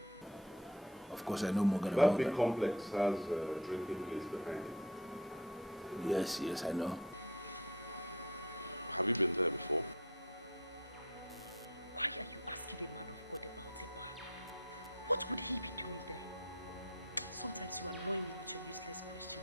Of course I know Morgan and That Morgan. big complex has a drinking place behind it. Yes, I know. Have you been there before? Why are you asking a man of God about a bar? What would he be doing there? Sometimes you annoy me with your useless question.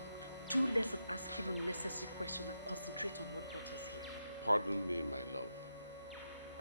Do less of asking unnecessary questions and concentrate on what brought us here. Pardon me, my love.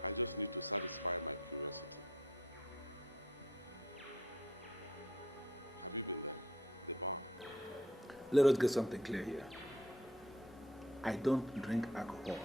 I just need to satisfy my curiosity. Have you been there? The bar? Let us get something clear here. I don't drink alcohol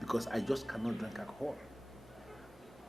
because I just cannot drink alcohol.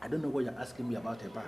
I don't know what you're asking me about a bar.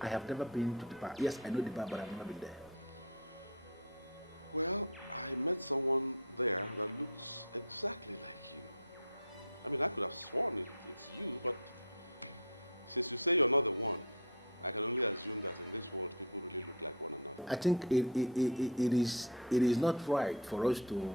I have never been to the bar. Yes, I know the bar, but I've never been there. Well, I met someone there that looks exactly like you. I mean, I could have sworn it's you, but since you say you're not the one, I can only assume that in this world, people really look like one another. I think it is not right for us to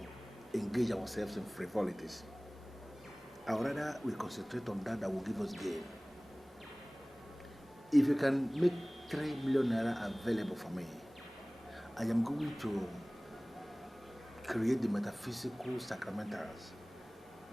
engage ourselves in frivolities. I would rather we concentrate on that will give us gain. If you can make 3 million naira available for me, I am going to create the metaphysical sacramentals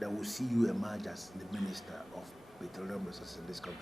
that will see you emerge as the minister of petroleum resources in this country.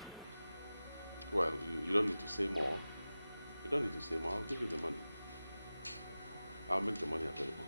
Well, you don't need to say more. You don't need to say more. I'll give you the money. I'll make the money available.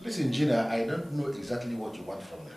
Listen, Gina, I don't know exactly what you want from me.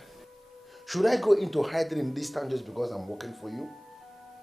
Should I go into hiding in this town just because I'm working for you?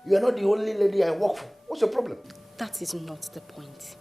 You are not the only lady I work for. What's your problem? That is not the point.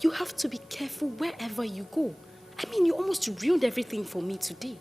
You have to be careful wherever you go. I mean, you almost ruined everything for me today.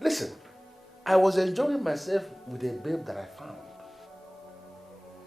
Listen, I was enjoying myself with a babe that I found.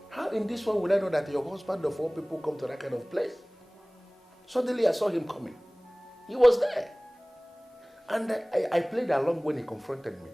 How in this one will I know that your husband of all people come to that kind of place? Suddenly I saw him coming. He was there. And I played along when he confronted me.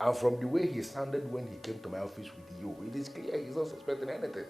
And from the way he sounded when he came to my office with you, it is clear he's not suspecting anything.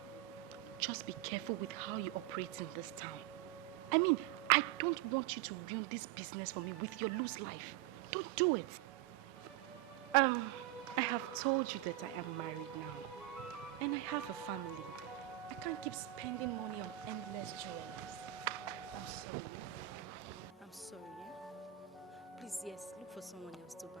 I'm sorry, yeah? Please, yes, look for someone else to buy it.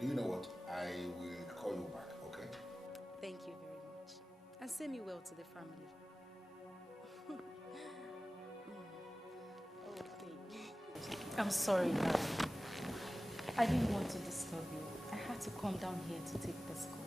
Do you know what? I will call you back, okay? Thank you very much. And send me well to the family. Oh, thank you. I'm sorry, darling. I didn't want to disturb you. I had to come down here to take this call.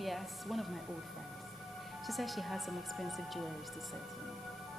Yes, one of my old friends. She said she had some expensive jewelry to sell to me.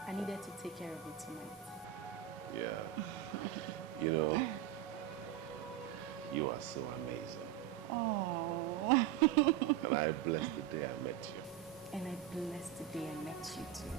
I needed to take care of it tonight. And I blessed the day I met you too.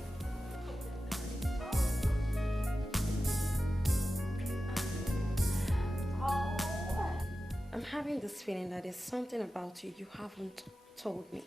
I'm having this feeling that there's something about you haven't told me.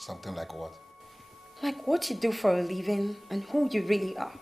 Something like what? Like what you do for a living and who you really are.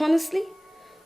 Honestly,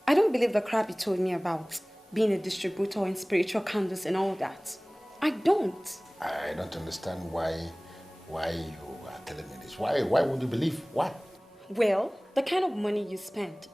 I don't believe the crap you told me about being a distributor in spiritual candles and all that. I don't. I don't understand why you are telling me this. Why would you believe? What? Well, the kind of money you spend,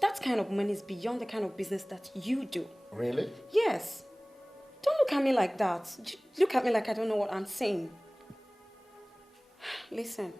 that kind of money is beyond the kind of business that you do. Really? Yes. Don't look at me like that. Look at me like I don't know what I'm saying. Listen,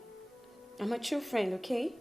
I'm a true friend, okay?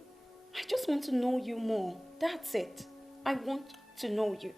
I just want to know you more. That's it. I want to know you.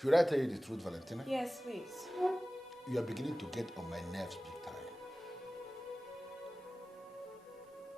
Should I tell you the truth, Valentina? Yes, please. You are beginning to get on my nerves big time.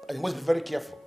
And you must be very careful.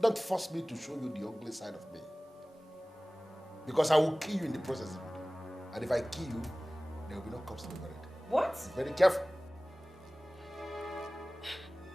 Don't force me to show you the ugly side of me. Because I will kill you in the process. And if I kill you, there will be no cops to be worried. What? Be very careful.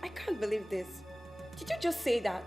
I can't believe this. Did you just say that?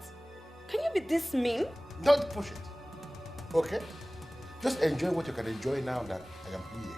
Can you be this mean? Don't push it. Okay? Just enjoy what you can enjoy now that I am here.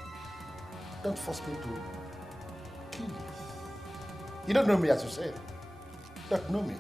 Don't force me to kill you. You don't know me, as you said. You don't know me.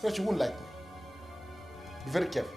Because you won't like me. Be very careful.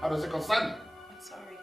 How does it concern you? I'm sorry.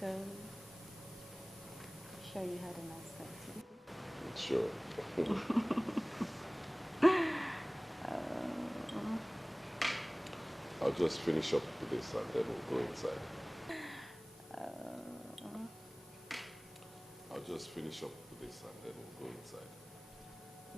So, sure you had a nice time. Sure. I'll just finish up with this and then we'll go inside. I'll just finish up with this and then we'll go inside.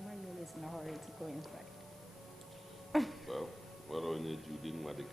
Manuel is in a hurry to go inside. Well, what on you didn't want to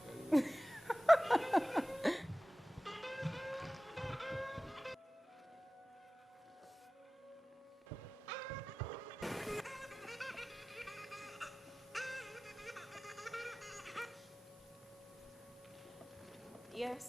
Yes?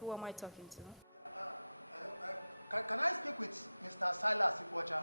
Who am I talking to? Can I speak with Mr. Silas Ipocha?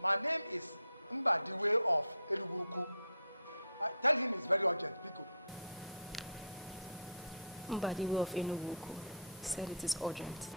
My name is Mbadiwe of Eluguku. Tell him it's very urgent, Pico. Mbadiwe of Enuguku said it is urgent.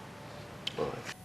All right.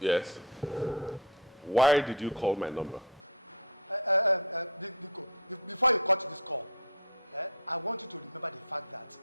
Yes? Why did you call my number? Pico, before you cut this call, I want you to remember the fact that,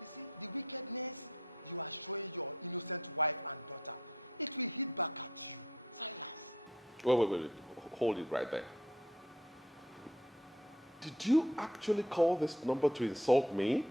you see, the wickedness you are showing your innocent wife and daughter, it will hit back at you. Silas. Wait. Hold it right there. Did you actually call this number to insult me?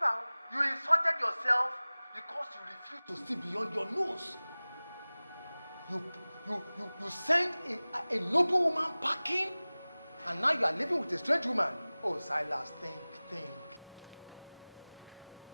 Now, you insulted yourself because you refused to see beyond your nose. You sent a noble woman packing, and now you are living with a strange woman. Oh, Silas, think.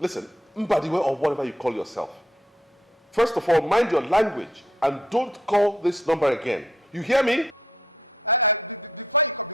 Listen, Mbadiwe or whatever you call yourself. First of all, mind your language and don't call this number again. You hear me? Before you call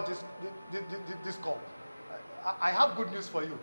this call, I have good news for you.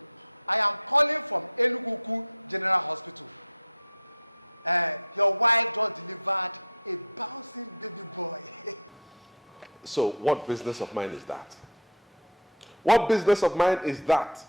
I am calling from Enuguku General Hospital. Your wife just delivered a bouncing baby boy. So what business of mine is that? What business of mine is that?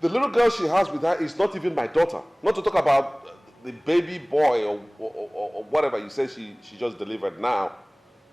The little girl she has with her is not even my daughter. Not to talk about the baby boy or whatever you say she just delivered now.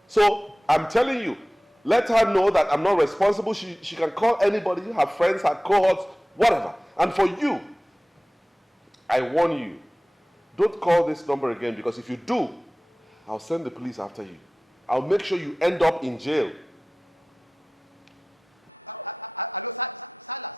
So I'm telling you, let her know that I'm not responsible. She can call anybody, her friends, her cohorts, whatever. And for you, I warn you, don't call this number again, because if you do, I'll send the police after you. I'll make sure you end up in jail. Hello, Silas.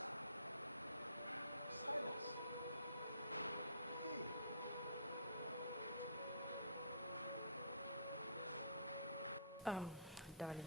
Darling,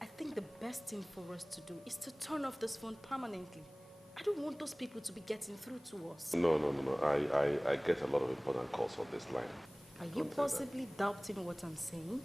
I think the best thing for us to do is to turn off this phone permanently. I don't want those people to be getting through to us. No. I get a lot of important calls on this line. Are you possibly doubting what I'm saying?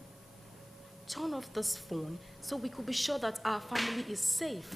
Turn off this phone so we could be sure that our family is safe.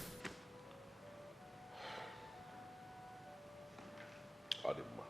Adima,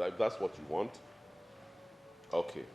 if that's what you want, okay.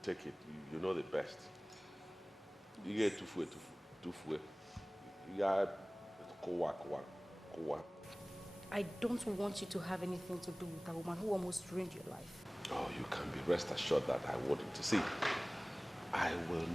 Take it. You know the best. You get tufue. Yeah, kowa. I don't want you to have anything to do with a woman who almost ruined your life. Oh, you can be rest assured that I wouldn't. See, I will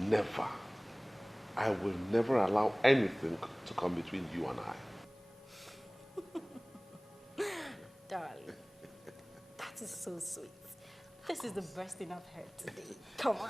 never allow anything to come between you and I. Darling, that is so sweet. This is the best thing I've heard today. Come on.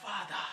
Father,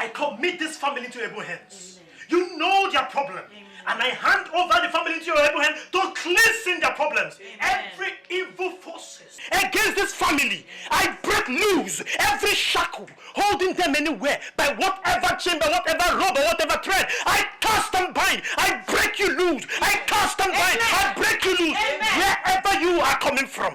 I commit this family into your able hands. You know their problem. And I hand over the family into your able hands to cleanse their problems. Every evil forces against this family, I break loose every shackle holding them anywhere by whatever chain, by whatever rope, or whatever thread. I cast and bind. I break you loose. I cast and bind. I break you loose. Wherever you are coming from,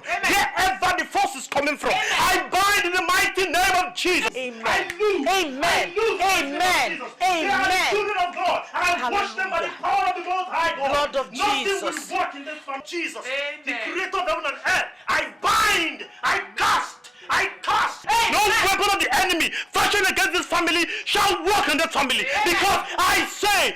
wherever the force is coming from, I bind in the mighty name of Jesus. I lose. I lose. Amen. They are the children of God. And I wash them by the power of the Most High God. Blood of Nothing Jesus. will work in this family. Jesus, the creator of heaven and earth. I bind. I cast. I cast. No weapon of the enemy fashioned against this family shall work in this family. Because I say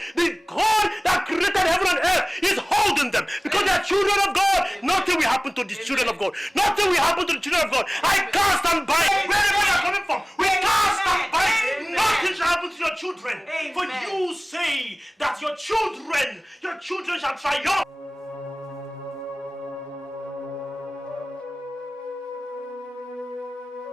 the God that created heaven and earth is holding them. Because they are children of God. Nothing will happen to these children of God. Nothing will happen to the children of God. I cast and bind. Wherever you are coming from, we cast and bind. Nothing shall happen to your children. For you say that your children shall triumph.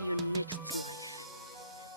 In your next life,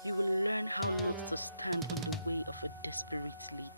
you will learn how not to stand on the way of a desperate lady.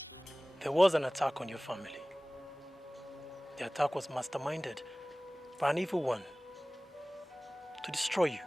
There was an attack on your family. The attack was masterminded by an evil one to destroy you. You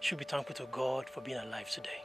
should be thankful to God for being alive today.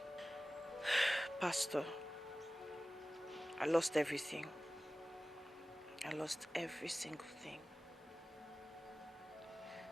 Pastor, I lost everything. I lost every single thing.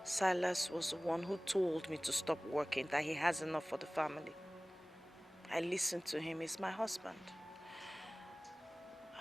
Silas was the one who told me to stop working, that he has enough for the family. I listened to him. He's my husband.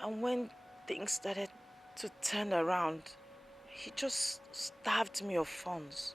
And when things started to turn around, he just starved me of funds.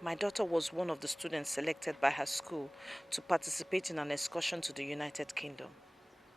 My daughter was one of the students selected by her school to participate in an excursion to the United Kingdom.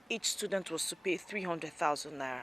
Each student was to pay 300,000 naira.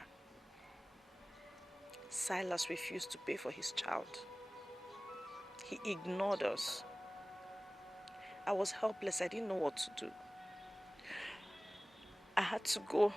Silas refused to pay for his child. He ignored us. I was helpless. I didn't know what to do. I had to go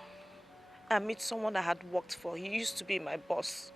and meet someone I had worked for. He used to be my boss.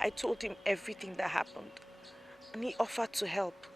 I told him everything that happened, and he offered to help.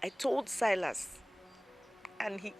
I told Silas, and he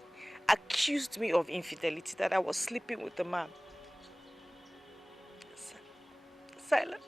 accused me of infidelity, that I was sleeping with the man. Silas,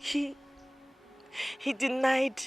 he denied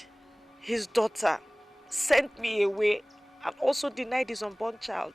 his daughter, sent me away, and also denied his unborn child.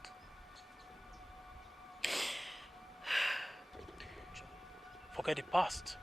Forget the past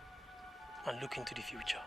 and look into the future.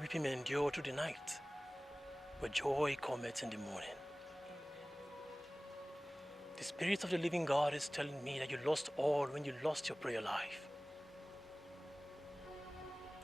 Weeping may endure through the night, but joy cometh in the morning. The Spirit of the living God is telling me that you lost all when you lost your prayer life.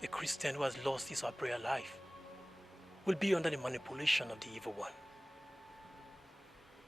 A Christian who has lost his or her prayer life will be under the manipulation of the evil one.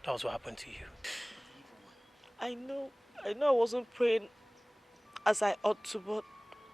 That was what happened to you. I know I wasn't praying as I ought to, but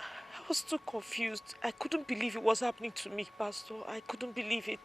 I was too confused. I couldn't believe it was happening to me, Pastor. I couldn't believe it.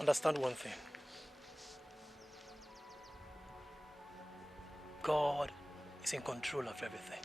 Understand one thing. God is in control of everything.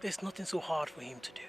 There's nothing so hard for him to do.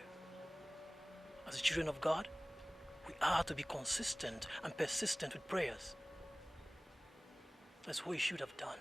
As the children of God, we are to be consistent and persistent with prayers. That's what you should have done.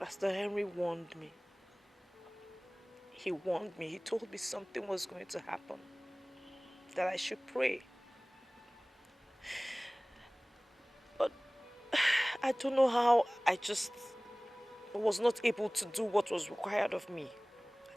Pastor Henry warned me. He warned me. He told me something was going to happen, that I should pray. But I don't know how I just was not able to do what was required of me.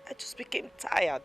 I just became tired.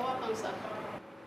You're welcome, sir.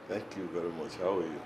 Thank you very much. How are you?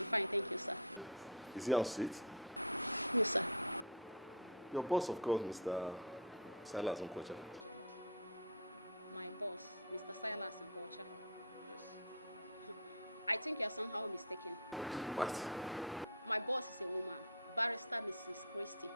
I'm fine, thank you, sir. Is he on seat? Yes, sir. Your boss, of course, Mr. Silas Nkocha. My boss, Mr. Silas Nkocha. I think you're somehow mistaken. What? My boss is a woman, Barrister Mrs. Christie.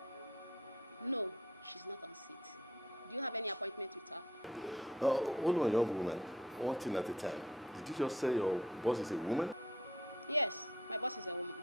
No, she's not on seat. Do you have any appointment with her? Hold on, young woman. One thing at a time. Did you just say your boss is a woman? Yes, my boss is a woman.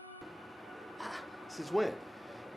Since when?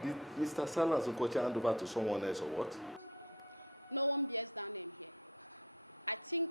Did Mr. Silas Nkocha hand over to someone else or what? No one bears that name here. I think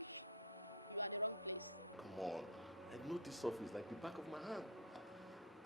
you are the wrong place. Come on. I know this office like the back of my hand.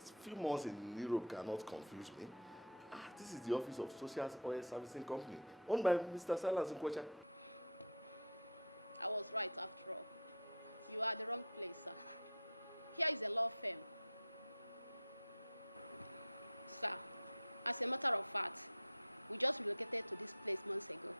A few months in Europe cannot confuse me. This is the office of Social Oil Servicing Company, owned by Mr. Silas Nkocha. I was right after all. You are the wrong place, sir. Here is a law firm. Sir, as a matter of fact, we just relocated to this place months ago.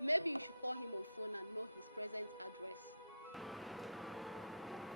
Maybe you should call him on phone and know his present address.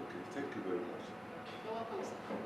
Okay, thank you very much. You're welcome, sir.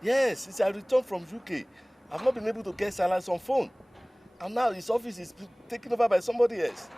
Yes, since I returned from UK, I've not been able to get Silas on phone. And now his office is taken over by somebody else.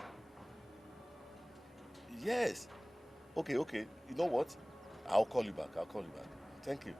Yes. Okay. You know what? I'll call you back. Thank you.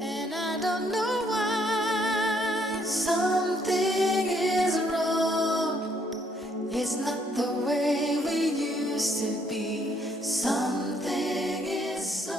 And I don't know why something is wrong. It's not the way we used to be. Something is so.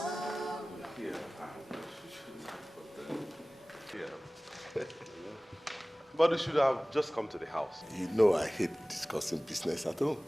But you should have just come to the house. You know I hate discussing business at home.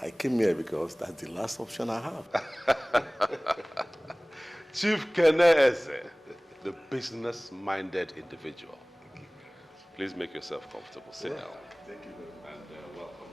I came here because that's the last option I have. Chief Keneze, the business-minded individual. Please make yourself comfortable. Sit down. Thank you very much. And welcome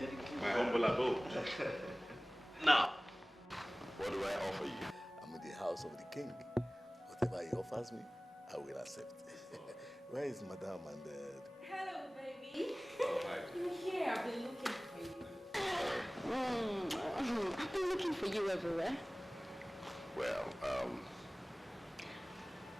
to my humble abode. Now, what do I offer you? I'm in the house of the king. Whatever he offers me, I will accept. Where is Madame and Hello, baby. Oh, hi. I'm here. I've been looking for you. I've been looking for you everywhere. Well,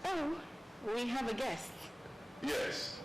Oh, we have a guest. yes.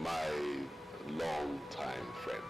My long-time friend,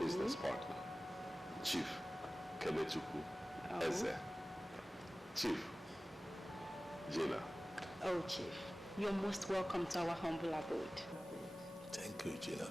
business partner, Chief Kenechukwu Eze. Chief Gina. Oh, Chief. You're most welcome to our humble abode. Thank you, Gina.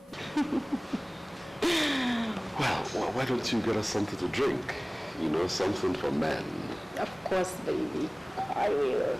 Well, why don't you get us something to drink? You know, something for men. Of course, baby. I will.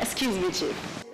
Excuse me, Chief.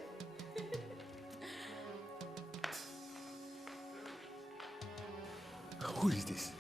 Who is this?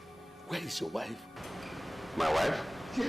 Where is your wife? My wife? Yes.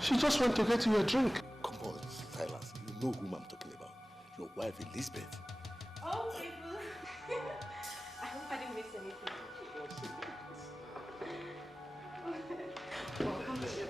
She just went to get you a drink. Come on, Silas. You know whom I'm talking about. Your wife, Elizabeth. Oh, people. I hope I didn't miss anything. Welcome to you.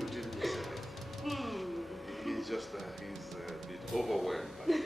You didn't miss anything. He's just, he's a bit overwhelmed.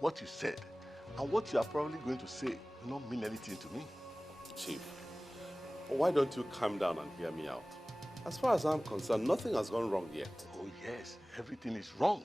What you said and what you are probably going to say will not mean anything to me. Chief, why don't you calm down and hear me out? As far as I'm concerned, nothing has gone wrong yet. Oh yes, everything is wrong.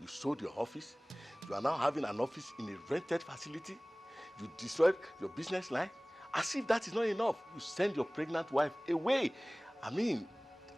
You sold your office. You are now having an office in a rented facility. You destroyed your business line. As if that is not enough, you send your pregnant wife away. I mean,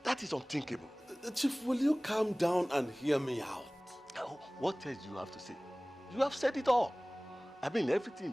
that is unthinkable. Chief, will you calm down and hear me out? Oh, what else do you have to say? You have said it all. I mean, everything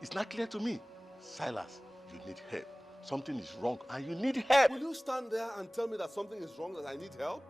is not clear to me. Silas, you need help. Something is wrong and you need help. Will you stand there and tell me that something is wrong, that I need help?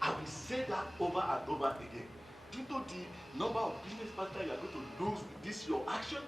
I will say that over and over again. Do you know the number of business partners you are going to lose with this your action?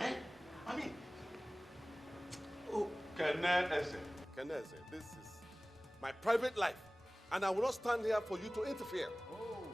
Eh? I mean, oh, Keneze, this is my private life, and I will not stand here for you to interfere.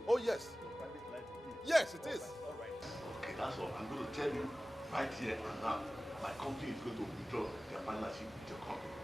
Oh yes. Your private life is Yes, it is. All right. Okay, that's all. I'm going to tell you right here and now. my company is going to withdraw their partnership with your company.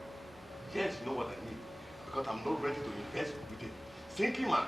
Yes, you know what I mean. Because I'm not ready to invest with a sinking man.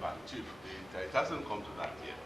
But Chief, it hasn't come to that yet.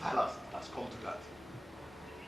Silas, it has come to that.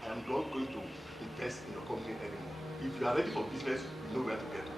I am not going to invest in your company anymore. If you are ready for business, you know where to get to.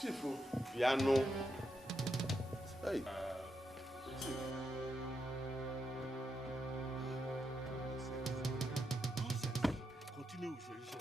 Chief, piano. Hey. Chief. Continue with your usual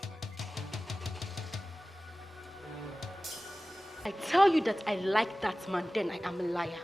I tell you that I like that man, then I am a liar.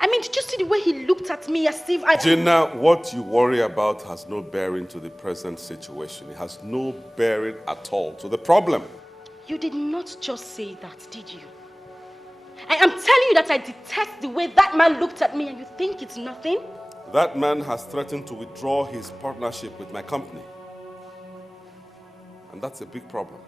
I mean, did you see the way he looked at me as if I... Jenna, what you worry about has no bearing to the present situation. It has no bearing at all to the problem. You did not just say that, did you? I am telling you that I detest the way that man looked at me and you think it's nothing? That man has threatened to withdraw his partnership with my company. And that's a big problem.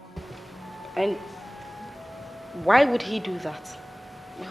And why would he do that?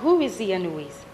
Who is he anyways?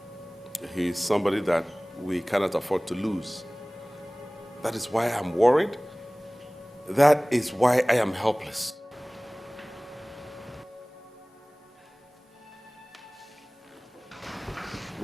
He's somebody that we cannot afford to lose. That is why I'm worried. That is why I am helpless.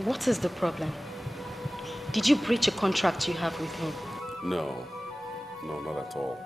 What is the problem? Did you breach a contract you have with him? No, not at all.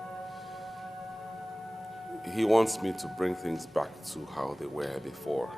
He wants me to bring things back to how they were before.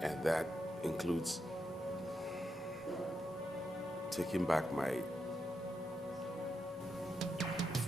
And that includes taking back my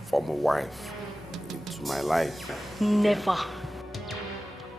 former wife into my life. Never.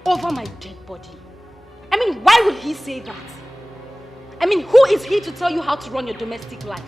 Over my dead body. I mean, why would he say that? I mean, who is he to tell you how to run your domestic life?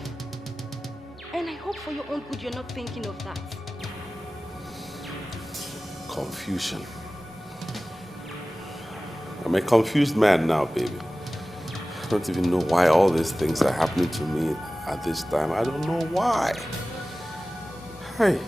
And I hope for your own good you're not thinking of that. Confusion. I'm a confused man now, baby. I don't even know why all these things are happening to me at this time. I don't know why. Hey.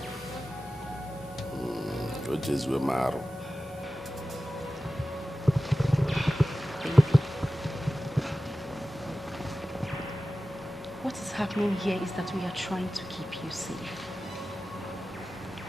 What is happening here is that we are trying to keep you safe.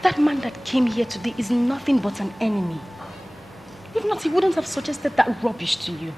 That man that came here today is nothing but an enemy. If not, he wouldn't have suggested that rubbish to you.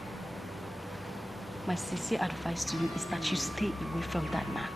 My sincere advice to you is that you stay away from that man.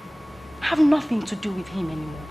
Have nothing to do with him anymore.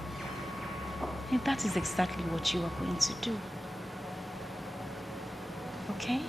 And that is exactly what you are going to do. Okay?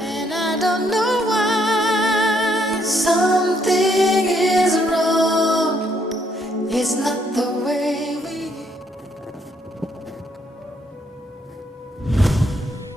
And I don't know why something is wrong. It's not the way we...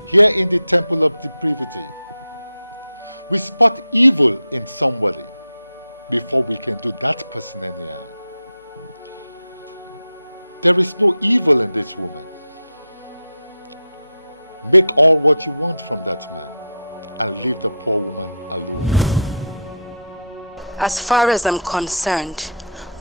Here in the temple of depravity, we spot evil in somebody before we can do that person any harm. There is no evil in this woman. Make all what you want from that man and leave the poor woman alone. As far as I'm concerned,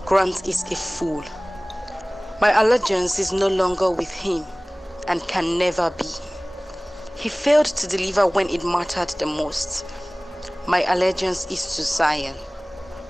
Grant is a fool. My allegiance is no longer with him and can never be. He failed to deliver when it mattered the most. My allegiance is to Zion.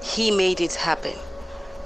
He made it happen,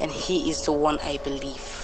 and he is the one I believe.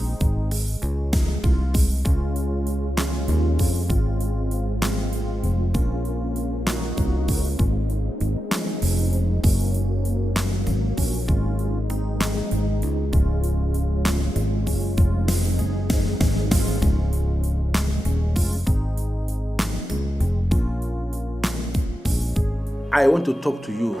I want to talk to you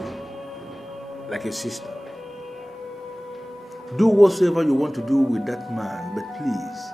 like a sister. Do whatsoever you want to do with that man, but please,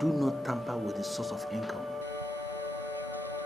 do not tamper with his source of income.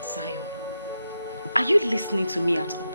Zion, are you listening to me at all?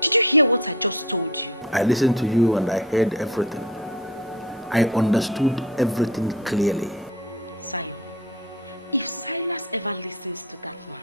Did you hear what I just told you? I listened to you and I heard everything. I understood everything clearly. Zion, if Silas ever listens to that man,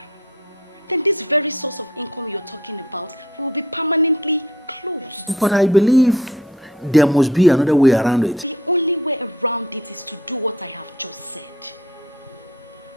then this very source of income you're talking about will be permanently closed. But I believe there must be another way around it. The only way around it is to do what I have just said.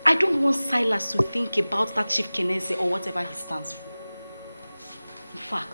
I don't want Silas to think about that Chief Kenese or whatever he stands for. In fact,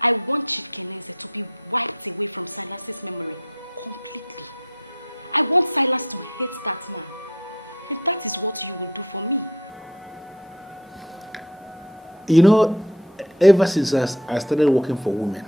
I want Chief Kenese to be wiped away from Silas's memory completely. I want Silas to hate that man. And that is what you will do for me. You know, ever since I started working for women,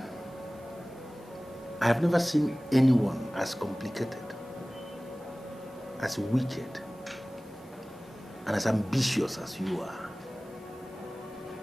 I have never seen anyone as complicated, as wicked, and as ambitious as you are.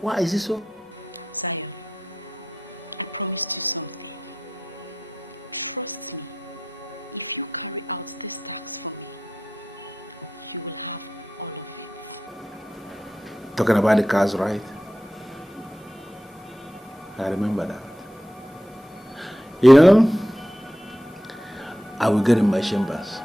Why is it so? Zion, I promised you something. Trust me, if you carry out this task for me, you will have all of it. Talking about the cars, right? I remember that. You know, I will get in my chambers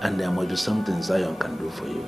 and there must be something Zion can do for you.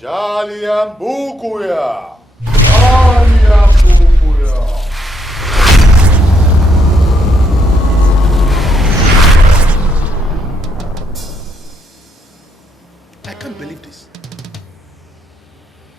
Shaliambukuya! I can't believe this.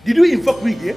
Did you invoke me here?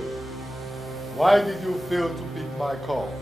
Why did you fail to pick my calls?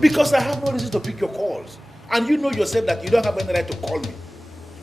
Because I have no reason to pick your calls. And you know yourself that you don't have any right to call me.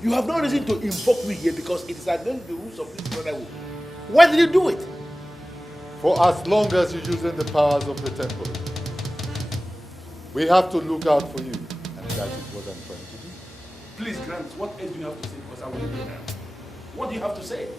You have no reason to invoke me here because it is against the rules of this brotherhood. Why did you do it? For as long as you're using the powers of the temple, we have to look out for you. And that is what I'm trying to do. Please, Grant, what else do you have to say? Because I will leave now. What do you have to say?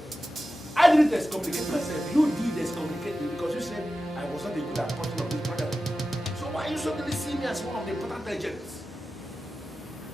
I didn't excommunicate myself. You did excommunicate me because you said I was not a good apostle of this brotherhood. So why you suddenly see me as one of the important agents?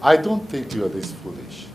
I don't think you are this foolish.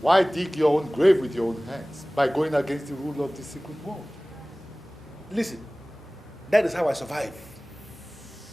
Why dig your own grave with your own hands by going against the rule of the secret world? Listen, that is how I survive.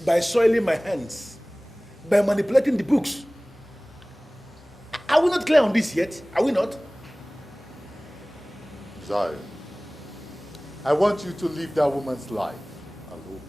By soiling my hands, by manipulating the books. Are we not clear on this yet? Are we not? Zion, I want you to leave that woman's life alone.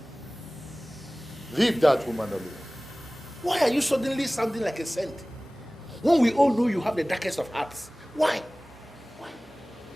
Leave that woman alone. Why are you suddenly sounding like a saint? When we all know you have the darkest of hearts. Why?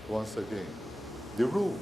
Once again, the rules.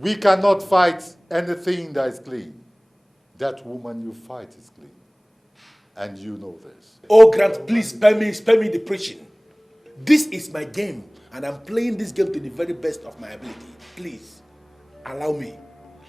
We cannot fight anything that is clean. That woman you fight is clean. And you know this. Oh, Grant, please spare me the preaching. This is my game, and I'm playing this game to the very best of my ability. Please, allow me.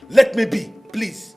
Let me be, please.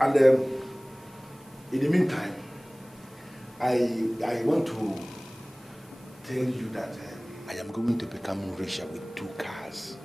And in the meantime, I want to tell you that I am going to become richer with 2 cars.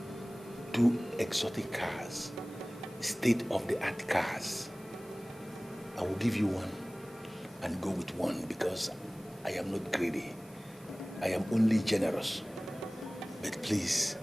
2 exotic cars. State-of-the-art cars. I will give you one and go with one because I am not greedy. I am only generous. But please,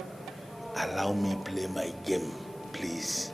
allow me play my game, please.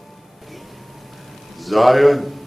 Zion!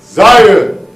Zion!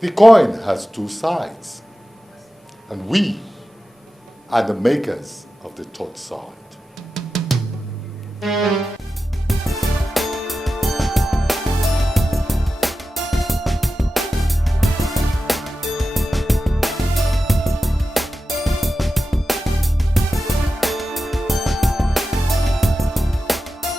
The coin has 2 sides. And we are the makers of the 3rd side.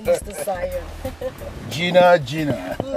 Mr. Zion. Gina.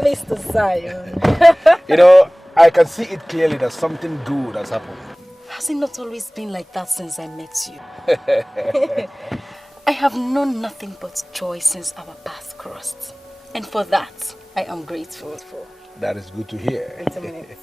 Mr. Zion. You know, I can see it clearly that something good has happened. Has it not always been like that since I met you? I have known nothing but joy since our paths crossed. And for that, I am grateful. That is good to hear. Wait a minute.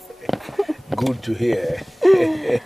Good to hear. You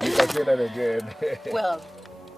can say that again. Well,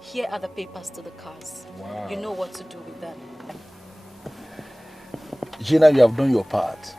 here are the papers to the cars. Wow. You know what to do with them. Gina, you have done your part.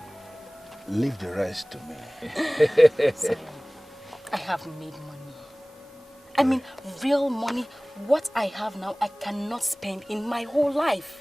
Leave the rest to me. So, I have made money. I mean, real money. What I have now, I cannot spend in my whole life.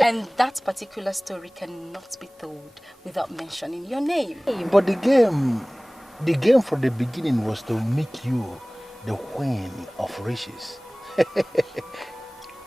And that particular story cannot be told without mentioning your name. But the game from the beginning was to make you the queen of riches.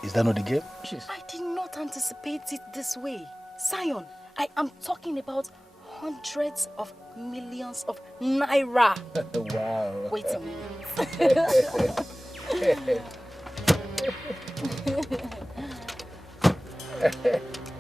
Is that not the game? I did not anticipate it this way. Zion, I am talking about hundreds of millions of naira. Wow. Wait a minute.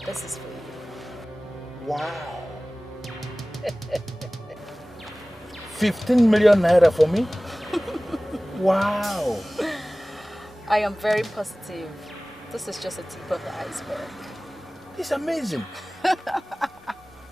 This is for you. Wow. 15 million naira for me? Wow. I am very positive. This is just a tip of the iceberg. It's amazing.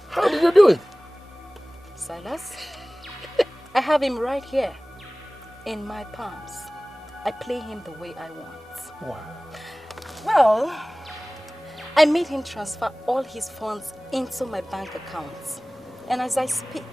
How did you do it? Silas, I have him right here in my palms. I play him the way I want. Wow. Well, I made him transfer all his funds into my bank account. And as I speak,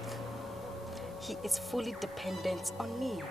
he is fully dependent on me.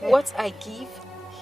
What I give,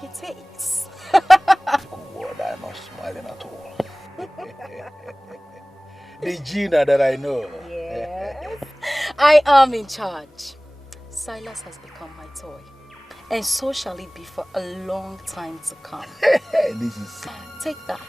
he takes. God, I'm not smiling at all. The Gina that I know. Yes. I am in charge. Silas has become my toy. And so shall it be for a long time to come. This is... Take that.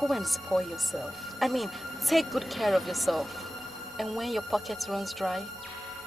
Go and spoil yourself. I mean, take good care of yourself. And when your pocket runs dry,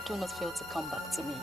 do not fail to come back to me.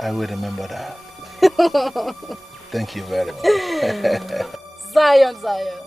I will remember that. Thank you very much. Zion. Zion.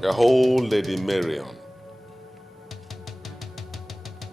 The whole Lady Marion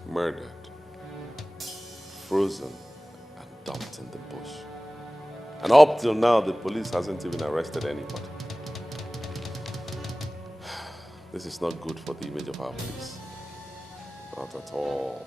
murdered, frozen, and dumped in the bush. And up till now, the police hasn't even arrested anybody. This is not good for the image of our police. Not at all.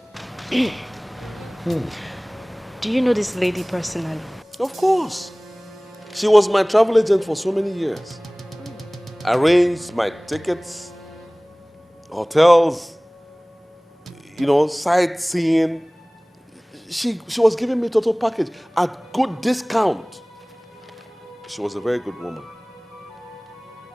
Do you know this lady personally? Of course. She was my travel agent for so many years. Arranged my tickets, hotels, sightseeing. She was giving me total package at good discount. She was a very good woman.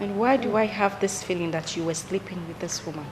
And why do I have this feeling that you were sleeping with this woman?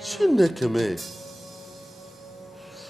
Chineke.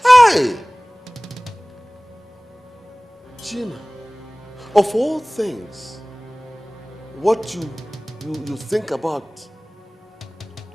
Hey! Gina, of all things, what you think about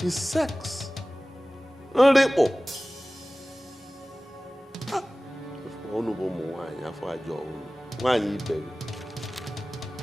is sex. Rape.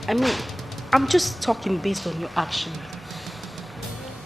I mean, I'm just talking based on your action.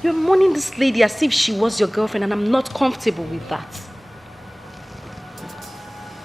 You're mourning this lady as if she was your girlfriend, and I'm not comfortable with that.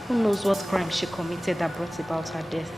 Who knows what crime she committed that brought about her death?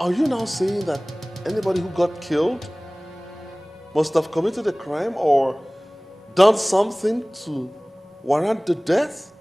Are you now saying that anybody who got killed must have committed a crime or done something to warrant the death?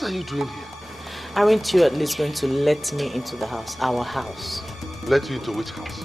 What are you doing here? Aren't you at least going to let me into the house, our house? Let you into which house?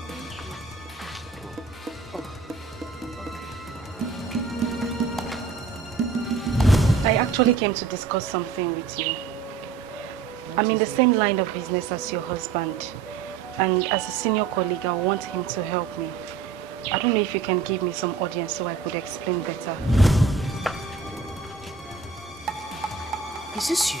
Is this you?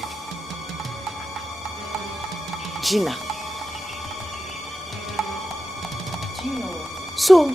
Gina. Do you know what? So,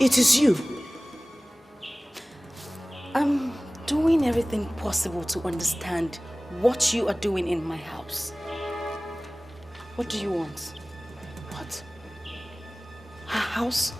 it is you. I'm doing everything possible to understand what you are doing in my house. What do you want? What? Her house?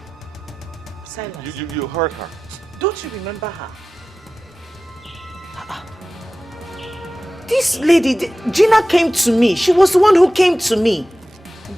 This lady, Gina, came to me. She was the one who came to me,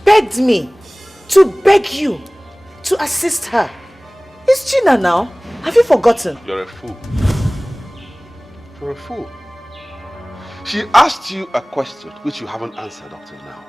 begged me to beg you to assist her. It's Gina now. Have you forgotten? You're a fool. You're a fool. She asked you a question which you haven't answered up till now.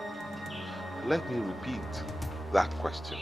Let me repeat that question.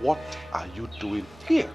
What are you doing here?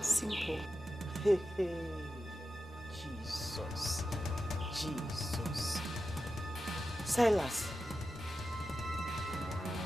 Simple. Jesus. Jesus. Silas,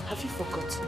have you forgotten?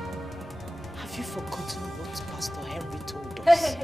Have you forgotten what Pastor Henry told us?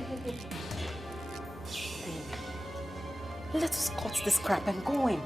Let us cut this crap and go in.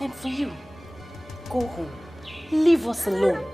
And for you, go home. Leave us alone.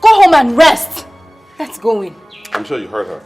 Go home and rest. Let's go in. I'm sure you heard her.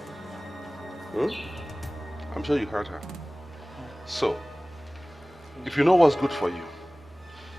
I'm sure you heard her. So, if you know what's good for you,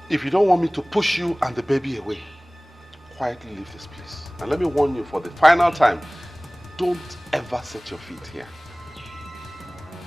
if you don't want me to push you and the baby away, quietly leave this place. And let me warn you for the final time, don't ever set your feet here.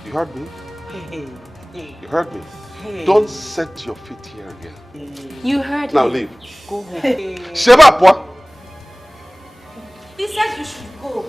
You heard me? You heard me? Don't set your feet here again. You heard Now me. leave. Go home. Sheba, what? He said you should go.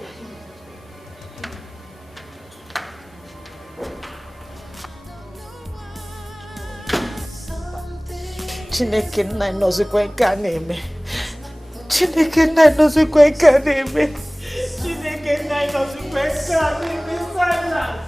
Chineke nna nọzikwa nke a na-eme. Chineke nna nọzikwa nke a na-eme. Chineke nna nọzikwa nke a na-eme. Silas.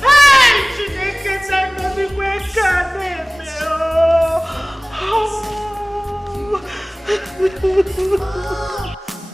Hey! Chineke nna nọzikwa nke a na-eme.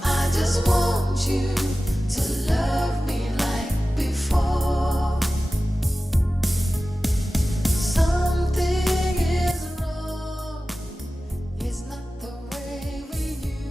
I just want you to love me like before. Something is wrong. It's not the way we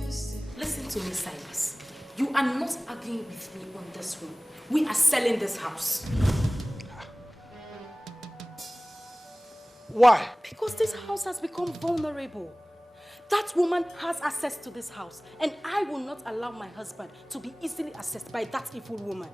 used to. Listen to me, Silas. You are not arguing with me on this one. We are selling this house. Why? Because this house has become vulnerable. That woman has access to this house, and I will not allow my husband to be easily accessed by that evil woman.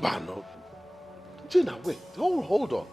Bano. Gina, wait. Hold on.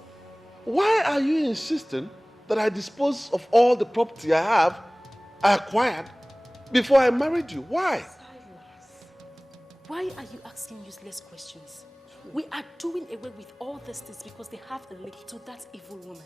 Why are you insisting that I dispose of all the property I acquired before I married you? Why? Why are you asking useless questions? We are doing away with all these things because they have a link to that evil woman.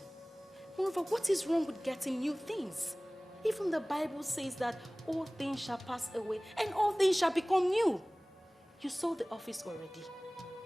Moreover, what is wrong with getting new things? Even the Bible says that all things shall pass away and all things shall become new. You saw the office already.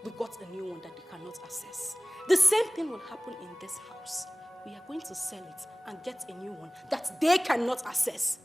We got a new one that they cannot access. The same thing will happen in this house. We are going to sell it and get a new one that they cannot access.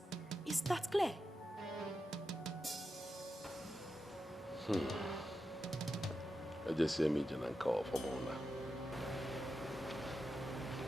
Is that clear? I just hear me and call for Mona.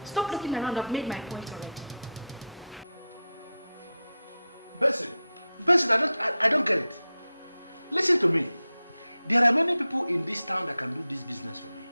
Stop looking around. I've made my point already. Bessie, I don't get it. Listen to me. There are many people in this town that can do this business for me.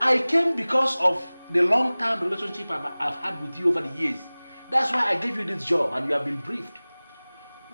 I came because of the long-term relationship I've had with you over the years. That's why I gave you this job and you have been briefed.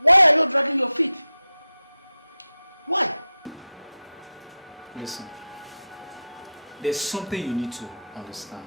Why are you dragging your feet? Why? Listen, there's something you need to understand.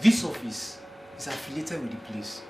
This office is affiliated with the police.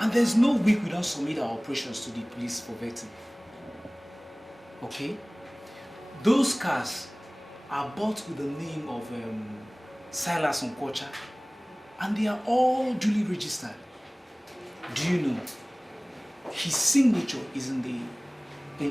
And there's no week we don't submit our operations to the police for vetting. Okay? Those cars are bought with the name of Silas Onkocha, and they are all duly registered. Do you know? His signature is in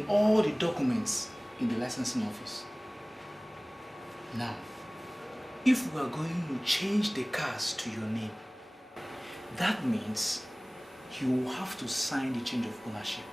all the documents in the licensing office. Now, if we are going to change the cars to your name, that means you will have to sign the change of ownership.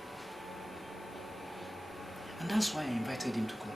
And that's why I invited him to come.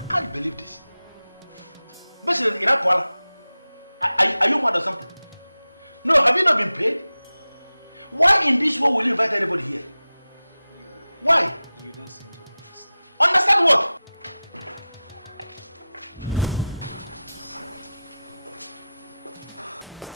I can't believe this. Bestie, are you mad or something? No, have you not been paid? Why in this world will you invite anybody here? Why? You don't seem to understand. Understand what?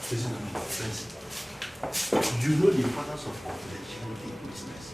Listen to me, friends. You know the importance of confidentiality in business,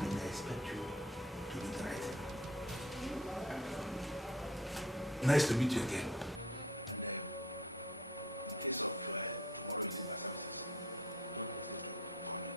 and I expect you to do the right thing. Nice to meet you again. And in case of tomorrow you need my services, don't hesitate to call me.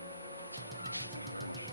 Thank you very much.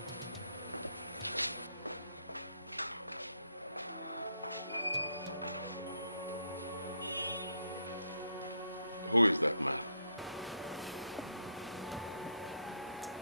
Who is that man?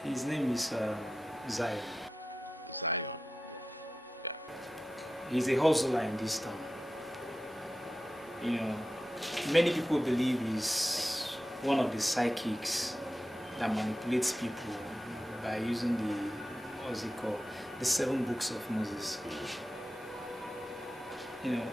His name is Zion. Zion? Yeah. He's a hustler in this town. You know, many people believe he's one of the psychics that manipulates people by using the Wazico, the 7 books of Moses. You know,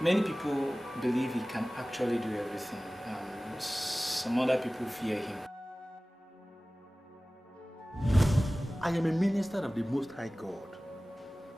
many people believe he can actually do everything, and some other people fear him. I am a minister of the Most High God,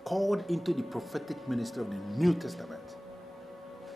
called into the prophetic ministry of the New Testament.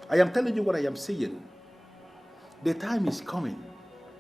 I am telling you what I am saying. The time is coming,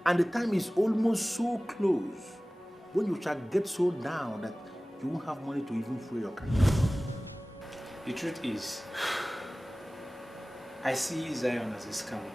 and the time is almost so close, when you shall get so down that you won't have money to even fuel your car. The truth is, I see Zion as a scammer.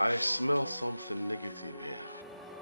I smell something negative here.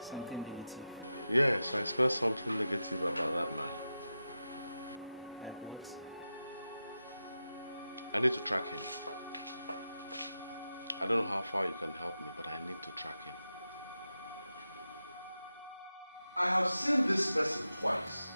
Something negative. Yes, I smell something negative about that man. Like what? I need to track him. I don't know how far you can help me, but I need to track him. I have seen this person twice.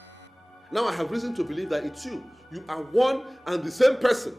Now I have reason to believe that it's you. You are one and the same person.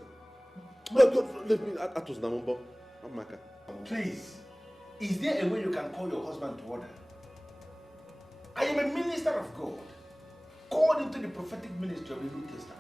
No, leave me. Atos Namombo. Amaka. Please, is there a way you can call your husband to order? I am a minister of God, called into the prophetic ministry of the New Testament.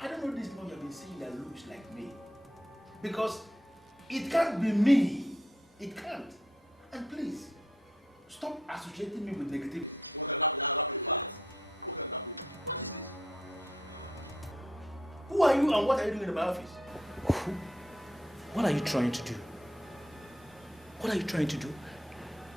I don't know this man you have been seeing that looks like me. Because it can't be me. It can't. And please, stop associating me with negativity. What is this? Who are you and what are you doing in my office? What are you trying to do? What are you trying to do?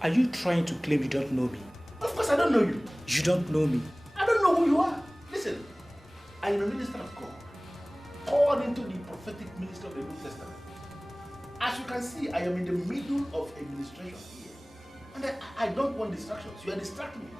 Are you trying to claim you don't know me? Of course I don't know you. You don't know me. I don't know who you are. Listen, I am a minister of God, called into the prophetic ministry of the New Testament. As you can see, I am in the middle of administration here. And I don't want distractions. You are distracting me.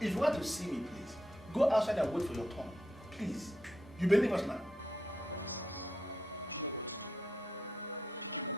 If you want to see me, please, go outside and wait for your turn. Please. You believe us now? Officers, do you know what to do? Pick him up.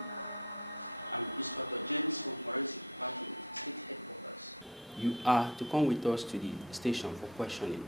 I'm Inspector James from Forensic Department, State Headquarters. You are to come with us to the station for questioning.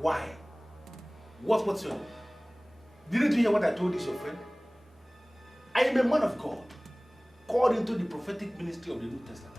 Why? What's your name? Didn't you hear what I told this your friend? I am a man of God, called into the prophetic ministry of the New Testament.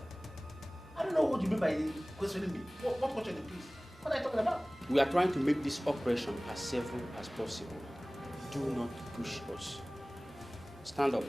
I don't know what you mean by questioning me. What questioning, please? What are you talking about? We are trying to make this operation as safe as possible. Do not push us. Stand up.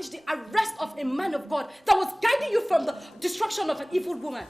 arrange the arrest of a man of God that was guiding you from the destruction of an evil woman.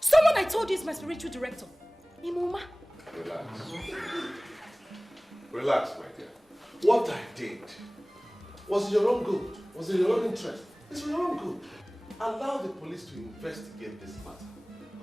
Someone I told you is my spiritual director. Imoma. Relax. Relax, my dear. What I did was in your own good, was in your own interest. It's for your own good. Allow the police to investigate this matter.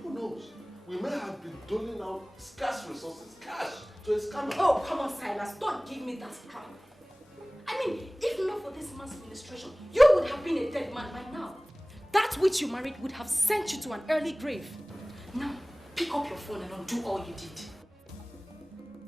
Who knows? We may have been doling out scarce resources, cash, to a scammer. Oh, come on, Silas. Don't give me that crap. I mean, if not for this man's ministration, you would have been a dead man by now. That which you married would have sent you to an early grave. Now, pick up your phone and undo all you did.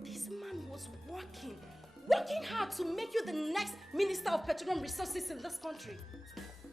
This man was working hard to make you the next Minister of Petroleum Resources in this country.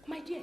My dear,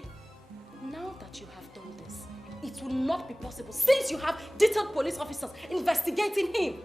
now that you have done this, it will not be possible since you have detailed police officers investigating him.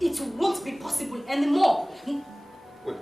It won't be possible anymore. Wait.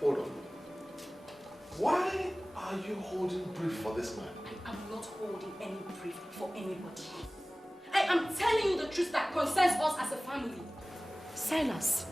Hold on. Why are you holding brief for this man? I am not holding any brief for anybody. I am telling you the truth that concerns us as a family. Silas,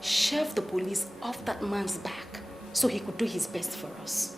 shove the police off that man's back so he could do his best for us.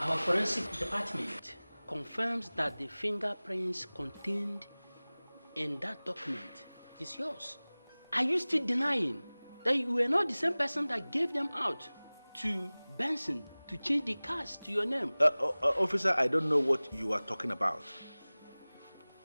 Our forensic department confirms that the fingerprints contained in that document is yours. Are you still denying that you were not the same person that gave them out to Benson to change the cars to your name? Officer, I don't know what you are talking about.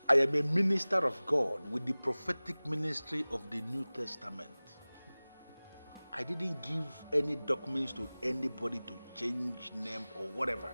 I am a minister of God with the prophetic ministry of the New Testament. I didn't give any documents to anybody to change name or whatever.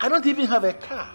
I don't even have a car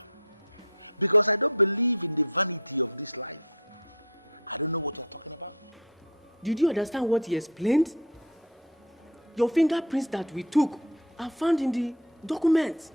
because I don't believe in the vanity of this life. I don't know what you're talking about. Did you understand what he explained? Your fingerprints that we took are found in the documents.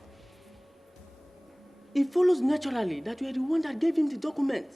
It follows naturally that you are the one that gave him the document.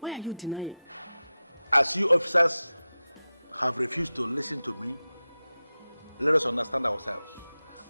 Why are you denying? As you officers have refused to listen to me, let us understand ourselves.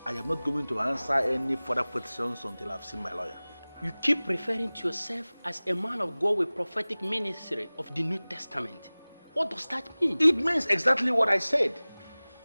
I am not going to answer any further questions until I've seen my lawyer. You keep referring to yourself as a man of God with prophetic ministry of the New Testament. What does that mean? It means exactly what I said.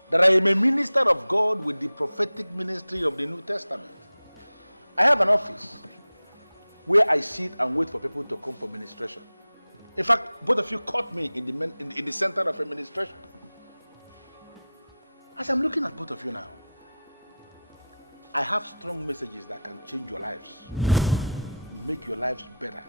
That I am a minister of God with the prophetic ministry of the New Testament. I have an office where I sit and wait for people to come for ministration. In fact, both of you caught me in the center of administration. As I'm looking at both of you now, I have strong messages that can change your lives, make your lives better,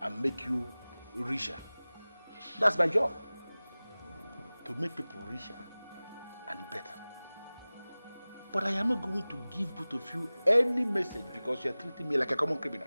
and make you richer. That's my job, to make people richer and better. But I am not going to give both of you any message because you're treating me like a common criminal.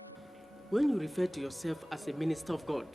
When you refer to yourself as a minister of God,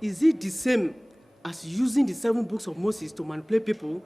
is it the same as using the 7 books of Moses to manipulate people,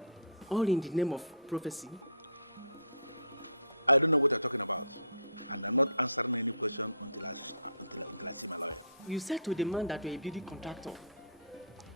all in the name of prophecy? I don't know what you're talking about, and I'm not answering any question until I see my lawyer. You said to the man that you're a building contractor.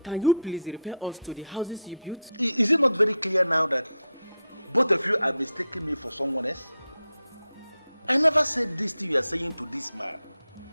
Can you please refer us to the houses you built? Is it not very clear now that both of you are mistaking me for someone else? I never said this thing you are saying to this man.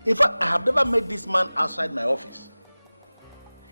In fact, I have never met this man outside my office.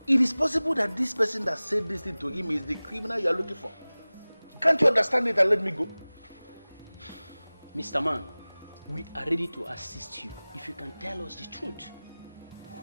It is possible that this person that said this thing to him is the criminal you are looking for. Can't you understand it and let me go? Mr. Man, we are ready to assist you if you can tell us the truth.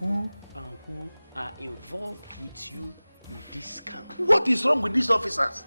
Who and who are involved with you in this scam? What is wrong with these officers?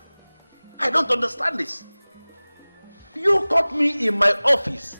I don't understand this. You caught me in my office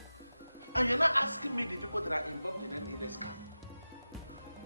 and you're not asking me the people that are involved in the scam.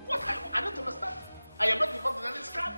What? I don't understand. I am not involved in any scam.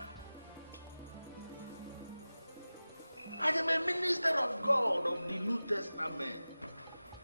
I am a minister of God of the New Testament.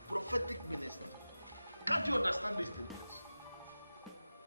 Prophetic minister. Can't you understand this thing, please?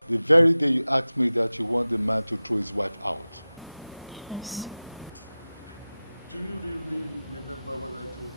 The very day you asked me that you want the man to throw his wife out. Yes. Do you really remember what I told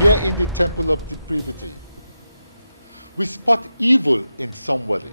you? Here in the temple of depravity, we spot evil in somebody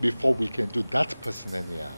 before we can do that person any harm.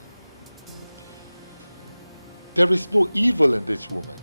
There is no evil in this woman.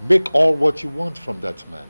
Make all what you want from that man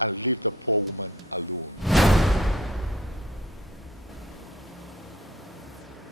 and leave the poor woman alone.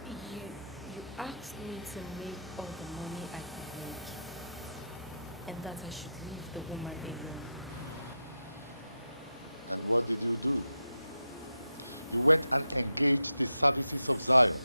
You asked me to make all the money I could make and that I should leave the woman alone. And what did you do? You went and engaged the services of Zion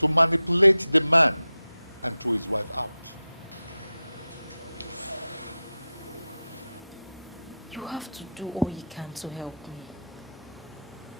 to manipulate the man and throw his wife out. You have to do all you can to help me.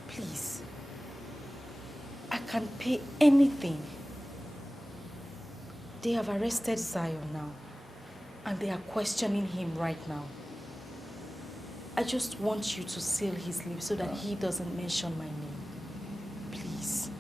Please. I can pay anything. They have arrested Zion now, and they are questioning him right now. I just want you to seal his lips so that he doesn't mention my name. Please.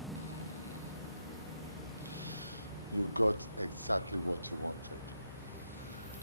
You got exactly what you wanted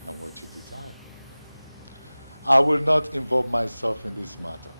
and what you desired. I will not involve myself in this matter.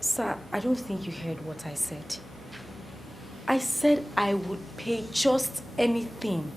Sir, I don't think you heard what I said. I said I would pay just anything.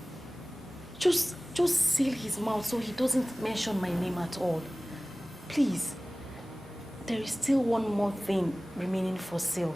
Just seal his mouth so he doesn't mention my name at all. Please. There is still one more thing remaining for sale.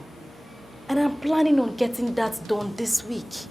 And I'm planning on getting that done this week.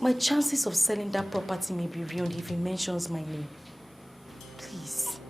My chances of selling that property may be ruined if he mentions my name. Please.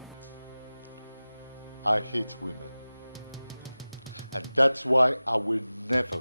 I hate women. And that's why I will never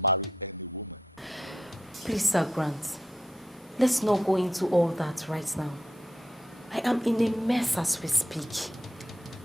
marry any woman. Please, Sir Grant. Let's not go into all that right now. I am in a mess as we speak.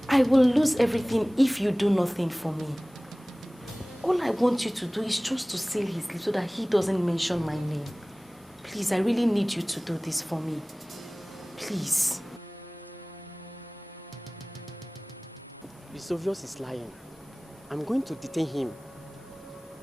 I will lose everything if you do nothing for me. All I want you to do is just to seal his lips so that he doesn't mention my name. Please, I really need you to do this for me. Please. It's obvious he's lying. I'm going to detain him.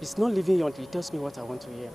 He's not leaving here until he tells me what I want to hear.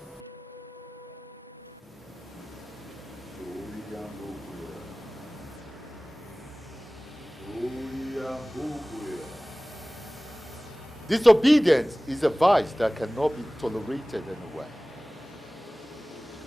Disobedience is a vice that cannot be tolerated anywhere.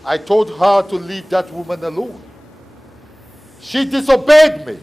I told her to leave that woman alone. She disobeyed me.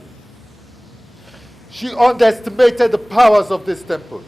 She underestimated the powers of this temple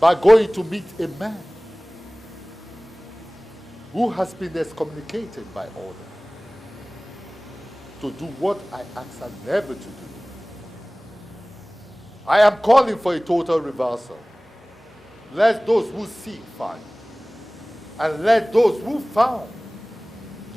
by going to meet a man who has been excommunicated by order to do what I asked her never to do. I am calling for a total reversal. Let those who seek find, and let those who found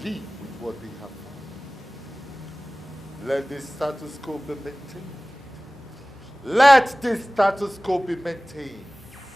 leave with what they have found. Let this status quo be maintained. Let this status quo be maintained.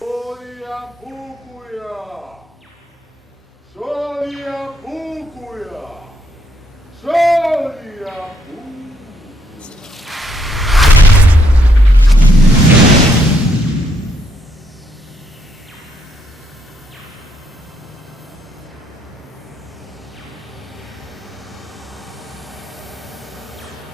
Solia Pukuya! Solia Pukuya! Solia Pukuya!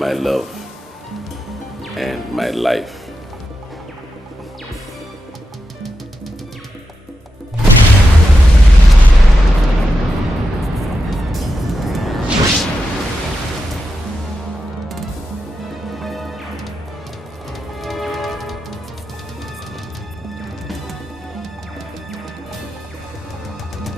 My love and my life.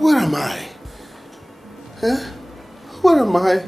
Where am I? Huh? Where am I?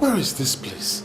Where is this place?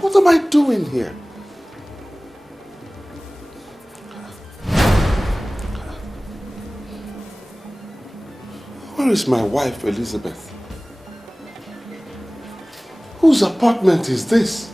What am I doing here? Where is my wife, Elizabeth? Whose apartment is this?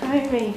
Hi.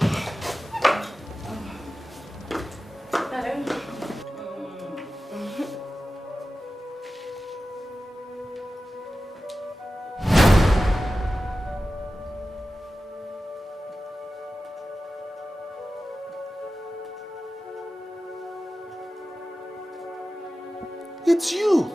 It's you.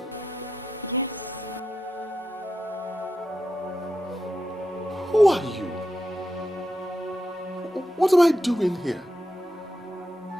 Yes. Who are you? What am I doing here?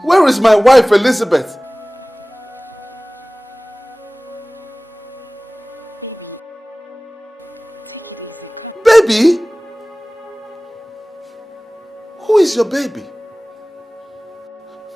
Where is my wife, Elizabeth? Baby, take it easy. Come. Baby? Who is your baby?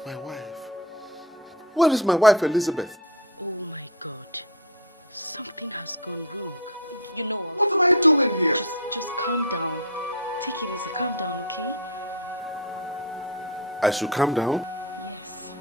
My wife. Where is my wife, Elizabeth? Oh my God. Something has gone wrong. You know what am I doing here? Just calm down. Take it easy. Calm down, okay? I should calm down? Yes.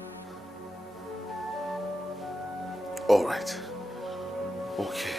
All right. Okay.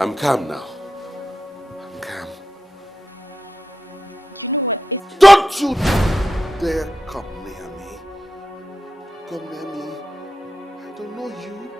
I'm calm now. I'm calm. You know what? Don't you dare come near me. Come near me. I don't know you.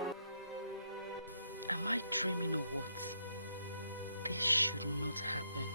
Am I dreaming or what? This should not happen.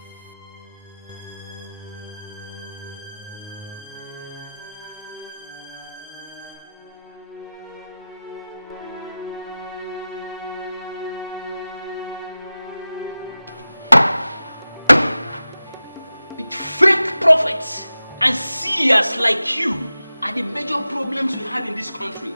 Fake prophets and seers like you are the major problems we have in this country.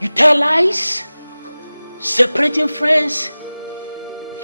You tell lies, separating friends,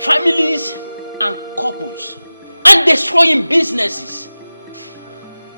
families, and couples, and destroying businesses.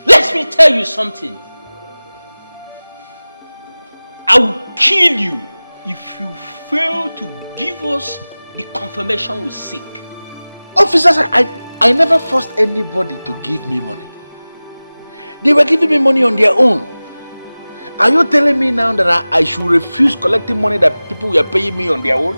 Let me tell you something. I will kill you if you fail to give us the confirmation we seek. Officers, I never forced anybody to give me money. They were giving me money on their own. Are you telling me now that I should refuse collecting money that people were paying me on their own?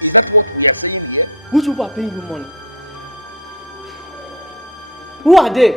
Is that what we are saying here? Which people are paying you money? Who are they?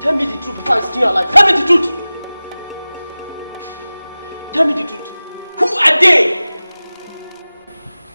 Tell me the truth before I steal your life. Tell me the truth. Tell me the truth. Who are they?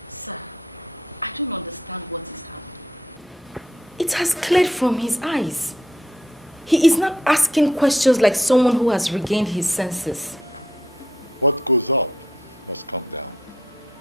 Sir, I don't understand what is happening. It has cleared from his eyes. He is not asking questions like someone who has regained his senses. What goes up must come down.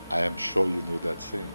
I am sure you know that saying.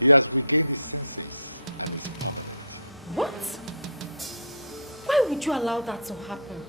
He has regained his senses and is permanent. What? Why would you allow that to happen?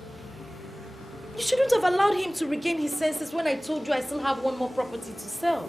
You shouldn't have allowed him to regain his senses when I told you I still have one more property to sell.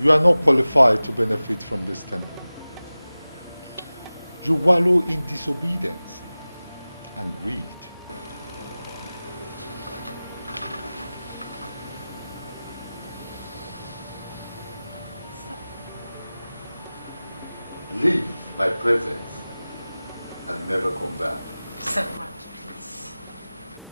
You are not qualified to benefit from this temple. You wallow in disobedience and greed. Leave my presence and never come back. Sakrat, please.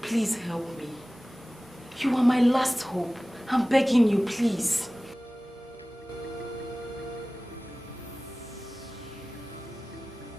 Please help me. You are my last hope. I'm begging you, please.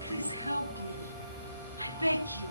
Please help me. I beg you.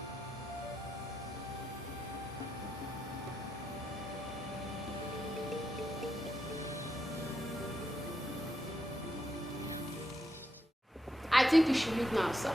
I think you should leave now, sir.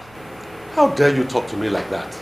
How dare you talk to me like that?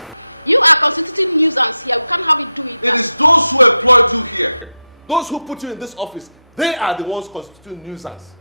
You are constituting nuisance here. We can't have it do it. It is those who employed you here. Those who put you in this office. They are the ones constituting nuisance.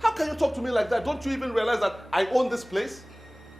How can you talk to me like that? Don't you even realize that I own this place?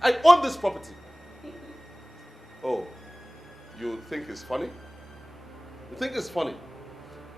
I own this property. Oh, you think it's funny? You think it's funny?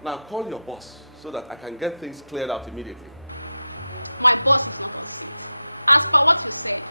Now call your boss so that I can get things cleared out immediately. My boss is not on seat. As per what you said,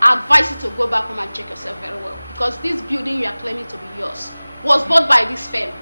I advise you to go back home and check yourself very well, because this building you are claiming to be yours was bought by this firm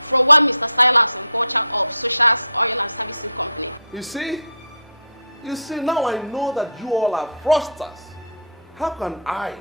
from one Mr. Silas and Culture of Social's Oil and Servicing Company. You see, now I know that you all are fraudsters. How can I,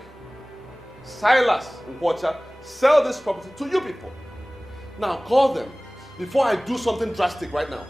Silas and Culture, sell this property to you people? Now call them before I do something drastic right now.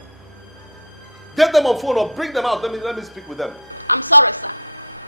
Get them on phone or bring them out. Let me speak with them. I'm sorry, sir.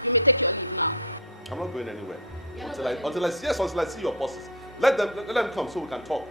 You may take your leave now. I'm not going anywhere until I see your bosses. Let them come so we can talk.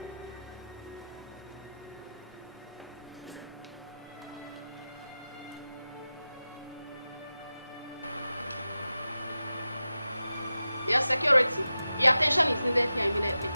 Your security. Your attention is needed here immediately.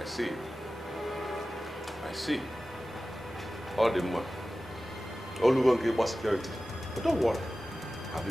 I see. All the money. All we're going to give us security. But don't worry. I'll be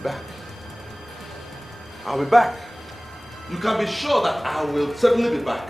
back. You can be sure that I will certainly be back.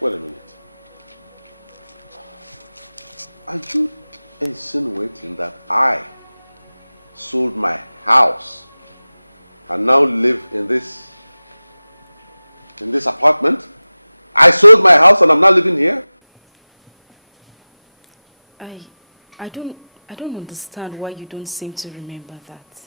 Wait a minute. Are you insinuating that I sold my house and now live in this apartment? I sold my house and I'm now living here? I don't understand why you don't seem to remember that.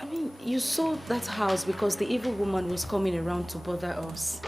I mean, you sold that house because the evil woman was coming around to bother us.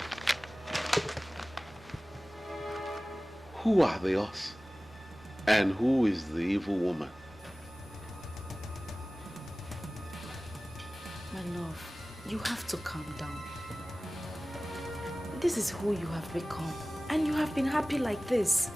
Who are the us? And who is the evil woman? My love, you have to calm down. This is who you have become. And you have been happy like this.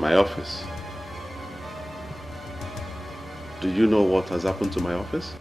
My office. Do you know what has happened to my office?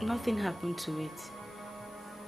Nothing happened to it.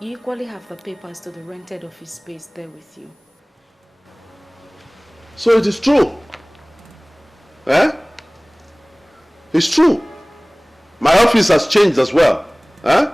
You equally have the papers to the rented office space there with you. So it is true. Eh? It's true. My office has changed as well. Huh?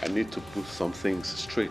I need to put some things straight.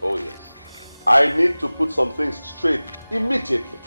Oh yes. I need to put some things straight immediately.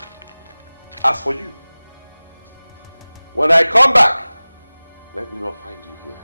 As for you, when I come back, let me not find you here.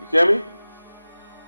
You hear me?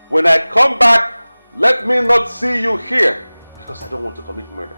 When I come back, let me not see you here, because I don't want to commit murder.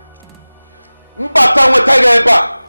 Mbata mwetageba.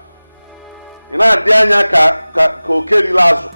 Ina adianya ka okeli lazo.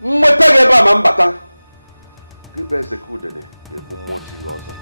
Mwetageba mambata. Gibe zekudene ebu moti lozo.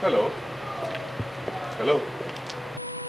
Hello. Hello.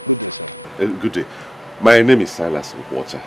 Good day, sir. Good day. My name is Silas Water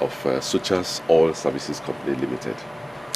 of Social's Oil Services Company Limited.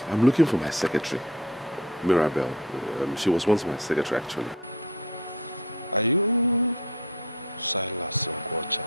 I'm looking for my secretary, Mirabelle. She was once my secretary, actually. Are you Silas Nkwocha?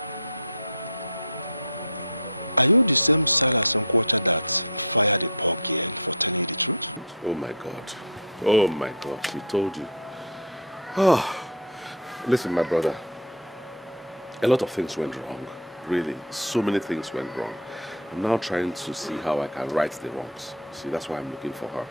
Are you the same Silas Nkwocha that fired the poor girl for telling you the truth? Oh my God. Oh my God, she told you. Oh, listen, my brother. A lot of things went wrong. Really, so many things went wrong. I'm now trying to see how I can right the wrongs. See, that's why I'm looking for her.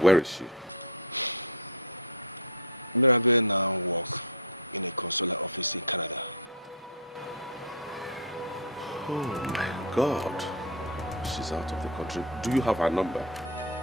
Where is she? Mirabelle now works in a consular office in Canada. Oh my God. She's out of the country. Do you have her number?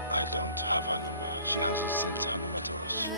I don't have her number. She hasn't sent her number to us.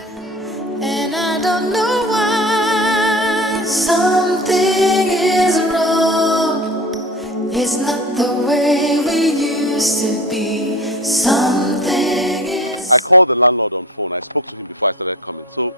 And I don't know why Something is wrong. It's not the way we used to be. Something is... I called the landlord on phone. I spoke to him before I started coming. So,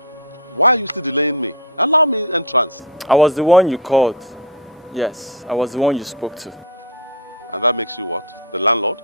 why are you still delaying me? Allow me entrance. I was the one you called. Yes, I was the one you spoke to. And that makes you what? The landlord?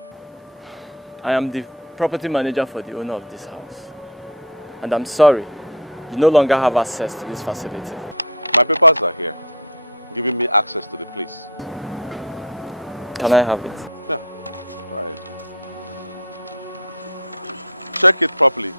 I am the property manager for the owner of this house. And I'm sorry, you no longer have access to this facility. My papers are here, giving me access to the place. Can I have it? Yeah, go ahead. Check it properly.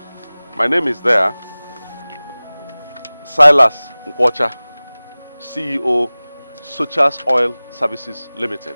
My name is there. Silas Nkwocha, CEO, Sochas Oil Services Limited.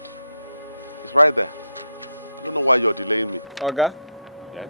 It's right there. I don't know why you're delaying me. Oga? Yes?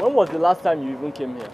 When was the last time you even came here?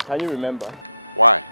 Can you remember? Why?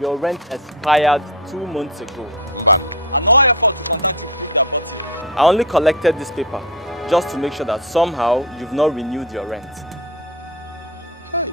Your rent expired 2 months ago. Mban. And no effort to contact you proved that button. I only collected this paper just to make sure that somehow you've not renewed your rent. Hey.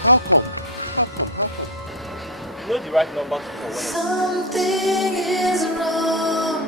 How come? How come? How come? You know the right number to call. Something is wrong.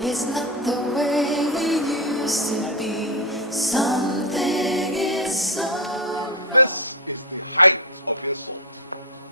It's not the way we used to be. Something is wrong. This is the height of insult.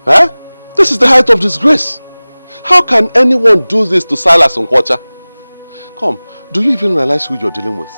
Huh? This is the height of disgrace. How can anyone do this to Silas Nkwocha? Come, do you even realize who you're dealing with?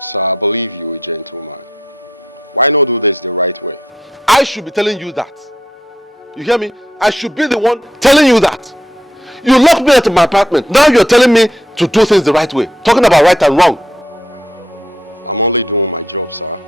Sir, I believe you a gentleman. Why not do this the right way? I should be telling you that. You hear me? I should be the one telling you that. You locked me out of my apartment. Now you're telling me to do things the right way. Talking about right and wrong. I'm only doing my job, sir.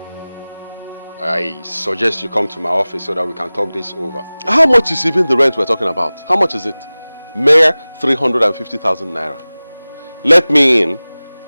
I suggest you come to my office so that we can talk this over. How much is even the rent we're talking about? How much is it? Mere 350,000 naira. Let me in.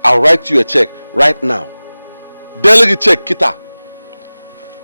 I'll write you a check right now. Delegate check, Kita.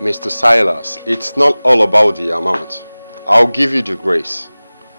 Mr. Silas, it's not all about the amount. I'll give you the grace.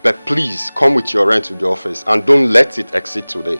But please come with your rent to the office and don't let it exceed today.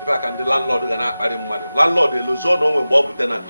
If I can, the landlord gonna buy him money. Landlord, the lose no when Bob tenant.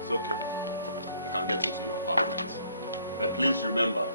It's okay. I can get into your apartment. But please remember,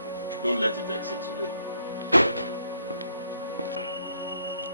don't let it exceed today.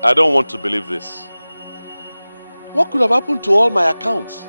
I don't want to believe this. What could have happened to all my accounts?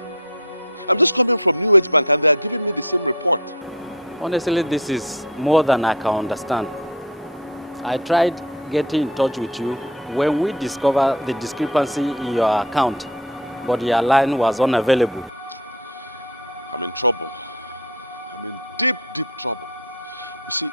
I'm just coming from New Age Bank and they are giving me the same report. Honestly, this is more than I can understand. I tried getting in touch with you when we discovered the discrepancy in your account, but your line was unavailable. I'm in trouble. I'm in deep, deep trouble. You see,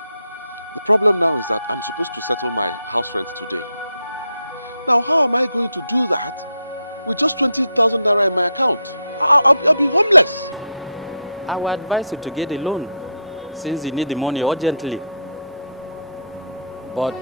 the problem now is that I'm supposed to settle my house rent today. Now, how am I going to do that with just 20,000 naira in my account? I'll be homeless. I would advise you to get a loan since you need the money urgently. But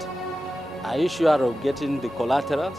are you sure of getting the collateral?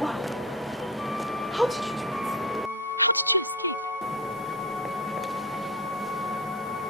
Wow. How did you do it? How did you escape?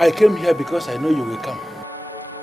I came here because I know you will come.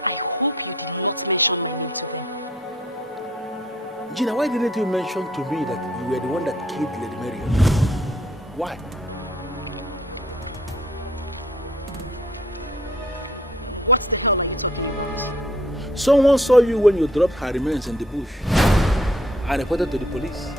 I hope you did not mention my name to them. Gina, why didn't you mention to me that you were the one that killed Lady Marion? Why? What the hell are you talking about? Someone saw you when you dropped her remains in the bush and reported to the police.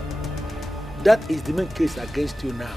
That is the main case against you now.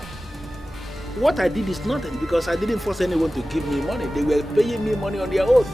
What I did is nothing because I didn't force anyone to give me money. They were paying me money on their own.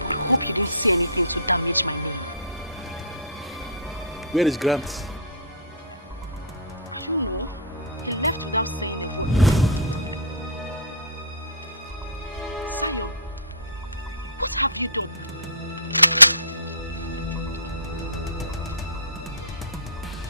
But I hope you didn't say anything to damage my name. Where is Gramps? I don't know. He left without saying a word. Zion, what have you done?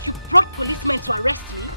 You brought policemen to arrest me?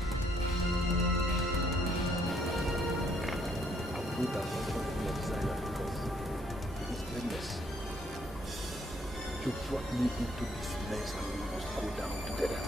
You brought me into this mess and we must go down together.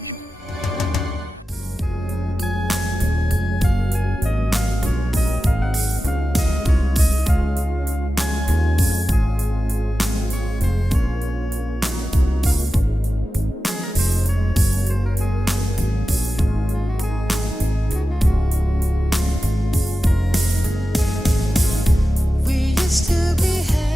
You.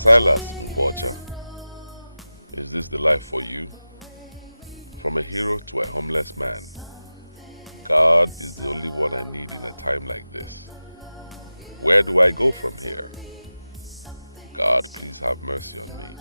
Silas Mkwacha, is this the life for you? From a hero to a homeless man, God is the only one I need in a time like this. Where do I go from here? God, please have mercy on me.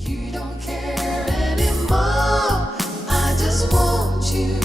You don't care anymore. I just want you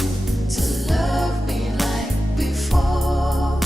to love me like before.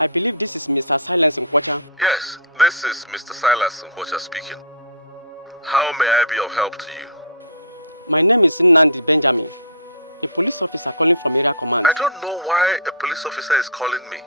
I believe this is Mr. Silas Mkwacha. Yes, this is Mr. Silas Mkwacha speaking. How may I be of help to you? My name is Nandi Benjamin, a police officer calling from area command. I don't know why a police officer is calling me.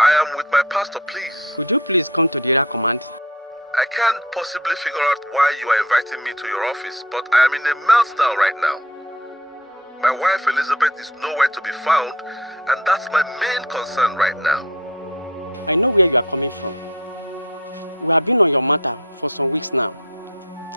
I am with my pastor, please. Could you please come to the area command? I can't possibly figure out why you are inviting me to your office, but I am in a meltdown right now. My wife Elizabeth is nowhere to be found, and that's my main concern right now. I know where you are coming from. We have been on your matter for some weeks now,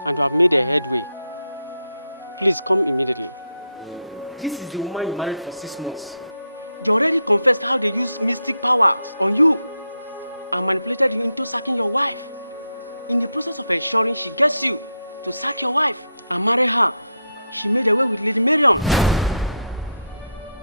and we have made a headway. Please come immediately. This is the woman you married for 6 months. They already confessed how they used mystic powers on you and manipulated you into sacking your wife. In the process of ensuring she gets you to sack your wife and marry her, she made away with Lady Marion.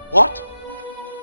What?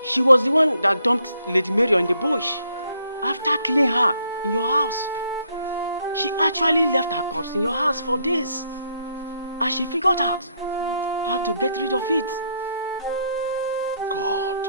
She was the one that dumped Lady Marion in the bush after killing her in your house. She actually left her corpse in your house for days, and she figured out how to get rid of it. God,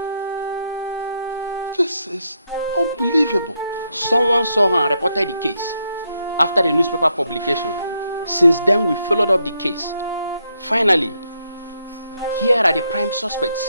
this is unbelievable. Someone saw her and reported the case after the newspaper publication. Since then, we followed up the case. Finally, here are the prime suspects.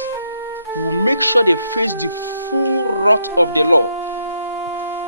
We'll make sure they face the full wrath of the law.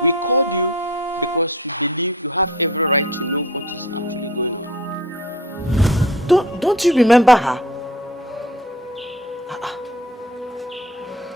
We called you because we believe you have every right to know what is actually going on. Don't you remember her?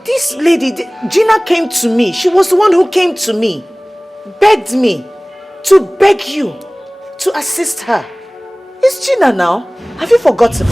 This lady, Gina, came to me. She was the one who came to me, begged me to beg you to assist her. It's Gina now. Have you forgotten?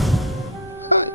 Hi.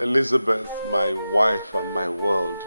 Elizabeth, my wife and my world.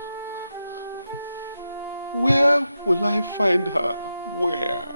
Where will I find her? Where?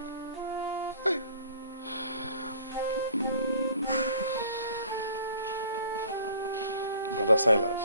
Brother Silas,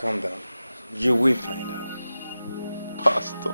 calm down. You will find her. Pastor.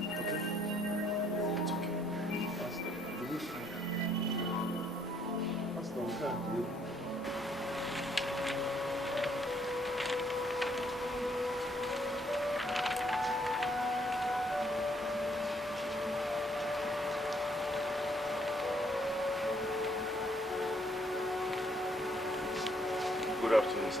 Good afternoon, sir.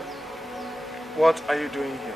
What are you doing here?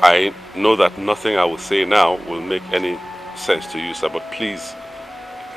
I know that nothing I will say now will make any sense to you, sir, but please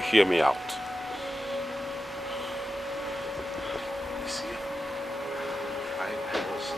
hear me out. You see, I was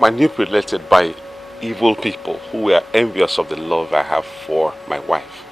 manipulated by evil people who were envious of the love I have for my wife.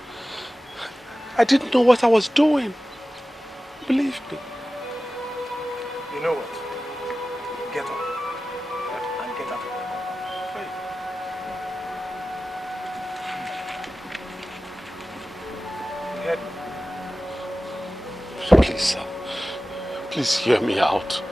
I didn't know what I was doing. Believe me. You know what? Get up. Please, sir. Please hear me out.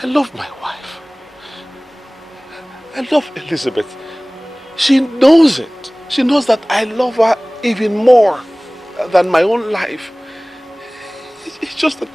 I love my wife. I love Elizabeth. She knows it. She knows that I love her even more than my own life. It's just that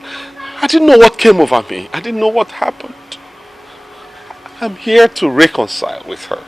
I didn't know what came over me. I didn't know what happened. I'm here to reconcile with her.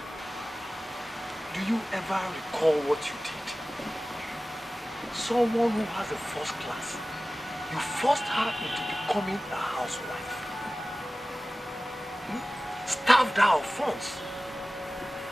Do you ever recall what you did? Someone who has a first class, you forced her into becoming a housewife. Starved her of funds.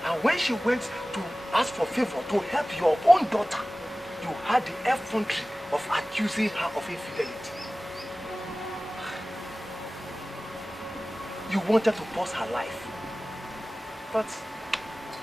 And when she went to ask for favor to help your own daughter, you had the effrontery of accusing her of infidelity. You wanted to pause her life. But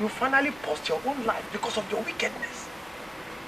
you finally paused your own life because of your wickedness.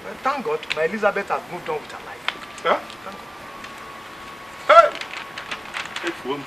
Well, thank God, my Elizabeth has moved on with her life. Huh? Thank God. Hey! Take phone.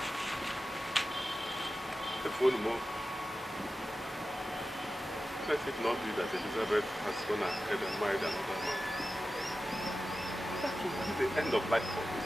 The phone more. Let it not be that Elizabeth has gone ahead and married another man. That will be the end of life for me.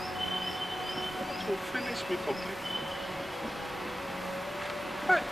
That will finish me completely. Hey!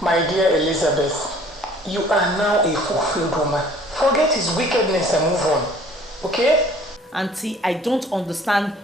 My dear Elizabeth, you are now a fulfilled woman. Forget his wickedness and move on, okay? Auntie, I don't understand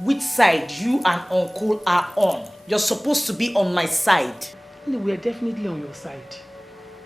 which side you and Uncle are on. You're supposed to be on my side. We are definitely on your side.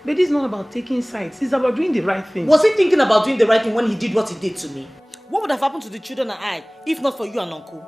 But this is not about taking sides. It's about doing the right thing. Was he thinking about doing the right thing when he did what he did to me? What would have happened to the children and I if not for you and Uncle?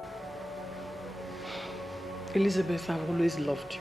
Elizabeth, I've always loved you.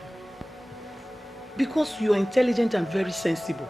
Because you are intelligent and very sensible.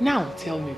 Now tell me,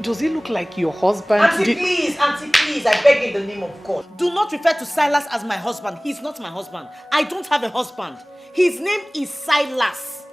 does he look like your husband? Auntie, please, I beg in the name of God. Do not refer to Silas as my husband. He's not my husband. I don't have a husband. His name is Silas.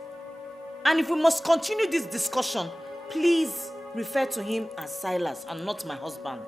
And if we must continue this discussion, please refer to him as Silas and not my husband.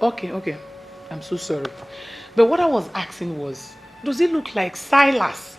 Okay. I'm so sorry. But what I was asking was, does it look like Silas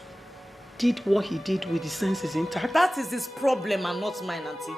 did what he did with his senses intact? That is his problem and not mine, Auntie.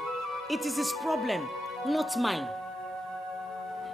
It is his problem, not mine.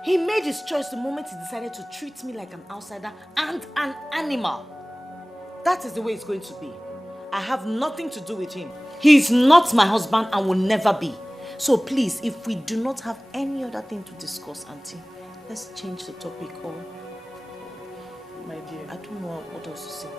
He made his choice the moment he decided to treat me like an outsider and an animal. That is the way it's going to be. I have nothing to do with him. He is not my husband and will never be. So please, if we do not have any other thing to discuss, Auntie, let's change the topic or... My dear, I don't know what else to say.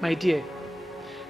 My dear,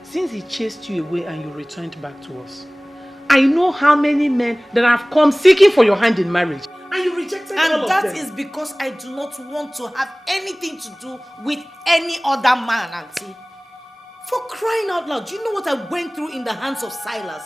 since he chased you away and you returned back to us, I know how many men that have come seeking for your hand in marriage. And you rejected all of them. And that is because I do not want to have anything to do with any other man, Auntie. For crying out loud, do you know what I went through in the hands of Silas?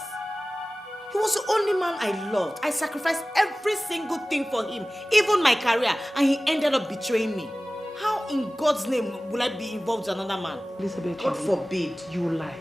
He was the only man I loved. I sacrificed every single thing for him, even my career, and he ended up betraying me. How in God's name will I be involved with another man? Elizabeth, God forbid. You lie.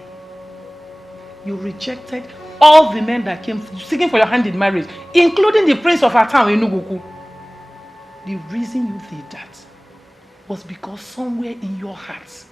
You rejected all the men that came seeking for your hand in marriage, including the prince of our town, Enuguku. The reason you did that was because somewhere in your heart,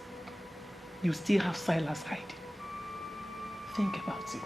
you still have Silas hiding. Think about it.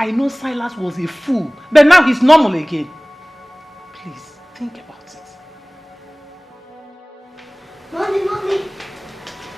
I know Silas was a fool, but now he's normal again. Please, think about it. Mommy.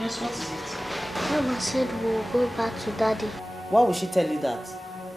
Yes, what is it? Mama said we'll go back to Daddy. Why would she tell you that?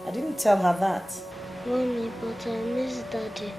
I didn't tell her that. Mommy, but I miss Daddy.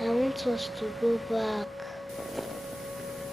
I want us to go back.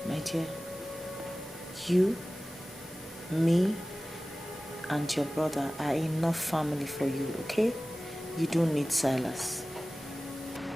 My dear, you, me, and your brother are enough family for you, okay? You don't need Silas.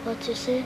But you see,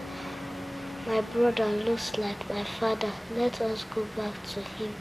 my brother looks like my father. Let us go back to him.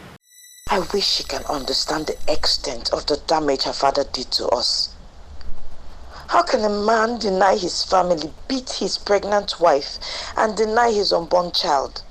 I wish she can understand the extent of the damage her father did to us. How can a man deny his family, beat his pregnant wife, and deny his unborn child?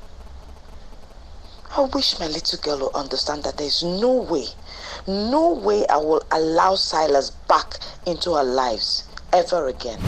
I wish my little girl will understand that there is no way I will allow Silas back into our lives ever again.